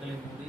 கண்களை மூடி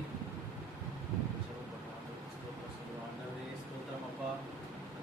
ஜெபம் பண்ணுவோம். ஸ்தோத்திரம் சொல்லுவோம். ஆண்டவரே ஸ்தோத்திரம் அப்பா.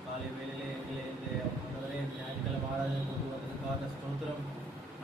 காலை வேளையிலே எங்களை ஆண்டவரே ஞாயிற்றுக்கிழமை ஆராதனை கொண்டு வந்ததுக்காக ஸ்தோத்திரம்.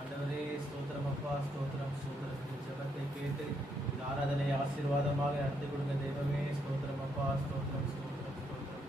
ஆண்டவரே ஸ்தோத்திரம் அப்பா. ஸ்தோத்திரம் ஸ்தோத்திரம். இந்த ஜெபத்தை கேட்டு இந்த ஆராதனை ஆசீர்வாதமாக நடத்தி கொடுங்க தெய்வமே. ஸ்தோத்திரம் அப்பா. ஸ்தோத்திரம் ஸ்தோத்திரம் ஸ்தோத்திரம்.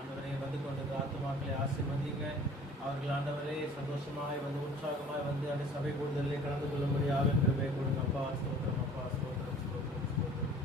ஆண்டவரே வந்து கொண்டு ஆத்துமாக்களை ஆசீர்வதிங்க. அவர்கள் ஆண்டவரே சந்தோஷமாய் வந்து உற்சாகமாய் வந்து அந்த சபை கூடுதலிலே கலந்து கொள்ளும்படியாக கிருபை கொடுங்க அப்பா. ஸ்தோத்திரம் அப்பா. ஸ்தோத்திரம் ஸ்தோத்திரம் ஸ்தோத்திரம்.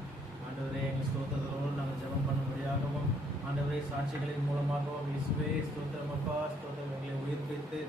ஆண்டவரே எங்கள் ஸ்தோத்திரத்தோடு நாங்கள் ஜெபம் பண்ணும்படியாகவும் ஆண்டவரே சாட்சிகளின் மூலமாகவும் இயேசுவே ஸ்தோத்திரம் அப்பா. ஸ்தோத்திரம் எங்களை உயிர்ப்பித்து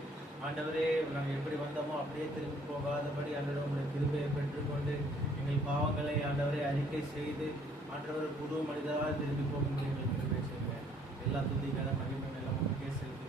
ஆண்டவரே நாங்கள் எப்படி வந்தோமோ அப்படியே திரும்பி போகாதபடி ஆண்டவரே உங்களுடைய கிருபையை பெற்றுக்கொண்டு எங்கள் பாவங்களை ஆண்டவரை அறிக்கை செய்து ஆண்டவர் புது மனிதராக திரும்பி போகும்போது எங்களுக்கு கிருபை செய்யுங்க. எல்லா துதிக்கான மகிமை எல்லாம் உங்களுக்கே செலுத்துகிறோம்.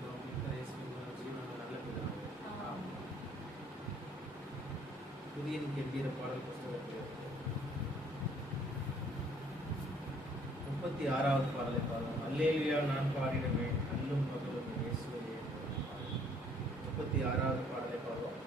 புதியன் கெம்பீர பாடல் புஸ்தகத்தில் 36வது பாடலை பாடலாம். அல்லேலூயா நான் பாடிடுவேன் அல்லும் பகலும் இயேசுவே. 36வது பாடலை பாடுவோம்.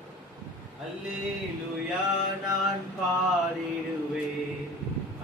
அல்லேலூயா நான் பாடிடுவேன்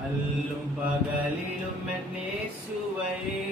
அல்லும் பகலிலும் என் இயேசுவையே.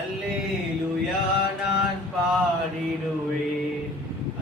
அல்லேலூயா நான் பாடிடுவேன்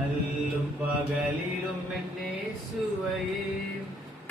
அல்லும் பகலிலும் என் இயேசுவையே.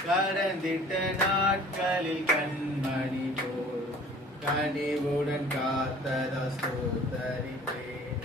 கடந்திட்ட நாட்களில் கண்மணி போல் கனிவுடன் காத்ததா ஸ்தோத்தரிப்பேன்.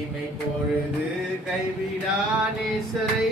இமை பொழுது கைவிடா நேசரை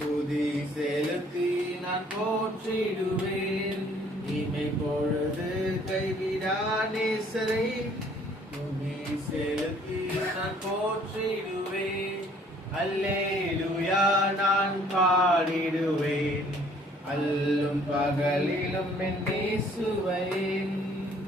துதி செலுத்தி நான் போற்றிடுவேன். இமை பொழுது கைவிடா நேசரை துதி செலுத்தி நான் போற்றிடுவேன். அல்லேலூயா நான் பாடிடுவேன் அல்லும் பகலிலும் என் இயேசுவையே.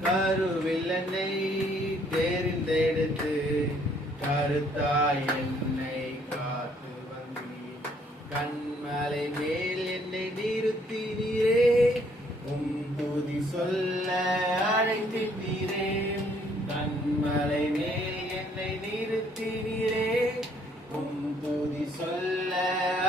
கருவில் என்னை தெரிந்தெடுத்து கருத்தாய் என்னை காத்து வந்தீர். கண்மலை மேல் என்னை நிறுத்தினீரே துதி சொல்ல அழைத்தினீரே. கண்மலை மேல் என்னை நிறுத்தினீரே துதி சொல்ல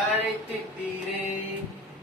அழைத்திட்டீரே.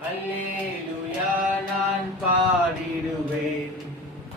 அல்லேலூயா நான் பாடிடுவேன்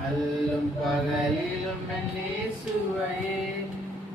அல்லும் பகலிலும் என் இயேசுவையே.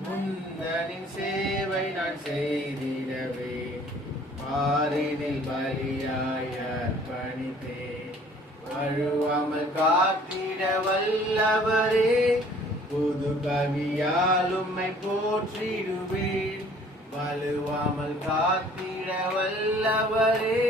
முந்தனின் சேவை நான் செய்திடவே பாரினில் பலியாய் அர்ப்பணித்தேன். அழுவாமல் காத்திட வல்லவரே புது கவியால் உம்மை போற்றிடுவேன். வலுவாமல் காத்திட வல்லவரே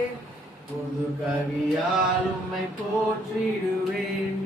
புது கவியால் உம்மை போற்றிடுவேன்.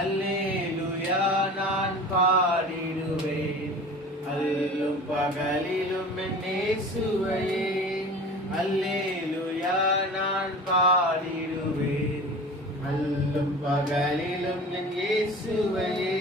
அல்லேலூயா நான் பாடிடுவேன் அல்லும் பகலிலும் என் இயேசுவையே. அல்லேலூயா நான் பாடிடுவேன் அல்லும் பகலிலும் என் இயேசுவையே.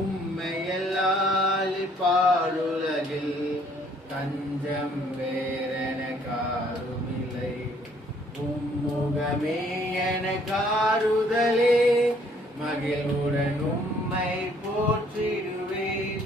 உம்மையல்லால் பாடுலகில் தஞ்சம் வேறென காருமில்லை. உம்முகமே என காருதலே மகிழ்வுடன் உம்மை போற்றிடுவேன்.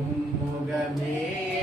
உம்முகமே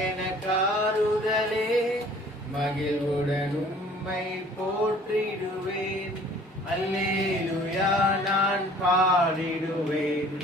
என காருதலே மகிழ்வுடன் உம்மை போற்றிடுவேன். அல்லேலூயா நான் பாடிடுவேன்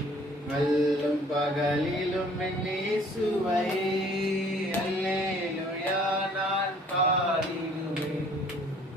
அல்லும் பகலிலும் என் இயேசுவையே. அல்லேலூயா நான் பாடிடுவேன்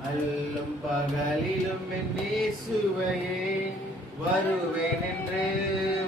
அல்லும் பகலிலும் என் இயேசுவையே. வருவேன் என்று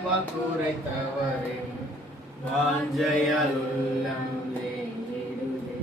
வாக்குரைத்தவரின் வாஞ்சையால் உள்ளம் ஏங்கிடுவே.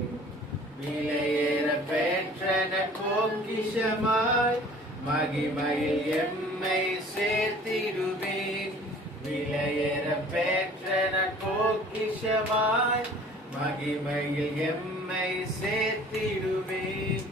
விலையேற பெற்றன பொக்கிஷமாய் மகிமையில் எம்மை சேர்த்திடுவேன். விலையேற பெற்றன பொக்கிஷமாய் மகிமையில் எம்மை சேர்த்திடுவேன்.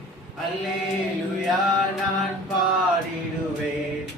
அல்லேலூயா நான் பாடிடுவேன்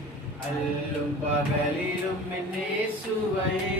அல்லும் பகலிலும் என் இயேசுவையே.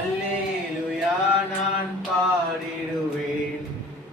அல்லேலூயா நான் பாடிடுவேன்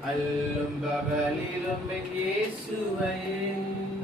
அல்லும் பகலிலும் என் இயேசுவையே.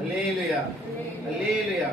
அல்லேலூயா அல்லேலூயா.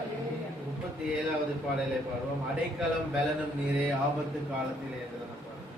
37வது பாடலை பாடுவோம். அடைக்கலம் பலனும் நீரே ஆபத்து காலத்தில் என்றதான பாடல்.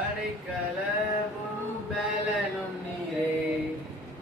அடைக்கலமும் பலனும் நீரே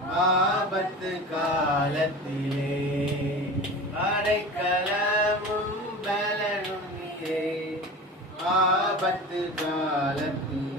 ஆபத்து காலத்திலே அடைக்கலமும் பலனும் நீரே. ஆபத்து காலத்திலே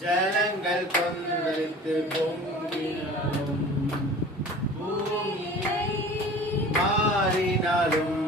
ஜலங்கள் கொந்தளித்து பொங்கினாலும் மாறினாலும்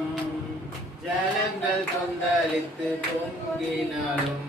ஜலங்கள் கொந்தளித்து பொங்கினாலும்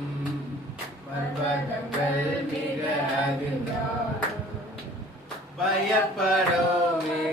பர்வதங்கள் மிக அதிர்ந்தாலும் பயப்படோமே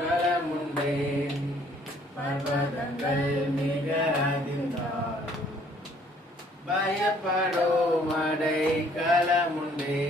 களமுண்டே. பர்வதங்கள் மிக அதிர்ந்தாலும் பயப்படோம் அடைக்கலமுண்டே.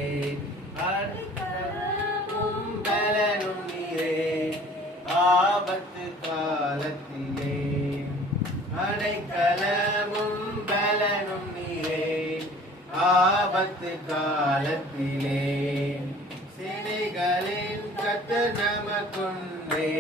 அடைக்கலமும் பலனும் நீரே. ஆபத்து காலத்திலே அடைக்கலமும் பலனும் நீரே. ஆபத்து காலத்திலே சேனைகளின் கர்த்தர் நமக்குண்டே.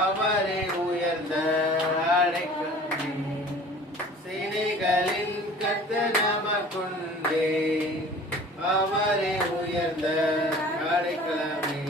அவரே உயர்ந்த அடைக்கலமே. சேனைகளின் கர்த்தர் நமக்குண்டே. அவரே உயர்ந்த அடைக்கலமே.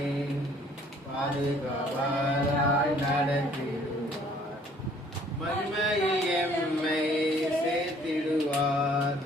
பாதுகாவலாய் நடத்திடுவார். மகிமையில் எம்மை சேர்த்திடுவார்.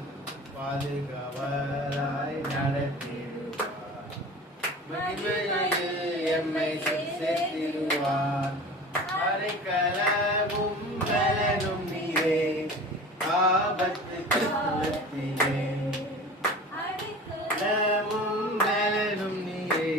பாதுகாவலாய் நடத்திடுவார். மகிமையில் எம்மை சேர்த்திடுவார். அடைக்கலமும் பலனும் நீரே. ஆபத்து காலத்திலே அடைக்கலமும் பலனும் நீரே.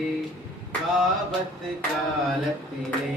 ஆபத்து காலத்திலே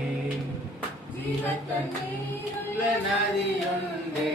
ஜீவத்தண்ணீருள்ள நதியுண்டே.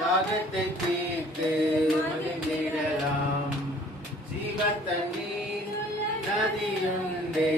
தாகத்தை தீர்த்து மகிழ்ந்திடலாம். ஜீவத்தண்ணீருள்ள நதியுண்டே.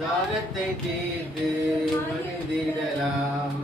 தாகத்தை தீர்த்து மகிழ்ந்திடலாம்.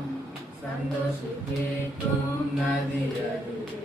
சந்தோஷிக்கும் நதி அதுவே.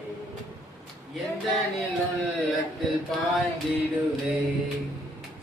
எந்த உள்ளத்தில் பாய்ந்திடுவே.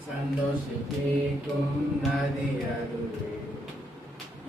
சந்தோஷிக்கும் நதி அதுவே.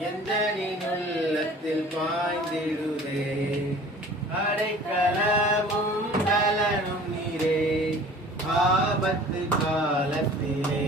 எந்த உள்ளத்தில் பாய்ந்திடுவே. அடைக்கலமும் பலனும் நீரே. ஆபத்து காலத்திலே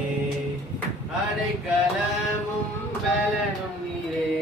அடைக்கலமும் பலனும் நீரே.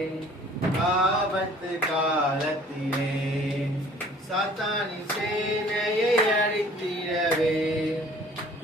ஆபத்து காலத்திலே சாத்தானின் சேனையை அழித்திடவே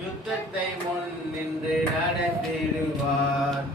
யுத்தத்தை முன் நின்று நடத்திடுவார்.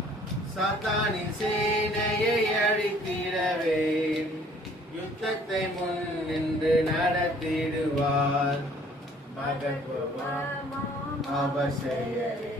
சாத்தானின் சேனையை அழித்திடவே யுத்தத்தை முன் நின்று நடத்திடுவார். மகத்துவம் அவசியரே.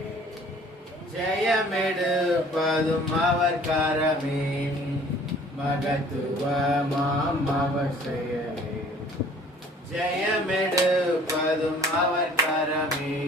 ஜெயமெடுப்பதும் அவர் கரமே. மகத்துவமாம் அவர் செயலே. ஜெயமெடுப்பதும் அவர் கரமே.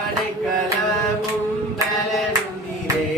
அடைக்கலமும் பலனும் நீரே.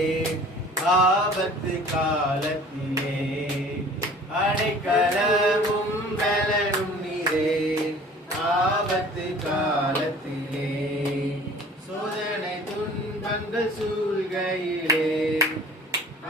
ஆபத்து காலத்திலே அடைக்கலமும் பலனும் நீரே. ஆபத்து காலத்திலே சோதனை துன்பங்கள் சூழ்கையிலே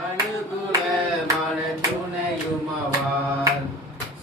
அனுகூலமான துணையும் ஆவார்.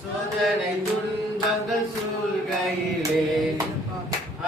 சோதனை துன்பங்கள் சூழ்கையிலே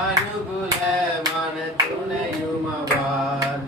அனுகூலமான துணையும் ஆவார்.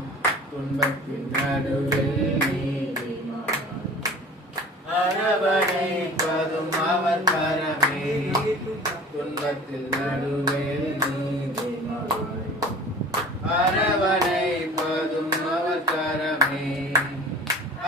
துன்பத்தின் நடுவில் நீதிமான் அரவணைப்பதும் அவர் கரமே. துன்பத்தில் நடுவில் நீதிமான் அரவணைப்பதும் அவர் கரமே.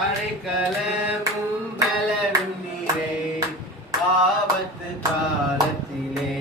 அடைக்கலமும் பலனும் நீரே. ஆபத்து காலத்திலே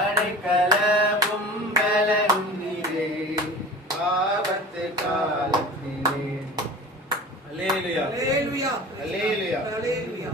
அடைக்கலமும் பலனும் நீரே. ஆபத்து காலத்திலே. அல்லேலூயா அல்லேலூயா அல்லேலூயா அல்லேலூயா.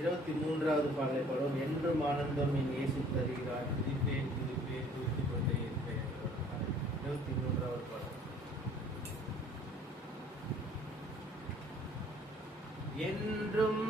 23வது பாடலை பாடுவோம். என்றும் ஆனந்தம் என் இயேசு தருகிறார். துதிப்பேன் துதிப்பேன் துதித்துக் கொண்டே இருப்பேன். 23வது பாடல். என்றும்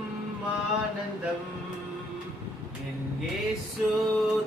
ஆனந்தம் என் இயேசு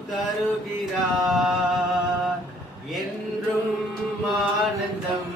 தருகிறார். என்றும் ஆனந்தம்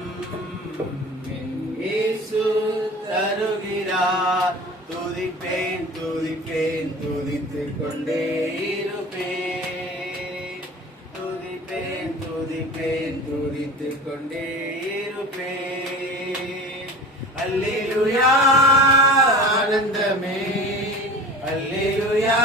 என் இயேசு தருகிறார். துதிப்பேன் துதிப்பேன் துதித்துக் கொண்டே இருப்பேன். துதிப்பேன் துதிப்பேன் துதித்துக் கொண்டே இருப்பேன். அல்லேலூயா ஆனந்தமே, அல்லேலூயா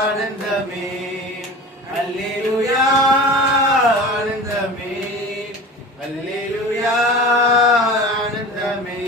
ஆனந்தமே, அல்லேலூயா ஆனந்தமே, அல்லேலூயா ஆனந்தமே.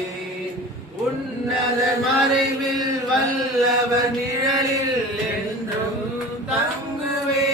உன்னத மறைவில் வல்லவர் நிழலில் என்றும் தங்குவே.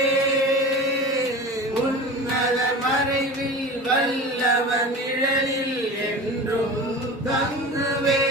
உன்னத மறைவில் வல்லவர் நிழலில் என்றும் தங்குவே.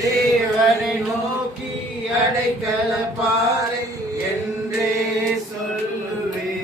தேவனை நோக்கி அடைக்கல பாறை என்றே சொல்லுவே.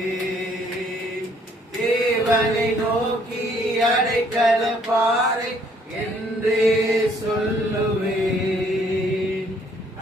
தேவனை நோக்கி அடைக்கல பாறை என்றே சொல்லுவேன்.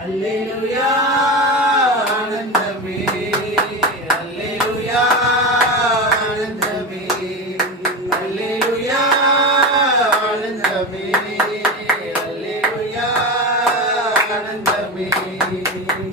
அல்லேலூயா ஆனந்தமே, அல்லேலூயா ஆனந்தமே, அல்லேலூயா ஆனந்தமே, அல்லேலூயா ஆனந்தமே.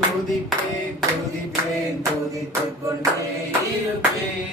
துதிப்பேன் துதிப்பேன் துதித்துக் கொண்டே இருப்பேன்.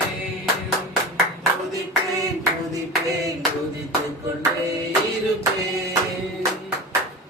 துதிப்பேன் துதிப்பேன் துதித்துக் கொண்டே இருப்பேன்.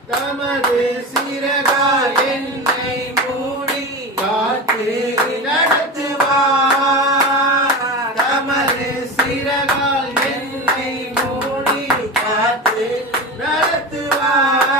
தமது சிறகால் என்னை மூடி காத்து நடத்துவார். தமது சிறகால் என்னை மூடி காத்து நடத்துவார்.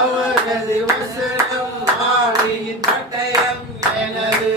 அவரது வசனம் ஆவியின் பட்டயம் எனது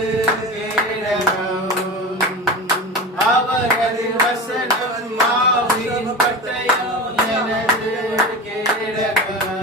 கேடகம். அவரது வசனம் ஆவியின் பட்டயம் எனது கேடகம்.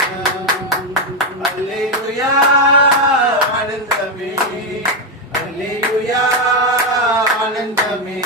அல்லேலூயா ஆனந்தமே, அல்லேலூயா ஆனந்தமே,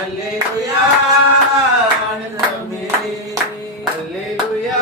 அல்லேலூயா ஆனந்தமே, அல்லேலூயா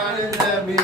ஆனந்தமே.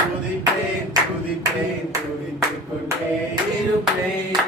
துதிப்பேன் துதிப்பேன் துதித்துக் கொண்டே இருப்பேன்.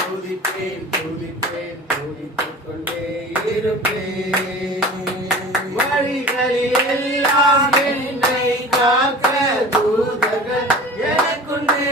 துதிப்பேன் துதிப்பேன் துதித்துக் கொண்டே இருப்பேன். வழிகளில் எல்லாம் என்னை காக்க தூதர்கள் எனக்குண்டு.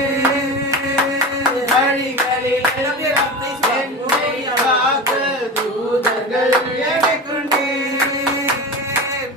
வழிகளில் எல்லாம் என்னை காக்க தூதர்கள் எனக்குண்டு.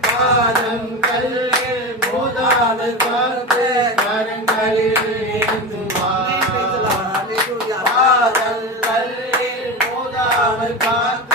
பாதங்களில் மோதாமல் காக்க கரங்களில் ஏந்துவார். பாதங்களில் மோதாமல் காக்க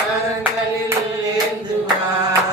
கரங்களில் ஏந்துவார்.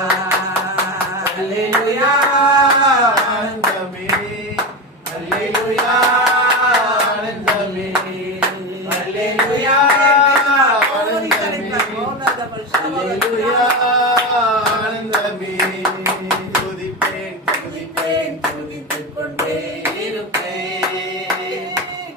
அல்லேலூயா ஆனந்தமே, அல்லேலூயா ஆனந்தமே, அல்லேலூயா ஆனந்தமே, அல்லேலூயா ஆனந்தமே. துதிப்பேன் துதிப்பேன் துதித்துக் கொண்டே இருப்பேன்.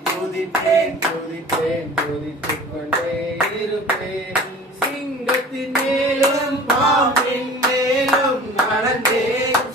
துதிப்பேன் துதிப்பேன் துதித்துக் கொண்டே இருப்பேன். சிங்கத்தின் மேலும் பாம்பின் மேலும் நடந்தே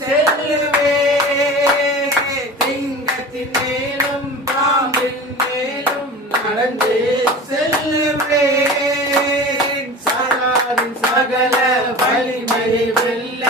செல்லுவேன். சிங்கத்தின் மேலும் பாம்பின் மேலும் நடந்தே செல்லுவேன். சாத்தானின் சகல வலிமையை வெல்ல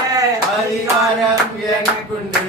அதிகாரம் எனக்குண்டு.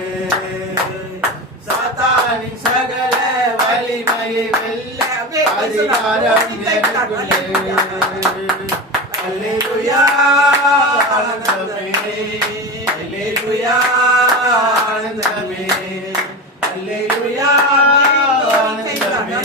சாத்தானின் சகல வலிமையை வெல்ல அதிகாரம் எனக்குண்டு. அல்லேலூயா ஆனந்தமே, அல்லேலூயா ஆனந்தமே, அல்லேலூயா ஆனந்தமே,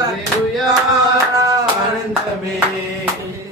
அல்லேலூயா ஆனந்தமே.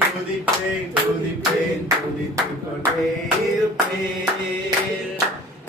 துதிப்பேன் துதிப்பேன் துதித்துக் கொண்டே இருப்பேன்.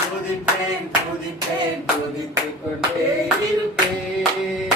துதிப்பேன் துதிப்பேன் துதித்துக் கொண்டே இருப்பேன்.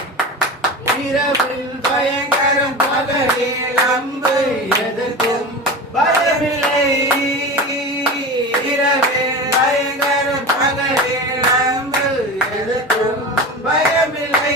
இரவில் பயங்கரம் பகலில் அம்பு எதற்கும் பயமில்லை. இரவில் பயங்கரம் பகலில் அம்பு எதற்கும் பயமில்லை.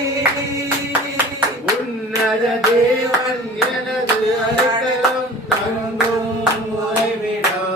உன்னத தேவன் எனது அடைக்கலம் தங்கும் உறைவிடம்.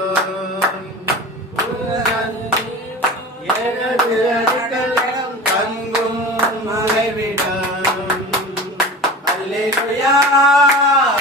எனது அடைக்கலம் தங்கும் உறைவிடம். அல்லேலூயா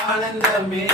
ஆனந்தமே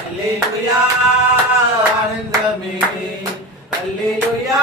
அல்லேலூயா ஆனந்தமே அல்லேலூயா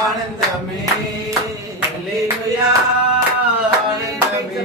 ஆனந்தமே அல்லேலூயா ஆனந்தமே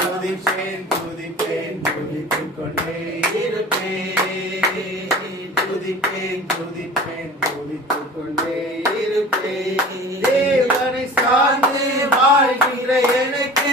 துதிப்பேன் துதிப்பேன் துதித்துக் கொண்டே இருப்பேன் துதிப்பேன் துதிப்பேன் துதித்துக் கொண்டே இருப்பேன் தேவனை சார்ந்து வாழ்கிற எனக்கு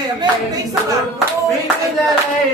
விடுதலை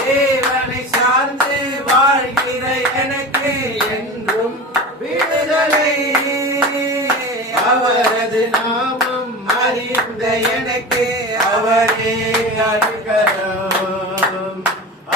தேவனை சார்ந்து வாழ்கிற எனக்கு என்றும் விடுதலை அவரது நாமம் அறிந்த எனக்கு அவரே அடைக்கலம்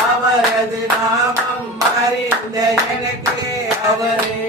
அவரது நாமம் அறிந்த எனக்கு அவரே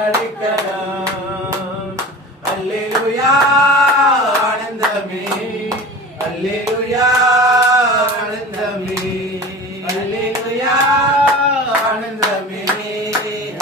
அடைக்கலம் அல்லேலூயா ஆனந்தமே அல்லேலூயா ஆனந்தமே அல்லேலூயா ஆனந்தமே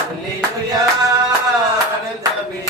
அல்லேலூயா ஆனந்தமே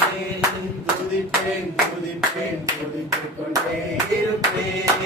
துதிப்பேன் துதிப்பேன் துதித்துக் கொண்டே இருப்பேன்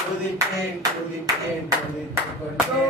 துதிப்பேன் துதிப்பேன் துதித்துக் கொண்டே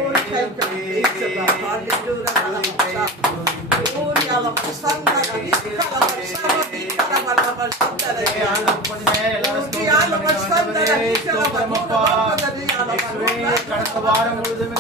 கடந்த வாரம் முழுதும்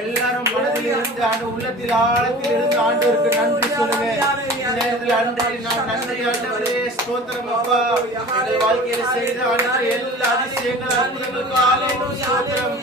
எல்லாரும் மனதில் இருந்து ஆண்டு உள்ளத்தில் ஆழத்தில் இருந்து ஆண்டவருக்கு நன்றி சொல்லுங்க. நன்றி ஆண்டவரே ஸ்தோத்திரம் அப்பா எங்கள் வாழ்க்கையில செய்த ஆண்டவரே எல்லா அதிசயங்கள் அற்புதங்களுக்காக ஸ்தோத்திரம்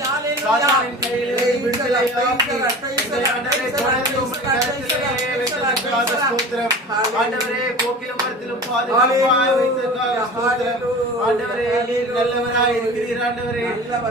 சாத்தானின் கையிலிருந்து விடுதலையாக்கி எங்களை ஆண்டவரே தொடர்ந்து உம்முடைய கரத்திலே வைத்ததற்காக ஸ்தோத்திரம் ஆண்டவரே போக்கிலும் மரத்திலும் பாதுகாப்பாய் வைத்ததற்காக ஸ்தோத்திரம் ஆண்டவரே நீர் நல்லவராய் இருக்கிறீர் ஆண்டவரே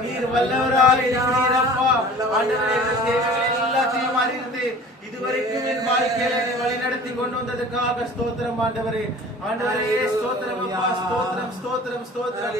நீர் வல்லவராய் இருக்கிறீர் அப்பா ஆண்டவரே எங்கள் தேவைகள் எல்லாத்தையும் அறிந்து இதுவரைக்கும் என் வாழ்க்கையில வழி நடத்தி கொண்டு வந்ததுக்காக ஸ்தோத்திரம் ஆண்டவரே ஆண்டவரே ஸ்தோத்திரம் அப்பா ஸ்தோத்திரம் ஸ்தோத்திரம் ஸ்தோத்திரம்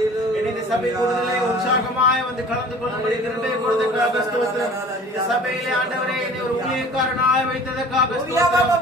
இந்த சபை கூடுதலை உற்சாகமாய் வந்து கலந்து கொள்ளும்படி கிருபை கொடுத்ததற்காக ஸ்தோத்திரம் இந்த சபையிலே ஆண்டவரே என்னை ஒரு ஊழியக்காரனாய் வைத்ததற்காக ஸ்தோத்திரம்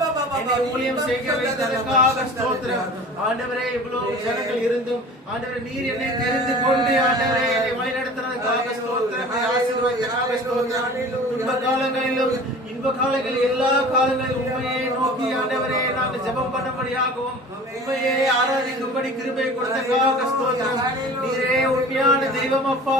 என்னை ஊழியம் செய்ய வைத்ததற்காக ஸ்தோத்திரம் ஆண்டவரே இவ்வளவு ஜனங்கள் இருந்தும் ஆண்டவரே நீர் என்னை தெரிந்து கொண்டு ஆண்டவரே என்னை வழி நடத்தினதுக்காக ஸ்தோத்திரம் ஆசீர்வாதத்துக்காக ஸ்தோத்திரம் துன்ப காலங்களிலும் இன்ப காலங்களில் எல்லா காலங்களிலும் உண்மையை நோக்கி ஆண்டவரே நாங்கள் ஜெபம் பண்ணும்படியாகவும் உண்மையை ஆராதிக்கும்படி கிருபை கொடுத்ததற்காக ஸ்தோத்திரம் நீரே உண்மையான தெய்வம் அப்பா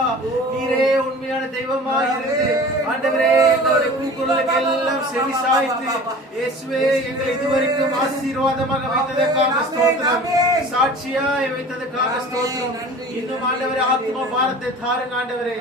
நீரே உண்மையான தெய்வமாய் இருந்து ஆண்டவரே எங்களுடைய கூக்குரலுக்கு எல்லாம் செவி சாய்த்து இயேசுவே எங்களை இதுவரைக்கும் ஆசீர்வாதமாக வைத்ததற்காக ஸ்தோத்திரம் சாட்சியாய் வைத்ததற்காக ஸ்தோத்திரம் இன்னும் ஆண்டவரே ஆத்ம பாரத்தை தாருங்க ஆண்டவரே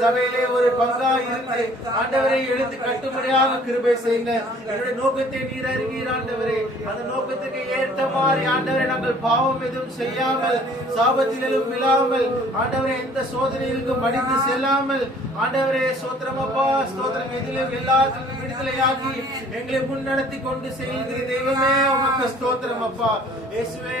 சபையிலே ஒரு பங்காய் இருந்து ஆண்டவரை எழுந்து கட்டும்படியாக கிருபை செய்யுங்க என்னுடைய நோக்கத்தை நீர் அறிவீர் ஆண்டவரே அந்த நோக்கத்துக்கு ஏற்ற மாதிரி ஆண்டவரே நாங்கள் பாவம் எதுவும் செய்யாமல் சாபத்திலும் விழாமல் ஆண்டவரே எந்த சோதனையிலும் மடிந்து செல்லாமல் ஆண்டவரே ஸ்தோத்திரம் அப்பா ஸ்தோத்திரம் எதிலும் எல்லாத்திலும் விடுதலையாகி எங்களை முன்னடத்தி கொண்டு செல்கிற தெய்வமே உமக்கு ஸ்தோத்திரம் அப்பா இயேசுவே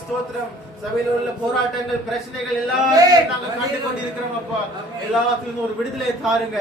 ஸ்தோத்திரம் சபையில் உள்ள போராட்டங்கள் பிரச்சனைகள் எல்லாத்தையும் நாங்க கண்டு கொண்டிருக்கிறோம் அப்பா எல்லாத்திலும் ஒரு விடுதலை தாருங்க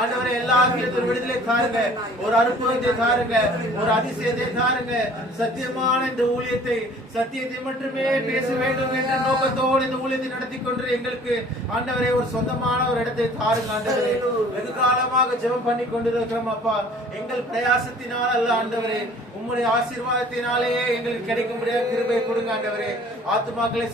ஆண்டவரே எல்லாத்திலும் ஒரு விடுதலை தாருங்க ஒரு அற்புதத்தை தாருங்க ஒரு அதிசயத்தை தாருங்க சத்தியமான இந்த ஊழியத்தை சத்தியத்தை மட்டுமே பேச வேண்டும் என்ற நோக்கத்தோடு இந்த ஊழியத்தை நடத்தி கொண்டு எங்களுக்கு ஆண்டவரே ஒரு சொந்தமான ஒரு இடத்தை தாருங்க ஆண்டவரே வெகு காலமாக ஜெபம் பண்ணி கொண்டிருக்கிறோம் அப்பா எங்கள் பிரயாசத்தினால் அல்ல ஆண்டவரே உம்முடைய ஆசீர்வாதத்தினாலே எங்களுக்கு கிடைக்கும்படியாக கிருபை கொடுங்க ஆண்டவரே ஆத்துமாக்களை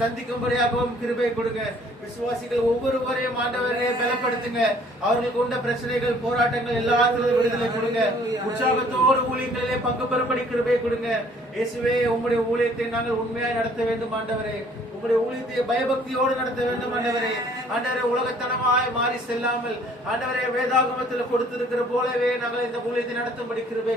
சந்திக்கும்படியாகவும் கிருபை கொடுங்க விசுவாசிகள் ஒவ்வொருவரையும் ஆண்டவரே பலப்படுத்துங்க அவர்களுக்கு உண்ட பிரச்சனைகள் போராட்டங்கள் எல்லாத்திலும் விடுதலை கொடுங்க உற்சாகத்தோடு ஊழியங்களிலே பங்கு பெறும்படி கிருபை கொடுங்க இயேசுவே உம்முடைய ஊழியத்தை நாங்கள் உண்மையாய் நடத்த வேண்டும் ஆண்டவரே உம்முடைய ஊழியத்தை பயபக்தியோடு நடத்த வேண்டும் ஆண்டவரே ஆண்டவரே உலகத்தனமாய் மாறி செல்லாமல் ஆண்டவரே வேதாகமத்தில் கொடுத்திருக்கிற போலவே நாங்கள் இந்த ஊழியத்தை நடத்தும்படி கிருபை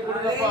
கொடுங்கப்பா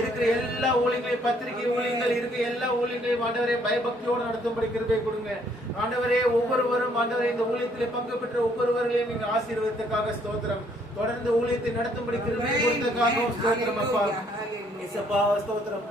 இருக்கிற எல்லா ஊழியங்களையும் பத்திரிகை ஊழியங்கள் இருக்கிற எல்லா ஊழியங்களையும் ஆண்டவரே பயபக்தியோடு நடத்தும்படி கிருபை கொடுங்க ஆண்டவரே ஒவ்வொருவரும் ஆண்டவரே இந்த ஊழியத்திலே பங்கு பெற்ற ஒவ்வொருவர்களையும் நீங்க ஆசீர்வாதத்துக்காக ஸ்தோத்திரம் தொடர்ந்து ஊழியத்தை நடத்தும்படி கிருபை கொடுத்ததற்காக ஸ்தோத்திரம் அப்பா இயேசுப்பா ஸ்தோத்திரம்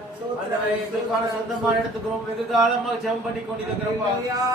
ஆண்டவரே எங்களுக்கான சொந்தமான இடத்துக்கு வெகு காலமாக ஜெபம் பண்ணி கொண்டிருக்கிறோம்ப்பா.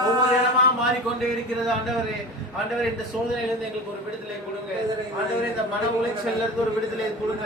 ஒவ்வொரு இடமா மாறிக்கொண்டே இருக்கிறது ஆண்டவரே. ஆண்டவரே இந்த சோதனையிலிருந்து எங்களுக்கு ஒரு விடுதலை கொடுங்க ஆண்டவரே. இந்த மன உளைச்சல்ல இருந்து ஒரு விடுதலை கொடுங்க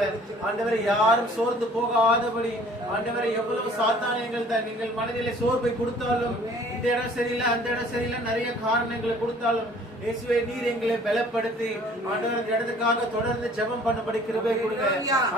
ஆண்டவரே. யாரும் சோர்ந்து போகாதபடி ஆண்டவரே, எவ்வளவு சாத்தான எங்கள் மனதிலே சோர்வை கொடுத்தாலும், இந்த இடம் சரியில்லை அந்த இடம் சரியில்லை நிறைய காரணங்களை கொடுத்தாலும், இயேசுவே நீர் எங்களை பலப்படுத்தி ஆண்டவரே இந்த இடத்துக்காக தொடர்ந்து ஜெபம் பண்ணபடி கிருபை கொடுங்க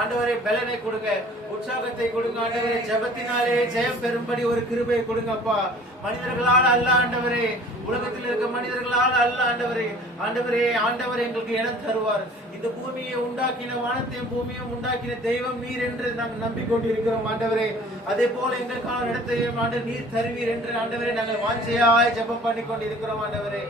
ஆண்டவரே. பலனை கொடுங்க, உற்சாகத்தை கொடுங்க ஆண்டவரே. ஜெபத்தினாலே ஜெயம் பெறும்படி ஒரு கிருபை கொடுங்க அப்பா. மனிதர்களால் அல்ல ஆண்டவரே, உலகத்தில் இருக்க மனிதர்களால் அல்ல ஆண்டவரே. ஆண்டவரே ஆண்டவர் எங்களுக்கு இடம் தருவார். இந்த பூமியை உண்டாக்கின, வானத்தையும் பூமியும் உண்டாக்கின தெய்வம் நீர் என்று நாங்கள் நம்பிக்கொண்டிருக்கிறோம் ஆண்டவரே. அதே போல எங்களுக்கான இடத்தையும் ஆண்டு நீர் தருவீர் என்று ஆண்டவரே நாங்கள் வாஞ்சையாய் ஜெபம் பண்ணி கொண்டிருக்கிறோம் ஆண்டவரே.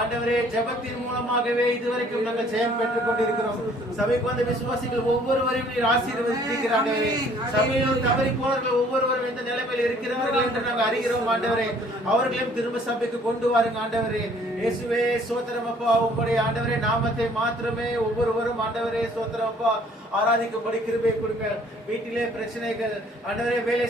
ஆண்டவரே ஜெபத்தின் மூலமாகவே இதுவரைக்கும் நாங்கள் ஜெயம் பெற்றுக் கொண்டிருக்கிறோம். சபைக்கு வந்த விசுவாசிகள் ஒவ்வொருவரையும் நீர் ஆசீர்வதித்திருக்கிற ஆண்டவரே. சபையில் தவறி போனவர்கள் ஒவ்வொருவரும் எந்த நிலைமையில் இருக்கிறார்கள் என்று நாங்கள் அறிகிறோம் ஆண்டவரே. அவர்களையும் திரும்ப சபைக்கு கொண்டு வாருங்க ஆண்டவரே. இயேசுவே ஸ்தோத்திரம் அப்பா. உங்களுடைய ஆண்டவரே நாமத்தை மாத்திரமே ஒவ்வொருவரும் ஆண்டவரே ஸ்தோத்திரம் அப்பா ஆராதிக்கும்படி கிருபை கொடுங்க. வீட்டிலே பிரச்சனைகள் ஆண்டவரே, வேலை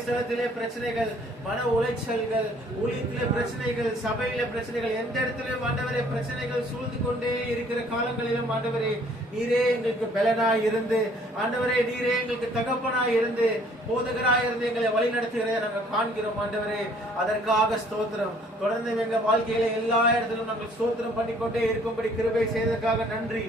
ஸ்தலத்திலே பிரச்சனைகள், மன உளைச்சல்கள், ஊழியத்திலே பிரச்சனைகள், சபையில பிரச்சனைகள், எந்த இடத்திலும் ஆண்டவரே பிரச்சனைகள் சூழ்ந்து கொண்டே இருக்கிற காலங்களிலும் ஆண்டவரே நீரே எங்களுக்கு பலனாய் இருந்து ஆண்டவரே, நீரே எங்களுக்கு தகப்பனாய் இருந்து போதகராய் இருந்து எங்களை வழி நடத்துகிறதை நாங்கள் காண்கிறோம் ஆண்டவரே. அதற்காக ஸ்தோத்திரம். தொடர்ந்து எங்க வாழ்க்கையில எல்லா இடத்திலும் நாங்கள் ஸ்தோத்திரம் பண்ணிக்கொண்டே இருக்கும்படி கிருபை செய்ததற்காக நன்றி.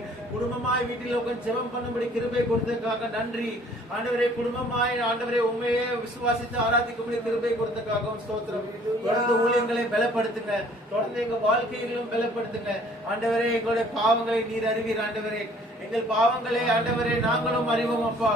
குடும்பமாய் வீட்டில் உட்கார்ந்து ஜெபம் பண்ணும்படி கிருபை கொடுத்ததற்காக நன்றி ஆண்டவரே. குடும்பமாய் ஆண்டவரே உண்மையே விசுவாசித்து ஆராதிக்கும்படி கிருபை கொடுத்ததற்காகவும் ஸ்தோத்திரம். தொடர்ந்து ஊழியங்களை பலப்படுத்துங்க, தொடர்ந்து எங்க வாழ்க்கையிலும் பலப்படுத்துங்க ஆண்டவரே. எங்களுடைய பாவங்களை நீர் அறிவீர் ஆண்டவரே. எங்கள் பாவங்களை ஆண்டவரே நாங்களும் அறிவோம் அப்பா.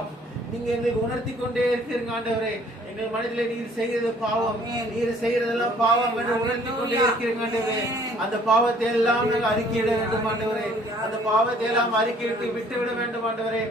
நீங்க எங்களுக்கு உணர்த்தி கொண்டே இருக்கிறீங்க ஆண்டவரே. எங்கள் மனதிலே நீர் செய்யறது பாவம், நீர் செய்யறதெல்லாம் பாவம் என்று உணர்த்தி கொண்டே இருக்கிறீங்க ஆண்டவரே. அந்த பாவத்தை எல்லாம் நாங்கள் அறிக்கையிட வேண்டும் ஆண்டவரே. அந்த பாவத்தை எல்லாம் அறிக்கையிட்டு விட்டு விட வேண்டும் ஆண்டவரே.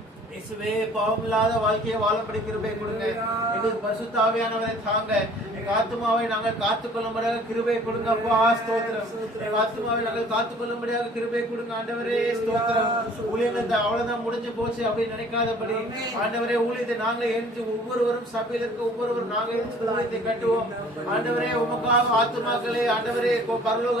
இயேசுவே பாவம் இல்லாத வாழ்க்கையை வாழப்படி கிருபை கொடுங்க. எங்களுக்கு பரிசுத்த ஆவியானவரை தாங்க. எங்க ஆத்துமாவை நாங்கள் காத்துக்கொள்ளும்படியாக கிருபை கொடுங்க அப்பா. ஸ்தோத்திரம். எங்க ஆத்துமாவை நாங்கள் காத்துக்கொள்ளும்படியாக கிருபை கொடுங்க ஆண்டவரே. ஸ்தோத்திரம். ஊழியத்தை அவ்வளவுதான் முடிஞ்சு போச்சு அப்படின்னு நினைக்காதபடி ஆண்டவரே, ஊழியத்தை நாங்கள் எழுந்து ஒவ்வொருவரும் சபையில் இருக்க ஒவ்வொருவரும் நாங்கள் எழுந்து ஊழியத்தை கட்டுவோம் ஆண்டவரே. உமக்காக ஆத்துமாக்களை ஆண்டவரே பரலோக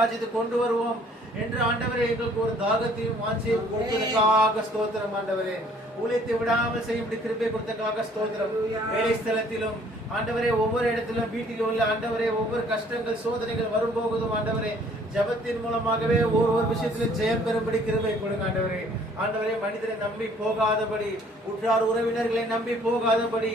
ராஜ்யத்தை கொண்டு வருவோம் என்று ஆண்டவரே எங்களுக்கு ஒரு தாகத்தையும் வாஞ்சியையும் கொடுத்ததற்காக ஸ்தோத்திரம் ஆண்டவரே. ஊழியத்தை விடாமல் செய்யும்படி கிருபை கொடுத்ததற்காக ஸ்தோத்திரம். வேலை ஸ்தலத்திலும் ஆண்டவரே, ஒவ்வொரு இடத்திலும் வீட்டில் உள்ள ஆண்டவரே, ஒவ்வொரு கஷ்டங்கள் சோதனைகள் வரும்போதும் ஆண்டவரே ஜபத்தின் மூலமாகவே ஒவ்வொரு விஷயத்திலும் ஜெயம் பெறும்படி கிருபை கொடுங்க ஆண்டவரே. ஆண்டவரே மனிதரை நம்பி போகாதபடி, உற்றார் உறவினர்களை நம்பி போகாதபடி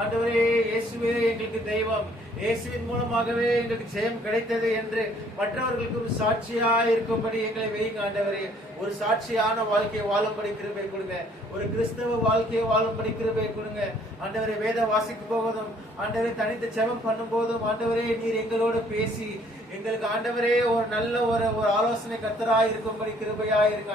ஆண்டவரே, இயேசுவே எங்களுக்கு தெய்வம், இயேசுவின் மூலமாகவே எங்களுக்கு ஜெயம் கிடைத்தது என்று மற்றவர்களுக்கு ஒரு சாட்சியா இருக்கும்படி எங்களை வைங்க ஆண்டவரே. ஒரு சாட்சியான வாழ்க்கையை வாழும்படி கிருபை கொடுங்க. ஒரு கிறிஸ்தவ வாழ்க்கையை வாழும்படி கிருபை கொடுங்க ஆண்டவரே. வேத வாசிக்கும் போதும் ஆண்டவரே, தனித்து ஜெபம் பண்ணும் போதும் ஆண்டவரே நீர் எங்களோடு பேசி எங்களுக்கு ஆண்டவரே ஒரு நல்ல ஒரு ஆலோசனை கர்த்தராய் இருக்கும்படி கிருபையாய் இருக்கு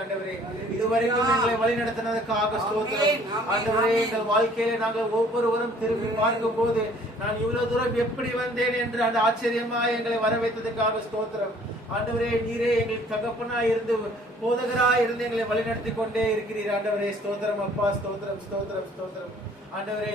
ஆண்டவரே. இதுவரைக்கும் எங்களை வழி நடத்தினதுக்காக ஸ்தோத்திரம் ஆண்டவரே. எங்கள் வாழ்க்கையில நாங்கள் ஒவ்வொருவரும் திரும்பி பார்க்கும் போது நான் இவ்வளவு தூரம் எப்படி வந்தேன் என்று அந்த ஆச்சரியமாய் எங்களை வரவைத்ததுக்காக ஸ்தோத்திரம் ஆண்டவரே. நீரே எங்களுக்கு தகப்பனாய் இருந்து போதகராய் இருந்து எங்களை வழி நடத்தி கொண்டே இருக்கிறீர் ஆண்டவரே. ஸ்தோத்திரம் அப்பா. ஸ்தோத்திரம் ஸ்தோத்திரம் ஸ்தோத்திரம் ஆண்டவரே.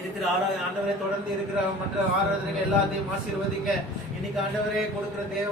இருக்கிற ஆண்டவரை தொடர்ந்து இருக்கிற மற்ற ஆராதனைகள் எல்லாத்தையும் ஆசீர்வதிங்க. இன்னைக்கு ஆண்டவரே கொடுக்கிற தேவ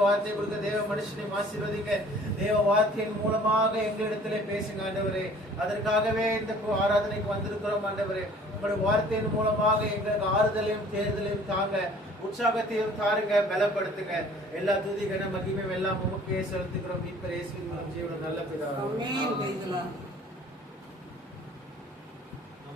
வார்த்தை கொடுக்கிற தேவ மனுஷனையும் ஆசீர்வதிங்க. தேவ வார்த்தையின் மூலமாக எங்களிடத்திலே பேசுங்க ஆண்டவரே. அதற்காகவே இந்த ஆராதனைக்கு வந்திருக்கிறோம் ஆண்டவரே. உங்களுடைய வார்த்தையின் மூலமாக எங்களுக்கு ஆறுதலையும் தேர்தலையும் தாங்க, உற்சாகத்தையும் தாருங்க, பலப்படுத்துங்க. எல்லா துதி கன மகிமையும் எல்லாம் உமக்கே செலுத்துகிறோம். மீட்பர் இயேசுவின் மூலம் ஜீவன நல்ல பிதாவே.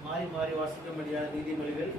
மாறி மாறி வாசிக்க முடியாத நீதிமொழிகள்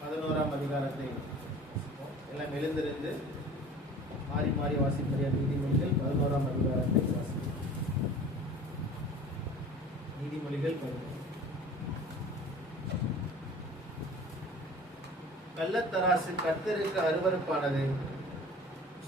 11ஆம் அதிகாரத்தை எல்லாம் எழுந்திருந்து மாறி மாறி வாசிக்க முடியாத நீதிமொழிகள் 11ஆம் அதிகாரத்தை வாசிக்க. நீதிமொழிகள் 11. கள்ளத்தராசு கர்த்தருக்கு அருவருப்பானது,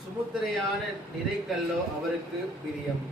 சுமுத்திரையான நிறைக்கல்லோ அவருக்கு பிரியம்.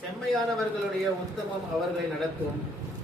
செம்மையானவர்களுடைய உத்தமம் அவர்களை நடத்தும்,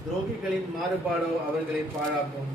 துரோகிகளின் மாறுபாடோ அவர்களை பாழாக்கும்.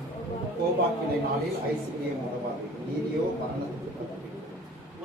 கோபாக்கினை நாளில் ஐஸ்வர்யம் உருவாகும், நீதியோ மரணத்துக்கு.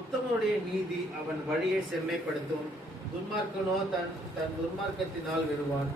உத்தமனுடைய நீதி அவன் வழியை செம்மைப்படுத்தும், துன்மார்க்கனோ தன் தன் துன்மார்க்கத்தினால் விடுவான்.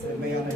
செம்மையான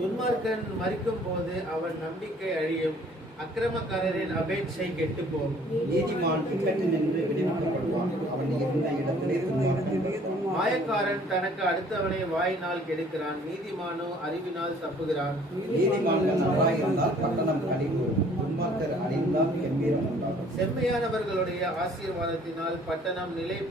துன்மார்க்கன் மரிக்கும் போது அவன் நம்பிக்கை அழியும். அக்கிரமக்காரரின் அபேட்சை கெட்டு போகும். நீதிமான் இக்கட்டு நின்று விடுவிக்கப்படுவான். அவன் இருந்த இடத்திலே துன்மார்க்கன். மாயக்காரன் தனக்கு அடுத்தவனை வாயினால் கெடுக்கிறான். நீதிமானோ அறிவினால் தப்புகிறான். நீதிமான்கள் நன்றாயிருந்தால் பட்டணம் கனிகூரும். துன்மார்க்கர் அழிந்தால் கம்பீரம் உண்டாகும். செம்மையானவர்களுடைய ஆசீர்வாதத்தினால் பட்டணம் நிலை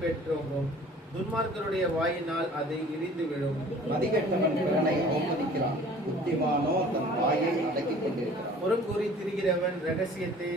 பெற்றோங்கும். துன்மார்க்கருடைய வாயினால் அது இடிந்து விழும். மதிகெட்டவன் பிறனை அவமதிக்கிறான். புத்திமானோ தன் வாயை அடக்கிக் கொண்டிருக்கிறான். புறங்கூறி திரிகிறவன் ரகசியத்தை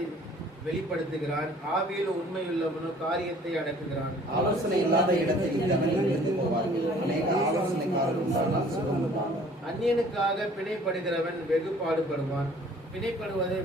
வெளிப்படுத்துகிறான். ஆவியில் உண்மையுள்ளவனோ காரியத்தை அடக்குகிறான். ஆலோசனை இல்லாத இடத்தில் ஜனங்கள் விழுந்து போவார்கள். அநேக ஆலோசனைக்காரர் உண்டானால் சுகம் உண்டாகும். அந்நியனுக்காக பிணைப்படுகிறவன் வெகு பாடுபடுவான். பிணைப்படுவதை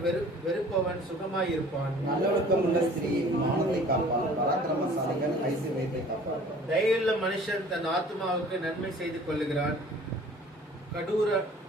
வெறுப்பவன் சுகமாயிருப்பான். நல்லொழுக்கம் உள்ள ஸ்திரீ மானத்தை காப்பார். பராக்கிரமசாலிகள் ஐஸ்வர்யத்தை காப்பார். தயையுள்ள மனுஷன் தன் ஆத்மாவுக்கு நன்மை செய்து கொள்ளுகிறான்.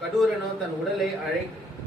கடூரனோ தன் உடலை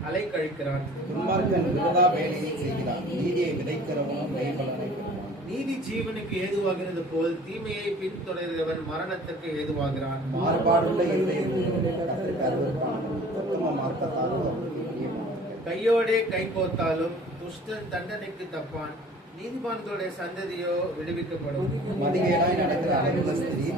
அலைக்கழிக்கிறான். துன்மார்க்கன் விருதா வேலையை செய்கிறான். நீதியை விதைக்கிறவனும் கைபலனை பெறுவான். நீதி ஜீவனுக்கு ஏதுவாகிறது போல் தீமையை பின்தொடர்கிறவன் மரணத்துக்கு ஏதுவாகிறான். மாறுபாடுள்ள கர்த்தருக்கு அருவருப்பானவன். உத்தம மார்க்கத்தால் அவருக்கு பிரியமானவர்கள். கையோடே கை கோத்தாலும் துஷ்டன் தண்டனைக்கு தப்பான். நீதிமான்களுடைய சந்ததியோ விடுவிக்கப்படும். மதிகேடாய் நடக்கிற அழகுள்ள ஸ்திரீ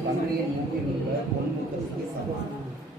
பன்றியின் மூக்கில் உள்ள பொன்முகத்துக்கு சமம்.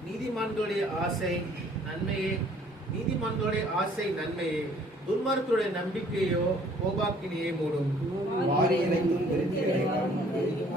நீதிமான்களுடைய ஆசை நன்மையே. துன்மார்க்கருடைய நம்பிக்கையோ கோபாக்கினியை மூடும். வாரி இறைத்தும் விருத்தி அடைவான்.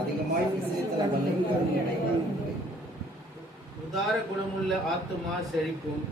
அதிகமாய் விசேத்தனங்களை கருணை அடைவான். உதார குணமுள்ள ஆத்துமா செழிக்கும்.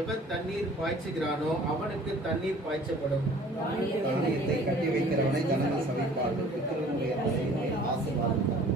எவன் தண்ணீர் பாய்ச்சுகிறானோ அவனுக்கு தண்ணீர் பாய்ச்சப்படும். தானியத்தை கட்டி வைக்கிறவனை ஜனங்கள் சவிப்பார்கள். பித்தர்களுடைய தலையிலே ஆசீர்வாதம்.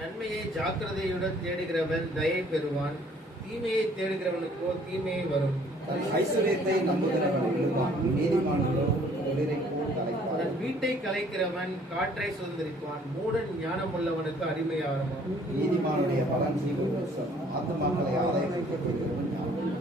நன்மையை ஜாக்கிரதையுடன் தேடுகிறவன் தயை பெறுவான். தீமையை தேடுகிறவனுக்கோ தீமையை வரும். ஐஸ்வர்யத்தை நம்புகிறவன் விழுவான். நீதிமான்களோ ஒளிரை போல் தலைப்பார். தன் வீட்டை கலைக்கிறவன் காற்றை சுதந்திரிப்பான். மூடன் ஞானமுள்ளவனுக்கு அடிமையாகுவான். நீதிமானுடைய பலன் ஜீவன். ஆத்துமாக்களை ஆதாயப்படுத்துகிறவன் ஞானம்.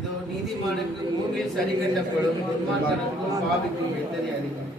இதோ நீதிமானுக்கு பூமியில் சரி கட்டப்படும். துன்மார்க்கனுக்கும் பாவிக்கும் எத்தனை அதிகம்.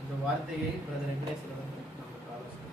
இந்த வார்த்தையை பிரதர் வெங்கடேஸ்வரன் நமக்கு ஆலோசனை.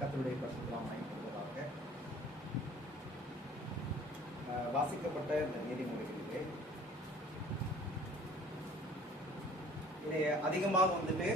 கர்த்தருடைய பரிசுத்தம் மகிமைப்படுவதாக. வாசிக்கப்பட்ட இந்த நீதிமொழிகளிலே இது அதிகமாக வந்துட்டு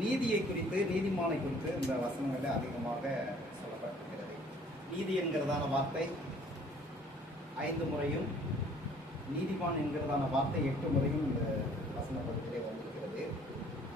நீதியை குறித்து, நீதிமானை குறித்து இந்த வசனங்களில் அதிகமாக சொல்லப்பட்டிருக்கிறது. நீதி என்கிறதான வார்த்தை 5 முறையும், நீதிமான் என்கிறதான வார்த்தை 8 முறையும் இந்த வசன பகுதியிலே வந்திருக்கிறது.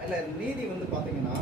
அதில் நீதி வந்து பார்த்தீங்கன்னா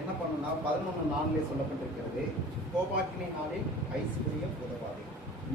என்ன பண்ணுன்னா 11:4 சொல்லப்பட்டிருக்கிறது. கோபாக்கினை நாளில் ஐஸ்வர்யம் உதவாது.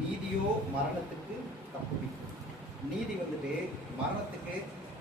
நீதியோ மரணத்துக்கு தப்புவிக்கும். நீதி வந்துட்டு மரணத்துக்கு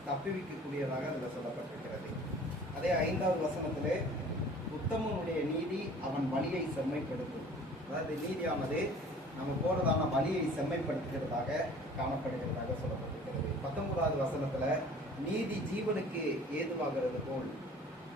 தப்புவிக்கக்கூடியதாக அதில் சொல்லப்பட்டிருக்கிறது. அதே 5வது வசனத்திலே உத்தமனுடைய நீதி அவன் வழியை செம்மைப்படுத்தும். அதாவது நீதியானது நம்ம போறதான வழியை செம்மைப்படுத்துகிறதாக காணப்படுகிறதாக சொல்லப்பட்டிருக்கிறது. 19வது வசனத்துல நீதி ஜீவனுக்கு ஏதுவாகிறது போல்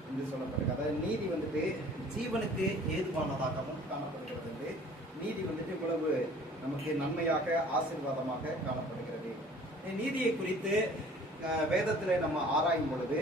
என்று சொல்லப்பட்டிருக்கு. அதாவது நீதி வந்துட்டு ஜீவனுக்கு ஏதுவானதாகவும் காணப்படுகிறது. நீதி வந்துட்டு இவ்வளவு நமக்கு நன்மையாக ஆசீர்வாதமாக காணப்படுகிறது. நீதியை குறித்து வேதத்தில் நம்ம ஆராயும் பொழுது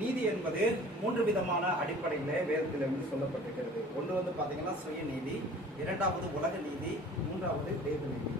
நீதி என்பது 3 விதமான அடிப்படையில் வேதத்தில் வந்து சொல்லப்பட்டிருக்கிறது. ஒன்று வந்து பார்த்தீங்கன்னா சுயநீதி, 2வது உலக நீதி, 3வது தேவ நீதி.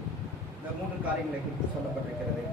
இந்த 3 காரியங்களை குறித்து சொல்லப்பட்டிருக்கிறது.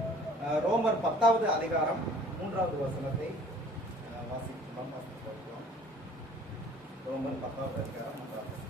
ரோமர் 10வது அதிகாரம் 3வது வசனத்தை வாசிக்கலாம். ரோமர் 10வது அதிகாரம் 3வது வசனம்.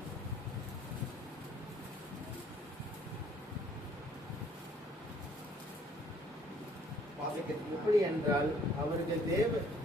எப்படி என்றால் அவர்கள்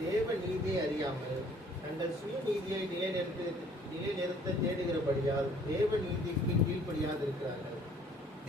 தேவ நீதியை அறியாமல் தங்கள் சுய நீதியை நிலைநிறுத்த தேடுகிறபடியால் தேவ நீதிக்கு கீழ்ப்படியாது இருக்கிறார்கள்.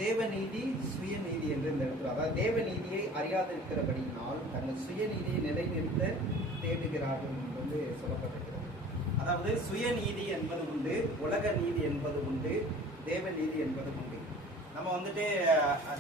தேவநீதி சுயநீதி என்று இந்த இடத்துல, அதாவது தேவநீதியை அறியாதிருக்கிறபடியினால் தங்கள் சுயநீதியை நிலைநிறுத்த தேடுகிறார்கள் என்று சொல்லப்பட்டிருக்கிறது. அதாவது சுயநீதி என்பது உண்டு, உலக நீதி என்பது உண்டு, தேவநீதி என்பது உண்டு. நம்ம வந்துட்டு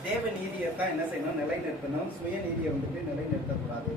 தேவ நீதியை தான் என்ன செய்யணும், நிலைநிறுத்தணும். சுயநீதியை வந்துட்டு நிலைநிறுத்தக்கூடாது.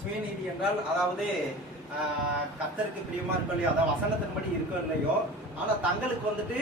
சுயநீதி என்றால் அதாவது கர்த்தருக்கு பிரியமா இருக்கோ இல்லையோ, அதான் வசனத்தின்படி இருக்கோ இல்லையோ, ஆனா தங்களுக்கு வந்துட்டு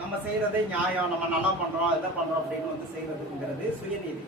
நம்ம செய்யறதே நியாயம், நம்ம நல்லா பண்றோம் இதை பண்றோம் அப்படின்னு வந்து செய்யறதுங்கிறது சுயநீதி.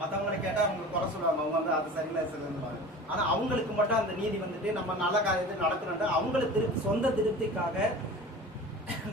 மற்றவங்களை கேட்டா அவங்க குறை சொல்லுவாங்க, அவங்க வந்து அது சரியில்லை சொல்லுவாங்க. ஆனா அவங்களுக்கு மட்டும் அந்த நீதி வந்துட்டு நம்ம நல்ல காரியத்தை நடக்கணும்ட்டு அவங்களுக்கு சொந்த திருப்திக்காக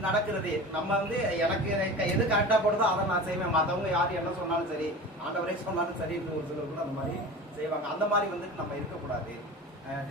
நடக்கிறதே. நம்ம வந்து எனக்கு எது கரெக்டா போடுதோ அதை நான் செய்வேன், மற்றவங்க யார் என்ன சொன்னாலும் சரி, ஆண்டவரே சொன்னாலும் சரி, ஒரு சிலர் அந்த மாதிரி செய்வாங்க. அந்த மாதிரி வந்துட்டு நம்ம இருக்கக்கூடாது.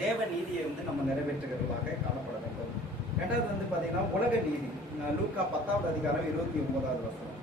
தேவ நீதியை வந்து நம்ம நிறைவேற்றுகிறவர்களாக காணப்பட வேண்டும். ரெண்டாவது வந்து பாத்தீங்கன்னா உலக நீதி. லூக்கா 10வது அதிகாரம் 29வது வசனம்.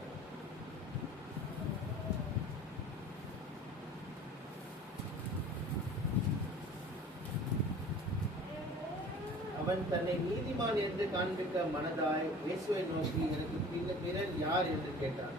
அவன் தன்னை நீதிமான் என்று காண்பிக்க மனதாய் இயேசுவை நோக்கி, எனக்கு பிறன் யார் என்று கேட்டான்.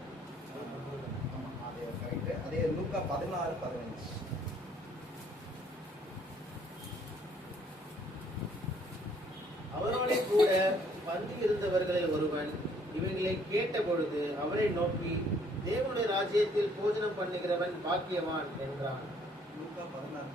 அதே லூக்கா 16:15. அவரோட கூட பந்தி இருந்தவர்களில் ஒருவன் இவைகளை கேட்ட பொழுது அவரை நோக்கி, தேவனுடைய ராஜ்யத்தில் போஜனம் பண்ணுகிறவன் பாக்கியவான் என்றான். லூக்கா 16.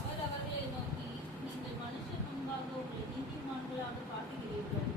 அவர் அவர்களை நோக்கி, நீங்கள் மனுஷர் முன்பாக உங்களை நீதிமான்களாக காட்டுகிறீர்கள்,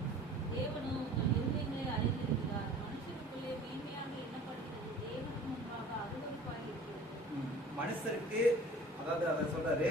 தேவனோ உங்கள் இருதயங்களை அறிந்திருக்கிறார். மனுஷருக்குள்ளே மேன்மையாக எண்ணப்படுகிறது, தேவனுக்கு முன்பாக அருவருப்பாக இருக்கிறது. மனுஷருக்கு, அதாவது அதை சொல்றாரு,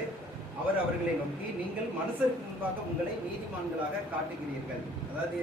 அவர் அவர்களை நோக்கி, நீங்கள் மனுஷருக்கு முன்பாக உங்களை நீதிமான்களாக காட்டுகிறீர்கள். அதாவது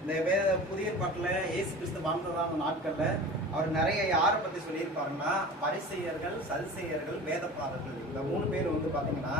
இந்த வேத புதிய பாட்டுல இயேசு கிறிஸ்து வாழ்ந்ததான நாட்கள்ல அவர் நிறைய யாரை பத்தி சொல்லியிருப்பாருன்னா, பரிசேயர்கள், சதுசேயர்கள், வேதபாரர்கள், இந்த 3 பேர் வந்து பாத்தீங்கன்னா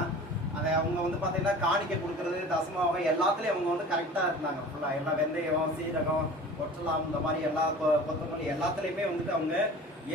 அதை அவங்க வந்து பாத்தீங்கன்னா காணிக்கை கொடுக்கறது, தசமாவை எல்லாத்துலயும் அவங்க வந்து கரெக்டா இருந்தாங்க. ஃபுல்லா எல்லா வெந்தயம், சீரகம், ஒற்றலாம், இந்த மாதிரி எல்லா கொத்தமல்லி எல்லாத்துலயுமே வந்துட்டு அவங்க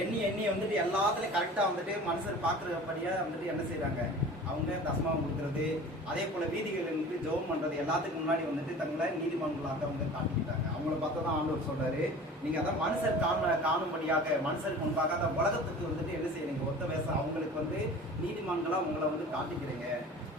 எண்ணி வந்துட்டு எல்லாத்துலயும் கரெக்டா வந்துட்டு மனுஷர் பாக்குறபடியா வந்துட்டு என்ன செய்யறாங்க, அவங்க தசமாவை கொடுக்கறது, அதே போல வீதிகள் இருந்து ஜெபம் பண்றது, எல்லாத்துக்கும் முன்னாடி வந்துட்டு தங்களை நீதிமன்றங்களாக அவங்க காட்டிக்கிட்டாங்க. அவங்கள பார்த்ததான் ஆண்டவர் சொல்றாரு, நீங்க அதான் மனுஷர் காணும்படியாக, மனுஷருக்கு முன்பாக அந்த உலகத்துக்கு வந்துட்டு என்ன செய்யறீங்க, ஒத்த வேஷம் அவங்களுக்கு வந்து நீதிமன்றங்களா உங்களை வந்து காட்டிக்கிறீங்க.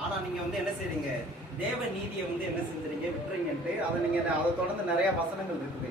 ஆனா நீங்க வந்து என்ன செய்றீங்க, தேவ நீதியை வந்து என்ன செஞ்சுறீங்க, விட்டுறீங்கன்ட்டு. அதை நீங்க அதை தொடர்ந்து நிறைய வசனங்கள் இருக்குது,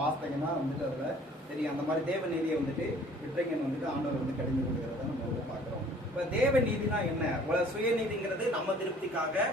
வாசித்தீங்கன்னா வந்துட்டு அதுல தெரியும். அந்த மாதிரி தேவ நீதியை வந்துட்டு விட்டுறீங்கன்னு வந்துட்டு ஆண்டவர் வந்து கடிந்து கொடுக்கிறத நம்ம வந்து பாக்குறோம். இப்ப தேவ நீதினா என்ன? சுயநீதிங்கிறது நம்ம திருப்திக்காக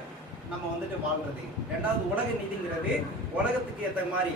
நம்ம வந்துட்டு வாழ்றது. ரெண்டாவது உலக நீதிங்கிறது உலகத்துக்கு ஏற்ற மாதிரி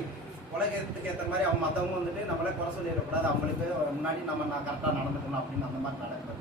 அவங்க மற்றவங்க வந்துட்டு நம்மளே குறை சொல்லிடக்கூடாது, அவங்களுக்கு முன்னாடி நான் கரெக்டாக நடந்துக்கணும் அப்படின்னு அந்த மாதிரி நடக்கிறது.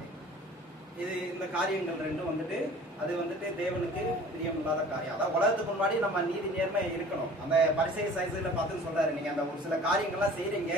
இந்த காரியங்கள் ரெண்டும் வந்துட்டு அது வந்துட்டு தேவனுக்கு பிரியமில்லாத காரியம். அதான் உலகத்துக்கு முன்னாடி நம்ம நீதி நேர்மை இருக்கணும். அந்த பரிசை சைஸ்ல பார்த்து சொல்றாரு, நீங்க அந்த ஒரு சில காரியங்கள்லாம் செய்றீங்க,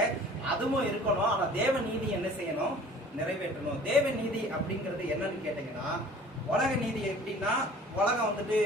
அதுவும் இருக்கணும். ஆனா தேவ நீதி என்ன செய்யணும், நிறைவேற்றணும். தேவ நீதி அப்படிங்கிறது என்னன்னு கேட்டீங்கன்னா, உலக நீதி எப்படின்னா, உலகம் வந்துட்டு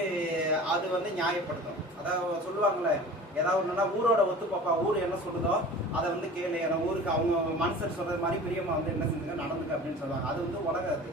அது வந்து நியாயப்படுத்தும். அதாவது சொல்லுவாங்கல்ல, ஏதாவது ஒண்ணுன்னா ஊரோட ஒத்து பாப்பா, ஊர் என்ன சொல்லுதோ அதை வந்து கேளு, அந்த ஊருக்கு அவங்க மனுஷர் சொல்றது மாதிரி பிரியமா வந்து என்ன செஞ்சுங்க, நடந்துக்க அப்படின்னு சொல்லுவாங்க. அது வந்து உலக, அது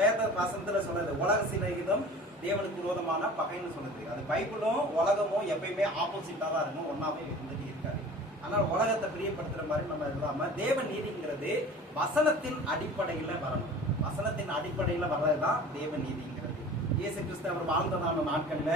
வேத வசனத்துல சொல்றது உலக சிநேகிதம் தேவனுக்கு விரோதமான பகைன்னு சொல்லுது. அது பைபிளும் உலகமும் எப்பயுமே ஆப்போசிட்டா தான் இருக்கும், ஒன்னாவே வந்துட்டு இருக்காது. ஆனால் உலகத்தை பிரியப்படுத்துற மாதிரி நம்ம இல்லாம தேவ நீதிங்கிறது வசனத்தின் அடிப்படையில வரணும். வசனத்தின் அடிப்படையில வர்றதுதான் தேவ நீதிங்கிறது. இயேசு கிறிஸ்து அவர் வாழ்ந்ததான நாட்கள்ல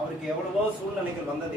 அவருக்கு எவ்வளவோ சூழ்நிலைகள் வந்தது.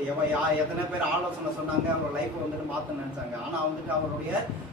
எத்தனை பேர் ஆலோசனை சொன்னாங்க, அவர் லைஃப் வந்துட்டு மாத்த நினைச்சாங்க. ஆனா வந்துட்டு அவருடைய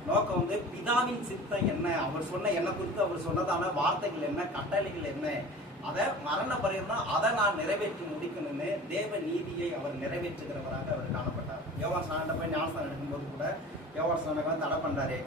நோக்கம் வந்து பிதாவின் சித்தம் என்ன, அவர் சொன்ன என்ன குறித்து அவர் சொன்னதான வார்த்தைகள் என்ன, கட்டளைகள் என்ன, அதை மரண பரியந்தம் அதை நான் நிறைவேற்றி முடிக்கணும்னு தேவ நீதியை அவர் நிறைவேற்றுகிறவராக அவர் காணப்பட்டார். யோவான் ஸ்நானத்தை போய் ஞானஸ்தானம் எடுக்கும்போது கூட யோவான் ஸ்நானத்தை தடை பண்றாரு,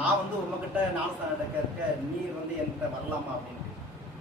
நான் வந்து உங்ககிட்ட ஞானஸ்தானம் எடுக்க நீர் வந்து என்கிட்ட வரலாமா அப்படின்ட்டு.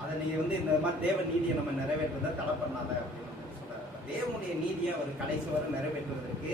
அதை நீங்க வந்து இந்த மாதிரி தேவ நீதியை நம்ம நிறைவேற்றுவதை தடை பண்ணாத அப்படின்னு சொல்றாரு. தேவனுடைய நீதியை அவர் கடைசி வரை நிறைவேற்றுவதற்கு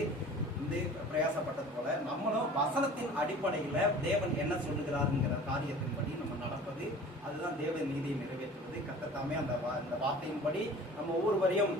வந்து பிரயாசப்பட்டது போல நம்மளும் வசனத்தின் அடிப்படையில தேவன் என்ன சொல்லுகிறாருங்கிற காரியத்தின்படி நம்ம நடப்பது, அதுதான் தேவ நீதியை நிறைவேற்றுவது. கர்த்தர் அந்த வார்த்தையின்படி நம்ம ஒவ்வொருவரையும்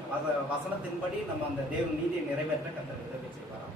வசனத்தின்படி நம்ம அந்த தேவ நீதியை நிறைவேற்ற கர்த்தர் உதவி செய்வாராம்.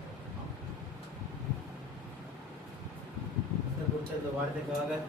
குறிச்ச இந்த வார்த்தைக்காக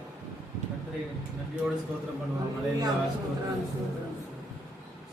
கர்த்தரை நன்றியோடு ஸ்தோத்திரம் பண்ணுவோம்.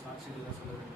சாட்சிகளை சொல்ல வேண்டும்.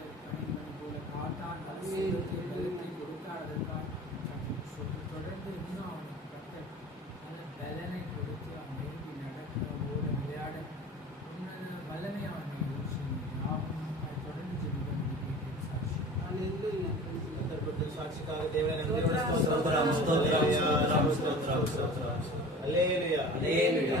அல்லேலூயா. அல்லேலூயா.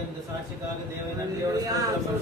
இந்த சாட்சிக்காக தேவனை நன்றியோடு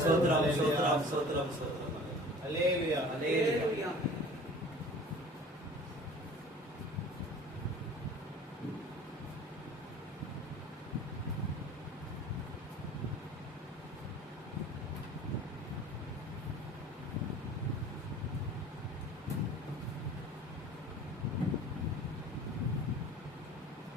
ஸ்தோத்திரம், ஸ்தோத்திரம், ஸ்தோத்திரம், ஸ்தோத்திரம். அல்லேலூயா. அல்லேலூயா.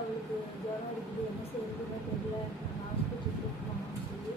அவளுக்கு ஜுரம் அடிக்குது, என்ன செய்யறதுன்னு தெரியல, ஹாஸ்பிட்டலுக்கு போகணும்னு சொல்லி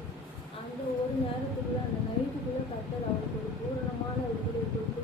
அந்த ஒரு நேரத்துக்குள்ள அந்த நைட்டுக்குள்ளே கர்த்தர் அவளுக்கு ஒரு பூரணமான விடுதலை கொடுத்து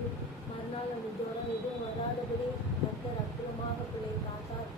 மறுநாள் அந்த ஜுரம் எதுவும் வராதபடி கர்த்தர் அற்புதமாக பிள்ளையை காத்தார்.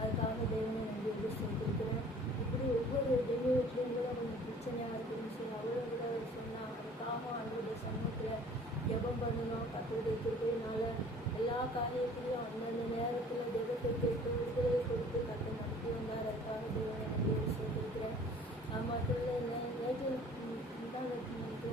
அதுக்காக தேவனை நன்றி செலுத்திருக்கிறேன். இப்படி ஒவ்வொரு டெலிவரிலையும் கூட கொஞ்சம் பிரச்சனையாக இருக்குதுன்னு சொல்லி அவ்வளோ கூட சொன்னால் அதுக்காக அவங்களுடைய சமூகத்தில் ஜெபம் பண்ணணும். கர்த்தருடைய கிருபையினால எல்லா காரியத்திலையும் அந்தந்த நேரத்தில் ஜெபத்தை கேட்டு விடுதலை கொடுத்து கர்த்தர் நடத்தி வந்தார். அதுக்காக தேவனை நன்றி செலுத்திருக்கிறேன். மட்டும் இல்லை, நேற்று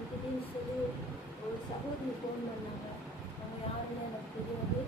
திடீர்னு சொல்லி ஒரு சகோதரி ஃபோன் பண்ணாங்க. அவங்க யாருன்னு எனக்கு தெரியாது.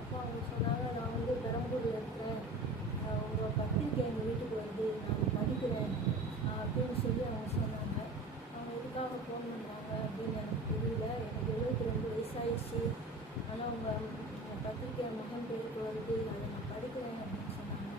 அப்போ அவங்க சொன்னாங்க, நான் வந்து பெரம்பூரில் இருக்கிறேன், உங்கள் பத்திரிக்கை எங்கள் வீட்டுக்கு வந்து நான் படிக்கிறேன் அப்படின்னு சொல்லி அவங்க சொன்னாங்க. அவங்க எதுக்காக ஃபோன் பண்ணாங்க அப்படின்னு எனக்கு தெரியல. எனக்கு 72 வயசாகிடுச்சு, ஆனால் உங்கள் பத்திரிக்கை மகன் பேருக்கு வருது, அதை நான் படிக்கிறேன் அப்படின்னு சொன்னாங்க.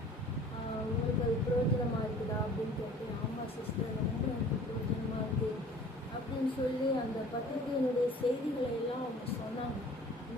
உங்களுக்கு அது பிரயோஜனமாக இருக்குதா அப்படின்னு கேட்டு, ஆமாம் சிஸ்டர், ரொம்ப எனக்கு பிரயோஜனமாக இருக்குது அப்படின்னு சொல்லி அந்த பத்திரிகையினுடைய செய்திகளை எல்லாம் அவங்க சொன்னாங்க.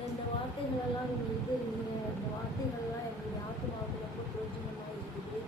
இந்த வார்த்தைகளெல்லாம் நீங்கள் எழுதுறீங்க, இந்த வார்த்தைகள்லாம் எங்களுடைய ஆத்மாவுக்கு ரொம்ப பிரயோஜனமாக இருக்குது.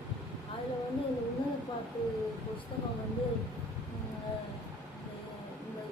அதில் வந்து இந்த உன்னத பாட்டு புஸ்தகம் வந்து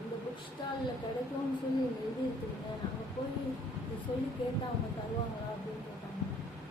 இந்த புக் ஸ்டாலில் கிடைக்கும்னு சொல்லி நீங்கள் எழுதியிருக்கிறீங்க, நாங்கள் போய் இதை சொல்லி கேட்டால் அவங்க தருவாங்களா அப்படின்னு கேட்டாங்க.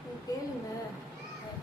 நீங்கள் கேளுங்க,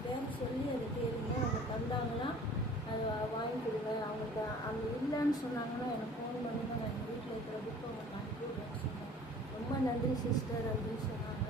பேர் சொல்லி அதை கேளுங்க, அவங்க தந்தாங்கன்னா அதை வாங்கி கொடுங்க. அவங்களுக்கு அவங்க இல்லைன்னு சொன்னாங்கன்னா எனக்கு ஃபோன் பண்ணுங்க, நான் எங்கள் வீட்டில் இருக்கிற புக்கு அவங்களுக்கு அனுப்பி விடுறேன்னு சொன்னேன். ரொம்ப நன்றி சிஸ்டர் அப்படின்னு சொன்னாங்க.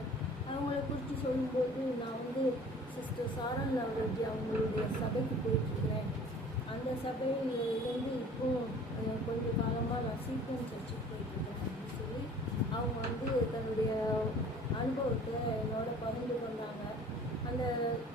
அவங்கள குறித்து சொல்லும்போது, நான் வந்து சிஸ்டர் சாரன் லவ்ரெட்டி அவங்களுடைய சபைக்கு போயிட்டுருக்கிறேன். அந்த சபையிலேருந்து இப்போது கொஞ்சம் காலமாக நான் சீக்கிரம் சர்ச்சுக்கு போயிட்டுருக்கேன் அப்படின்னு சொல்லி அவங்க வந்து தன்னுடைய அனுபவத்தை என்னோட பகிர்ந்து கொண்டாங்க.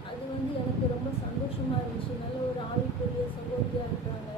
அது வந்து எனக்கு ரொம்ப சந்தோஷமாக இருந்துச்சு. நல்ல ஒரு ஆவிக்குரிய சகோதரியாக இருக்கிறாங்க.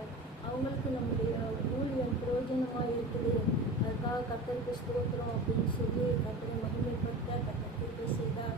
அவங்களுக்கு நம்முடைய ஊழியம் பிரயோஜனமாக இருக்குது. அதுக்காக கர்த்தருக்கு ஸ்தோத்திரம் அப்படின்னு சொல்லி கர்த்தரை மகிமைப்படுத்த கர்த்தருக்கு செய்தார்.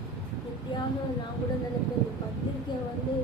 இப்படியாக நான் கூட நினைப்பேன், இந்த பத்திரிக்கை வந்து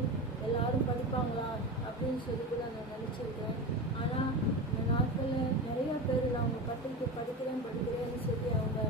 எல்லாரும் படிப்பாங்களா அப்படின்னு சொல்லி கூட நான் நினச்சிருக்கேன். ஆனால் இந்த நாட்களில் நிறைய பேர் நான் அவங்க பத்திரிக்கை படிக்கிறேன்னு சொல்லி அவங்க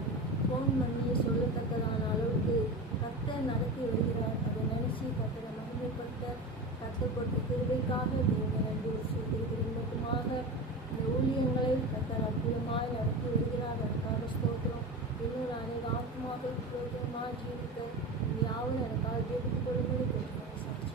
ஃபோன் பண்ணி சொல்லத்தக்கதான அளவுக்கு கர்த்தர் நடத்தி வருகிறார். அதை நினச்சி கர்த்தரை மகிமைப்படுத்த கர்த்தர் கொடுத்த கிருபைக்காக தேவனை நன்றி செலுத்தியிருக்கிறேன். மட்டுமாக இந்த ஊழியங்களை கர்த்தர் அற்புதமாக நடத்தி வருகிறார். அதுக்காக ஸ்தோத்திரம். இன்னொரு அநேக ஆத்மாக்கள் ஸ்தோத்திரமாக ஜீவிக்க யாவும் எனக்காக ஜெபித்துக் கொள்ளும்படி கேட்கிறேன். சாட்சி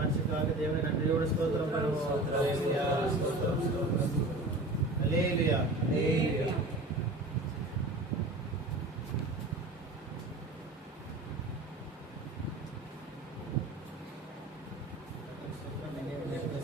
சாட்சிக்காக தேவனை நன்றியோடு ஸ்தோத்திரம் பண்ணுவோம். அல்லேலூயா, ஸ்தோத்திரம், ஸ்தோத்திரம். அல்லேலூயா, அல்லேலூயா.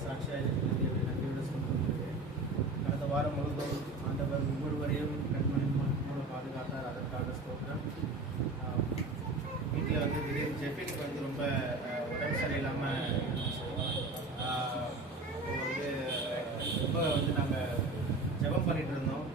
சாட்சியாக இருக்கிற தேவனை நன்றியோடு ஸ்தோத்திரம் பண்ணுகிறேன். கடந்த வாரம் முழுவதும் ஆண்டவர் ஒவ்வொருவரையும் கண்மணி மூலம் பாதுகாத்தார். அதற்காக ஸ்தோத்திரம். வீட்டில் வந்து திடீர்னு ஜெஃபினுக்கு வந்து ரொம்ப உடம்பு சரியில்லாமல் வந்து ரொம்ப வந்து நாங்கள் ஜெபம் பண்ணிட்டு இருந்தோம்.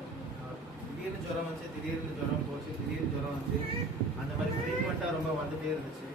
திடீர்னு ஜுரம் வந்துச்சு, திடீர்னு ஜுரம் போச்சு, திடீர்னு ஜுரம் வந்துச்சு. அந்த மாதிரி ஃப்ரீக்வெண்ட்டாக ரொம்ப வந்துகிட்டே இருந்துச்சு.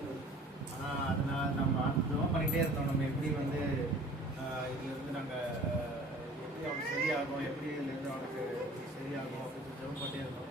ஆனால் அதனால் நம்ம ஜெபம் பண்ணிகிட்டே இருந்தோம். நம்ம எப்படி வந்து இதுலேருந்து நாங்கள் எப்படி அவனுக்கு சரியாகும், எப்படி இதுலேருந்து அவனுக்கு சரியாகும் அப்படின்னு ஜெபம் பண்ணிட்டே இருந்தோம்.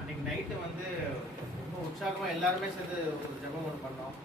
அன்றைக்கி நைட்டு வந்து ரொம்ப உற்சாகமாக எல்லாருமே சேர்ந்து ஒரு ஜெபம் ஒன்று பண்ணோம்.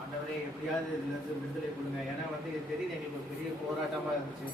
ஆண்டவரே எப்படியாவது இதுலேருந்து விடுதலை கொடுங்க. ஏன்னா வந்து இது தெரியுது எங்களுக்கு ஒரு பெரிய போராட்டமாக இருந்துச்சு.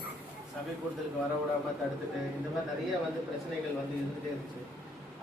சபை கூடுதலுக்கு வர விடாமல் தடுத்துட்டு இந்த மாதிரி நிறைய வந்து பிரச்சனைகள் வந்து இருந்துகிட்டே இருந்துச்சு.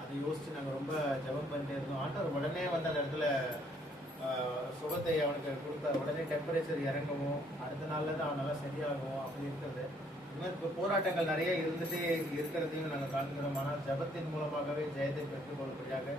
அதை யோசித்து நாங்கள் ரொம்ப ஜெபம் பண்ணிட்டே இருந்தோம். ஆண்டவர் உடனே வந்து அந்த இடத்துல சுகத்தை அவனுக்கு கொடுத்தார். உடனே டெம்பரேச்சர் இறங்கவும் அடுத்த நாளில் தான் அவனால் சரியாகும் அப்படி இருக்கிறது. இது மாதிரி இப்போ போராட்டங்கள் நிறைய இருந்துகிட்டே இருக்கிறதையும் நாங்கள் காண்கிறோம். ஆனால் ஜபத்தின் மூலமாகவே ஜெயத்தை பெற்றுக்கொள்ளக்கூடியாக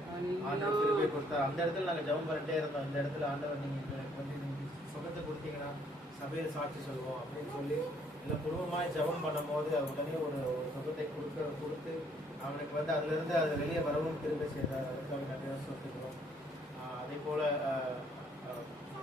ஆண்டவர் கிருபை கொடுத்தார். அந்த இடத்துல நாங்கள் ஜபம் பண்ணிட்டே இருந்தோம். இந்த இடத்துல ஆண்டவர் நீங்கள் வந்து சுகத்தை கொடுத்தீங்கன்னா சபையில் சாட்சி சொல்லுவோம் அப்படின்னு சொல்லி இல்லை குடும்பமாக ஜபம் பண்ணும் போது உடனே ஒரு சுகத்தை கொடுத்து அவனுக்கு வந்து அதுலேருந்து அது வெளியே வரவும் திரும்ப செய்தார். அதுக்காக நிறைய சொல்லிக்கிறோம். அதே போல்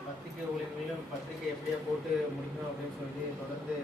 பத்திரிகை ஊழியர்களையும் பத்திரிகை எப்படியா போட்டு முடிக்கணும் அப்படின்னு சொல்லி தொடர்ந்து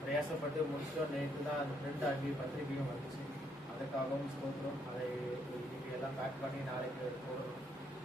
பிரயாசப்பட்டு முடிச்சோம். நேற்று தான் அந்த பிரிண்ட் ஆகி பத்திரிகையும் வந்துச்சு. அதுக்காகவும் ஸ்தோத்திரம். அதை இன்னைக்கு எல்லாம் பேக் பண்ணி நாளைக்கு போடணும்.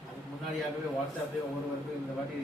அதுக்கு முன்னாடியாகவே வாட்ஸ்அப்லேயே ஒவ்வொருவருக்கும் இந்த வாட்டி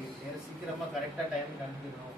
சீக்கிரமாக கரெக்டாக டைமுக்கு அனுப்பிடணும்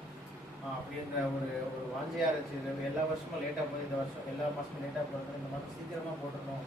அப்படின்ற ஒரு வாஞ்சையாக இருந்துச்சு. எல்லா வருஷமும் லேட்டாக போகுது, இந்த வருஷம் எல்லா மாதமும் லேட்டாக போகிறது, இந்த மாதம் சீக்கிரமாக போட்டுடணும்,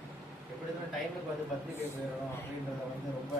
எப்படி இருந்தாலும் டைமுக்கு வந்து பத்திரிகை போயிடணும் அப்படின்றத வந்து ரொம்ப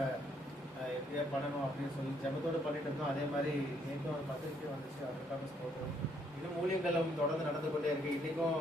எப்படியா பண்ணணும் அப்படின்னு சொல்லி ஜபத்தோடு பண்ணிட்டு இருந்தோம். அதே மாதிரி நேற்றும் ஒரு பத்திரிக்கை வந்துச்சு. அதற்காக ஸ்தோத்திரம். இன்னும் ஊழியர்களும் தொடர்ந்து நடந்து கொண்டே இருக்குது. இன்றைக்கும்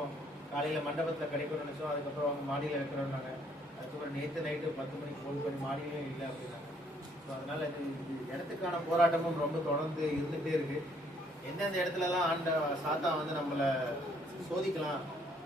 காலையில் மண்டபத்தில் கிடைக்கும்னு நினச்சோம். அதுக்கப்புறம் அவங்க மாடியில் வைக்கிறோம்னாங்க. அதுக்கப்புறம் நேற்று நைட்டு 10 மணிக்கு ஃபோன் பண்ணி மாடியிலையும் இல்லை அப்படின்னாங்க. ஸோ அதனால் இது இடத்துக்கான போராட்டமும் ரொம்ப தொடர்ந்து இருந்துகிட்டே இருக்குது. எந்தெந்த இடத்துலலாம் சாத்தா வந்து நம்மளை சோதிக்கலாம்,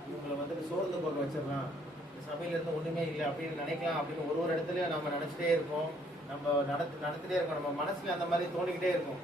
இவங்களை வந்துட்டு சோர்ந்து போக வச்சிடலாம், இந்த சபையிலேருந்து ஒன்றுமே இல்லை அப்படின்னு நினைக்கலாம் அப்படின்னு ஒரு இடத்துலையும் நம்ம நினச்சிட்டே இருப்போம். நம்ம நடத்திட்டே இருக்கோம். நம்ம மனசில் அந்த மாதிரி தோணிக்கிட்டே இருக்கும்.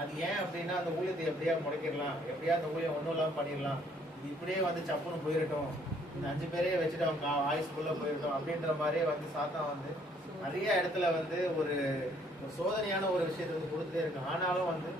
அது ஏன் அப்படின்னா அந்த ஊழியத்தை எப்படியா முடக்கிடலாம், எப்படியா அந்த ஊழியம் ஒன்றும் இல்லாமல் பண்ணிடலாம், இது இப்படியே வந்து சப்புன்னு போயிடட்டும், இந்த 5 பேரையே வச்சுட்டு அவங்க ஆயுஸ்க்குள்ளே போயிடட்டும் அப்படின்ற மாதிரியே வந்து சாத்தா வந்து நிறைய இடத்துல வந்து ஒரு சோதனையான ஒரு விஷயத்தை வந்து கொடுத்துட்டே இருக்கு. ஆனாலும் வந்து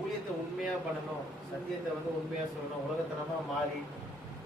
ஊழியத்தை உண்மையாக பண்ணணும், சத்தியத்தை வந்து உண்மையாக சொல்லணும், உலகத்தனமாக மாறி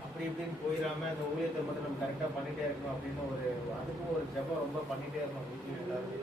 அப்படி இப்படின்னு போயிடாம அந்த ஊழியத்தை மட்டும் நம்ம கரெக்டாக பண்ணிகிட்டே இருக்கணும் அப்படின்னு அதுக்கும் ஒரு ஜபம் ரொம்ப பண்ணிகிட்டே இருக்கணும். வீட்டில் எல்லாருமே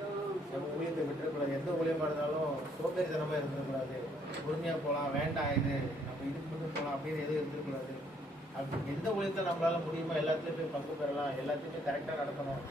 நம்ம ஊழியத்தை விட்டுறக்கூடாது. எந்த ஊழியமாக இருந்தாலும் சோம்பேறித்தனமாக இருந்துடக்கூடாது. பொறுமையாக போகலாம், வேண்டாம் இது நம்ம இதுக்கு மட்டும் போகலாம் அப்படின்னு எதுவும் இருந்துக்கூடாது. அப்படி எந்த ஊழியத்தில் நம்மளால முடியுமோ எல்லாத்துலேயும் போய் பங்கு பெறலாம், எல்லாத்தையுமே கரெக்டாக நடத்தணும்,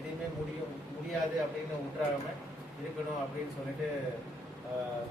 எதையுமே முடியாது அப்படின்னு விட்டுறாம இருக்கணும் அப்படின்னு சொல்லிட்டு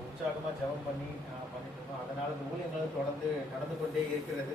உற்சாகமாக ஜபம் பண்ணிட்டு இருக்கோம். அதனால் இந்த ஊழியங்களும் தொடர்ந்து நடந்து கொண்டே இருக்கிறது.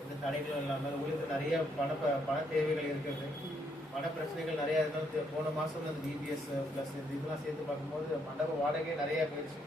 எந்த தடைகளும் இல்லாமல் ஊழியத்தில் நிறைய பண தேவைகள் இருக்கிறது. பண பிரச்சனைகள் நிறையா இருந்தாலும் போன மாதம் அந்த டிபிஎஸ் ப்ளஸ் இதெல்லாம் சேர்த்து பார்க்கும்போது மண்டப வாடகை நிறையா போயிடுச்சு.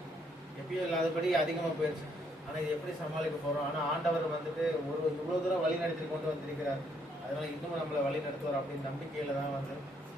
எப்பயும் இல்லாதபடி அதிகமாக போயிடுச்சு. ஆனால் இது எப்படி சமாளிக்க போகிறோம்? ஆனால் ஆண்டவர் வந்துட்டு இவ்வளோ தூரம் வழி நடத்தி கொண்டு வந்திருக்கிறார். அதனால் இன்னும் நம்மளை வழி நடத்துவார் அப்படின்னு நம்பிக்கையில் தான் வந்து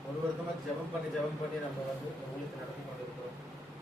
ஒருத்தமாக ஜபம் பண்ணி நம்ம வந்து ஊழியத்தை நடத்தி கொண்டு இருக்கிறோம்.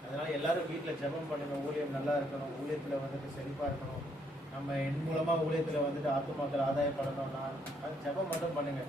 அதனால் எல்லாரும் வீட்டில் ஜபம் பண்ணணும், ஊழியம் நல்லா இருக்கணும், ஊழியத்தில் வந்துட்டு செழிப்பாக இருக்கணும், நம்ம என் மூலமாக ஊழியத்தில் வந்துட்டு ஆத்துமாக்கள் ஆதாயப்படணும்னா அது ஜபம் மட்டும் பண்ணுங்க.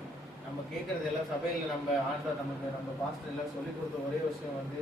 நம்ம கேட்குறது எல்லாம் சபையில் நம்ம ஆண்டவர் நம்ம பாஸ்டர் எல்லாம் சொல்லிக் கொடுத்த ஒரே விஷயம் வந்து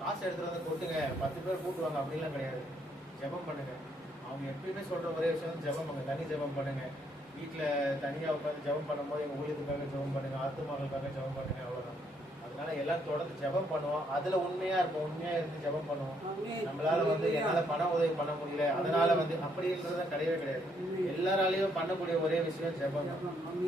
காசு எடுத்துகிட்டு வந்து கொட்டுங்க, 10 பேர் கூட்டுவாங்க அப்படின்லாம் கிடையாது. ஜபம் பண்ணுங்க. அவங்க எப்பயுமே சொல்கிற ஒரே விஷயம் வந்து ஜபம் பண்ணுங்க, தனி ஜபம் பண்ணுங்க. வீட்டில் தனியாக உட்காந்து ஜபம் பண்ணும்போது எங்கள் ஊழியத்துக்காக ஜபம் பண்ணுங்க, ஆத்துமாக்களுக்காக ஜபம் பண்ணுங்க, அவ்வளோதான். அதனால எல்லாம் தொடர்ந்து ஜபம் பண்ணுவோம். அதுல உண்மையா இருப்போம், உண்மையா இருந்து ஜபம் பண்ணுவோம். நம்மளால வந்து என்னால பண உதவி பண்ண முடியல, அதனால வந்து அப்படின்றத கிடையவே கிடையாது. எல்லாராலையும் பண்ணக்கூடிய ஒரே விஷயம் ஜபம்.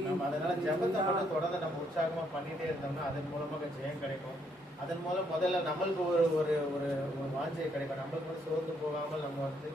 நம்ம அதனால ஜபத்தை மட்டும் தொடர்ந்து நம்ம உற்சாகமா பண்ணிட்டே இருந்தோம்னா அதன் மூலமாக ஜெயம் கிடைக்கும். அதன் மூலம் முதல்ல நம்மளுக்கு ஒரு ஒரு ஒரு வாஞ்சை கிடைக்கும். நம்மளுக்கு வந்து சோர்ந்து போகாமல் நம்ம வந்து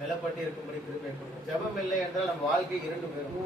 நிலப்பட்டு இருக்கும்படி கிருபை கொடுக்கும். ஜபம் இல்லை என்றால் நம்ம வாழ்க்கை இருண்டு போயிடும்.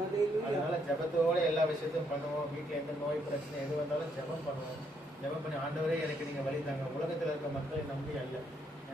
அதனால ஜபத்தோட எல்லா விஷயத்தையும் பண்ணுவோம். வீட்டில் எந்த நோய் பிரச்சனை எது வந்தாலும் ஜபம் பண்ணுவோம். ஜபம் பண்ணி ஆண்டவரே எனக்கு நீங்கள் வழி தாங்க. உலகத்தில் இருக்க மக்களை நம்பி அல்ல,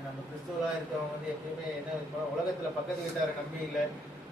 நம்ம கிறிஸ்துவலாக இருக்கவங்க வந்து எப்பயுமே என்ன உலகத்தில் பக்கத்து வீட்டாரை நம்பி இல்லை,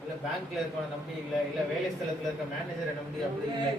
இல்லை பேங்க்ல இருக்கவனை நம்பி இல்லை, இல்லை வேலை ஸ்தலத்தில் இருக்க மேனேஜரை நம்பி அப்படி இல்லை.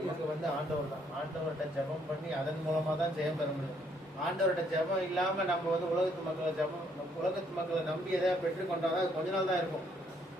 நமக்கு வந்து ஆண்டவர் தான். ஆண்டவர்கிட்ட ஜெபம் பண்ணி அதன் மூலமாக தான் ஜெயம் பெற முடியும். ஆண்டவர்கிட்ட ஜெபம் இல்லாமல் நம்ம வந்து உலகத்து மக்களை நம்பி எதாவது பெற்றுக்கொண்டாதான் அது கொஞ்ச நாள் தான் இருக்கும்.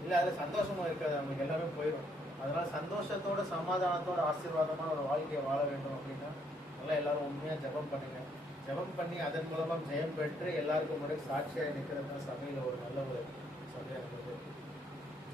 இல்லை அது சந்தோஷமும் இருக்காது, நமக்கு எல்லாமே போயிடும். அதனால சந்தோஷத்தோட சமாதானத்தோட ஆசீர்வாதமான ஒரு வாழ்க்கையை வாழ வேண்டும் அப்படின்னா நல்லா எல்லாரும் உண்மையாக ஜெபம் பண்ணுங்க. ஜெபம் பண்ணி அதன் மூலமாக ஜெயம் பெற்று எல்லாருக்கும் முன்னாடி சாட்சியாக நிற்கிறது தான் சபையில் ஒரு நல்ல ஒரு சபையாக இருக்குது.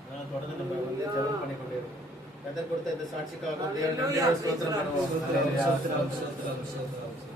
அதனால தொடர்ந்து நம்ம வந்து ஜெபம் பண்ணி கொண்டே இருக்கோம். கர்த்தர் கொடுத்த இந்த சாட்சிக்காக ஸ்தோத்திரம் பண்ணுவோம்.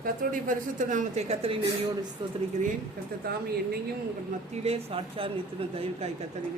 கர்த்தருடைய பரிசுத்த நாமத்தை கர்த்தரை நன்றியோடு ஸ்தோத்திரிக்கிறேன். கர்த்தர் தாமே என்னையும் உங்கள் மத்தியிலே சாட்சியாக நிறுத்தின தயவுக்காய் கர்த்தரை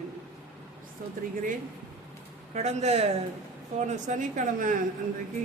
ஸ்தோத்திரிக்கிறேன். கடந்த போன சனிக்கிழமை அன்றைக்கு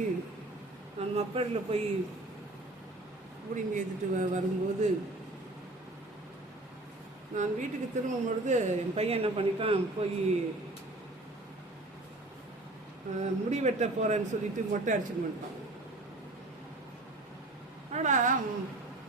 நான் மக்களில் போய் ஊழியம் செய்துட்டு வரும்போது நான் வீட்டுக்கு திரும்பும் பொழுது என் பையன் என்ன பண்ணிட்டான், போய் முடி வெட்ட போகிறேன்னு சொல்லிட்டு மொட்டை அடிச்சுட்டு வந்துட்டான். ஆனால்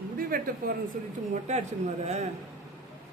முடி வெட்ட போகிறேன்னு சொல்லிட்டு மொட்டை அடிச்சுன்னு வர,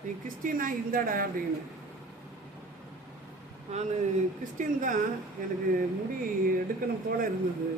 நீ கிறிஸ்டினா இருந்தாடா அப்படின்னு. நான் கிறிஸ்டின் தான், எனக்கு முடி எடுக்கணும் போல் இருந்தது.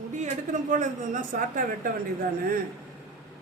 முடி எடுக்கணும் போல் இருந்ததுன்னா ஷார்ட்டாக வெட்ட வேண்டியதானே,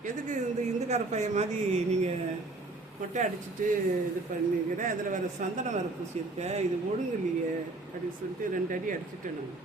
எதுக்கு இந்த இந்துக்கார பையன் மாதிரி நீங்கள் மொட்டை அடிச்சுட்டு இது பண்ணிக்கிறேன், அதில் வேறு சந்தனம் வேறு பூசியிருக்க, இது ஒழுங்கு இல்லையே அப்படின்னு சொல்லிட்டு 2 அடி அடிச்சுட்டேன். நான்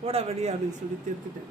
போடா வெளியே அப்படின்னு சொல்லி திருத்துட்டேன்.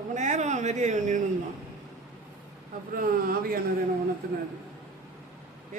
ரொம்ப நேரம் வெளியே நின்றுந்தோம். அப்புறம் ஆவியானவர் என்னை உணர்த்தினார்.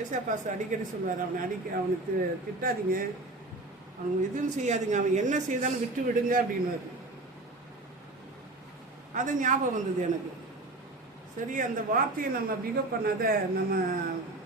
ஏசாப்பாஸ் அடிக்கடி சொல்லுவார், அவனுக்கு திட்டாதீங்க, அவன் எதுவும் செய்யாதீங்க, அவன் என்ன செய்தாலும் விட்டு விடுங்க அப்படின்வார். அது ஞாபகம் வந்தது எனக்கு. சரி, அந்த வார்த்தையை நம்ம பிகப் பண்ணாத நம்ம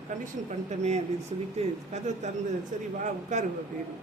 கண்டிஷன் பண்ணிட்டோமே அப்படின்னு சொல்லிட்டு கதவை திறந்து சரி வா உட்காரு அப்படின்னு.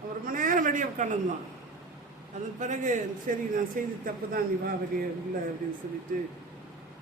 அவன் ரொம்ப நேரம் வெளியே உட்காந்துருந்தான். அதன் பிறகு சரி நான் செய்து தப்பு தான், நீ வா வெளியே உள்ள அப்படின்னு சொல்லிட்டு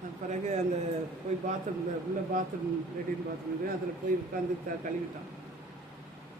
அது பிறகு அந்த போய் பாத்ரூமில் உள்ள பாத்ரூம் ரெடின்னு பாத்ரூம் அதில் போய் உட்காந்து கழுவிட்டான்.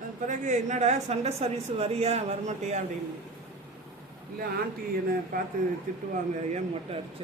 அது பிறகு என்னடா சண்டை சர்வீஸ் வரியா வரமாட்டியா அப்படின்னு. இல்லை ஆண்டி என்னை பார்த்து திட்டுவாங்க, ஏன் மொட்டை அடிச்ச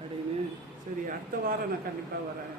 அப்படின்னு. சரி அடுத்த வாரம் நான் கண்டிப்பாக வரேன்.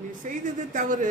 நீ செய்தது தவறு,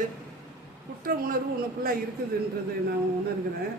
குற்ற உணர்வு உனக்குள்ளே இருக்குதுன்றது நான் உணர்கிறேன்.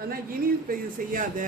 ஆனால் இனி இது செய்யாத,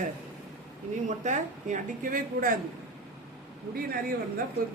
இனி மொட்டை நீ அடிக்கவே கூடாது. முடி நிறைய வந்தால் போய்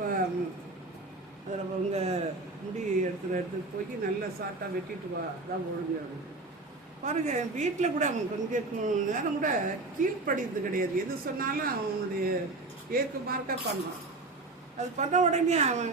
அதில் உங்கள் முடி எடுத்துகிட்டு போய் நல்லா ஷார்ட்டாக வெட்டிட்டு வா, அதான் ஒழுங்கு அப்படின்னு. பாருங்க, வீட்டில் கூட அவன் கொஞ்சம் நேரம் கூட கீழ்ப்படிறது கிடையாது. எது சொன்னாலும் அவனுடைய ஏற்க மார்க்காக பண்ணான். அது பண்ண உடனே அவன்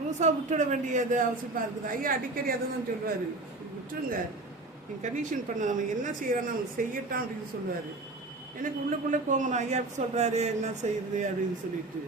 லூஸாக விட்டுட வேண்டியது அவசியமாக இருக்குது. ஐயா அடிக்கடி அதை தான் சொல்லுவார், விட்டுருங்க, நீ கண்டிஷன் பண்ண, அவன் என்ன செய்கிறான்னு அவன் செய்யட்டான் அப்படின்னு சொல்லுவார். எனக்கு உள்ளுக்குள்ளே போகணும், ஐயா சொல்கிறாரு என்ன செய்யுது அப்படின்னு சொல்லிட்டு.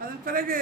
அதன் பிறகு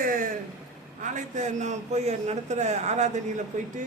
ஆலயத்தை நான் போய் நடத்துகிற ஆராதனையில் போயிட்டு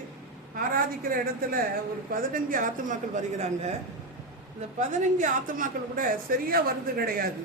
ஆராதிக்கிற இடத்துல ஒரு 15 ஆத்துமாக்கள் வருகிறாங்க. இந்த 15 ஆத்துமாக்கள் கூட சரியாக வருது கிடையாது.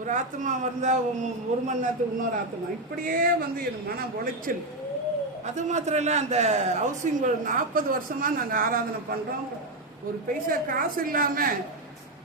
ஒரு ஆத்மா வந்தால் 1 மணி நேரத்துக்கு இன்னொரு ஆத்மா, இப்படியே வந்து எனக்கு மன உளைச்சல். அது மாத்திரம் இல்லை, அந்த ஹவுசிங் 40 வருஷமாக நாங்கள் ஆராதனை பண்ணுறோம். ஒரு பைசா காசு இல்லாமல்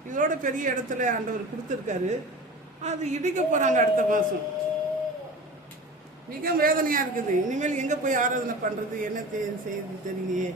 இதோட பெரிய இடத்துல ஆண்டவர் கொடுத்துருக்காரு. அது இடிக்க போகிறாங்க அடுத்த மாதம். மிக வேதனையாக இருக்குது. இனிமேல் எங்கே போய் ஆராதனை பண்ணுறது, என்ன செய்யுது தெரியலையே.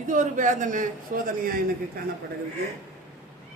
இது ஒரு வேதனை சோதனையாக எனக்கு காணப்படுகிறது.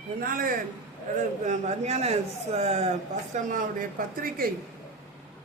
அதனால் அருமையான பாஸ்டம்மாவுடைய பத்திரிக்கை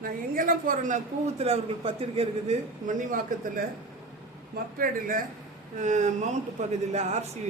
நான் எங்கெல்லாம் போகிறேன்னா, கூவத்தில் அவர்கள் பத்திரிக்கை இருக்குது, மணிவாக்கத்தில், மப்பேடில், மவுண்ட் பகுதியில், ஆர்சி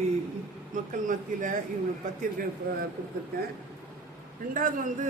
மக்கள் மத்தியில் இவங்க பத்திரிக்கை கொடுத்துருக்கேன். 2வது வந்து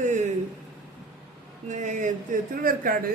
திருவேற்காடு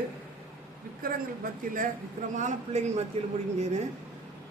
விக்கிரங்கள் மத்தியில், விக்கிரமான பிள்ளைகள் மத்தியில் முடிஞ்சேன்.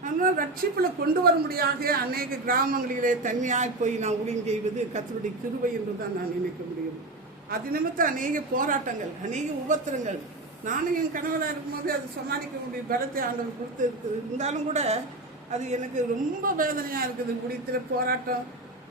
ஆனால் ரட்சிப்பில் கொண்டு வர முடியாத அநேக கிராமங்களிலே தனியாக போய் நான் ஊழியம் செய்வது கர்த்தருடைய கிருபை என்று தான் நான் நினைக்க முடியும். அது நிமித்தம் அநேக போராட்டங்கள், அநேக உபத்திரங்கள். நானும் என் கணவராக இருக்கும்போது அது சமாளிக்க முடிய பலத்தை ஆண்டவர் கொடுத்து இருக்குது. இருந்தாலும் கூட அது எனக்கு ரொம்ப வேதனையாக இருக்குது. குடித்தில் போராட்டம்,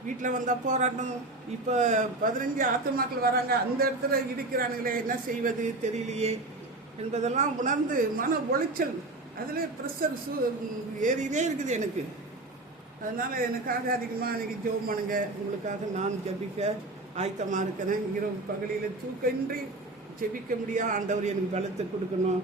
வீட்டில் வந்தால் போராட்டம். இப்போ 15 ஆத்துமாக்கள் வராங்க, அந்த இடத்துல இடிக்கிறானுங்களே, என்ன செய்வது தெரியலையே என்பதெல்லாம் உணர்ந்து மன உளைச்சல், அதில் ப்ரெஷர் ஏறினே இருக்குது எனக்கு. அதனால் எனக்காக அதிகமாக அன்றைக்கி ஜெபம் பண்ணுங்க, உங்களுக்காக நான் ஜபிக்க ஆயத்தமாக இருக்கிறேன். இரவு பகலில் தூக்கமின்றி ஜெபிக்க முடியாது. ஆண்டவர் எனக்கு பலத்தை கொடுக்கணும்.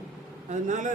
அதனால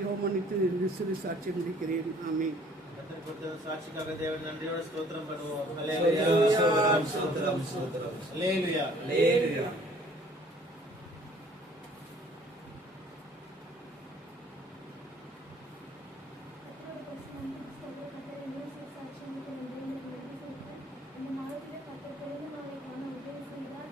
ஜெபம் பண்ணிட்டு சிறு சாட்சி முடிக்கிறேன். ஆமென். கர்த்தர் கொடுத்த சாட்சிக்காக தேவன் நன்றியோட ஸ்தோத்திரம் பண்ணுவோம். ஹல்லேலூயா. ஸ்தோத்திரம், ஸ்தோத்திரம், ஸ்தோத்திரம். ஹல்லேலூயா. ஹல்லேலூயா.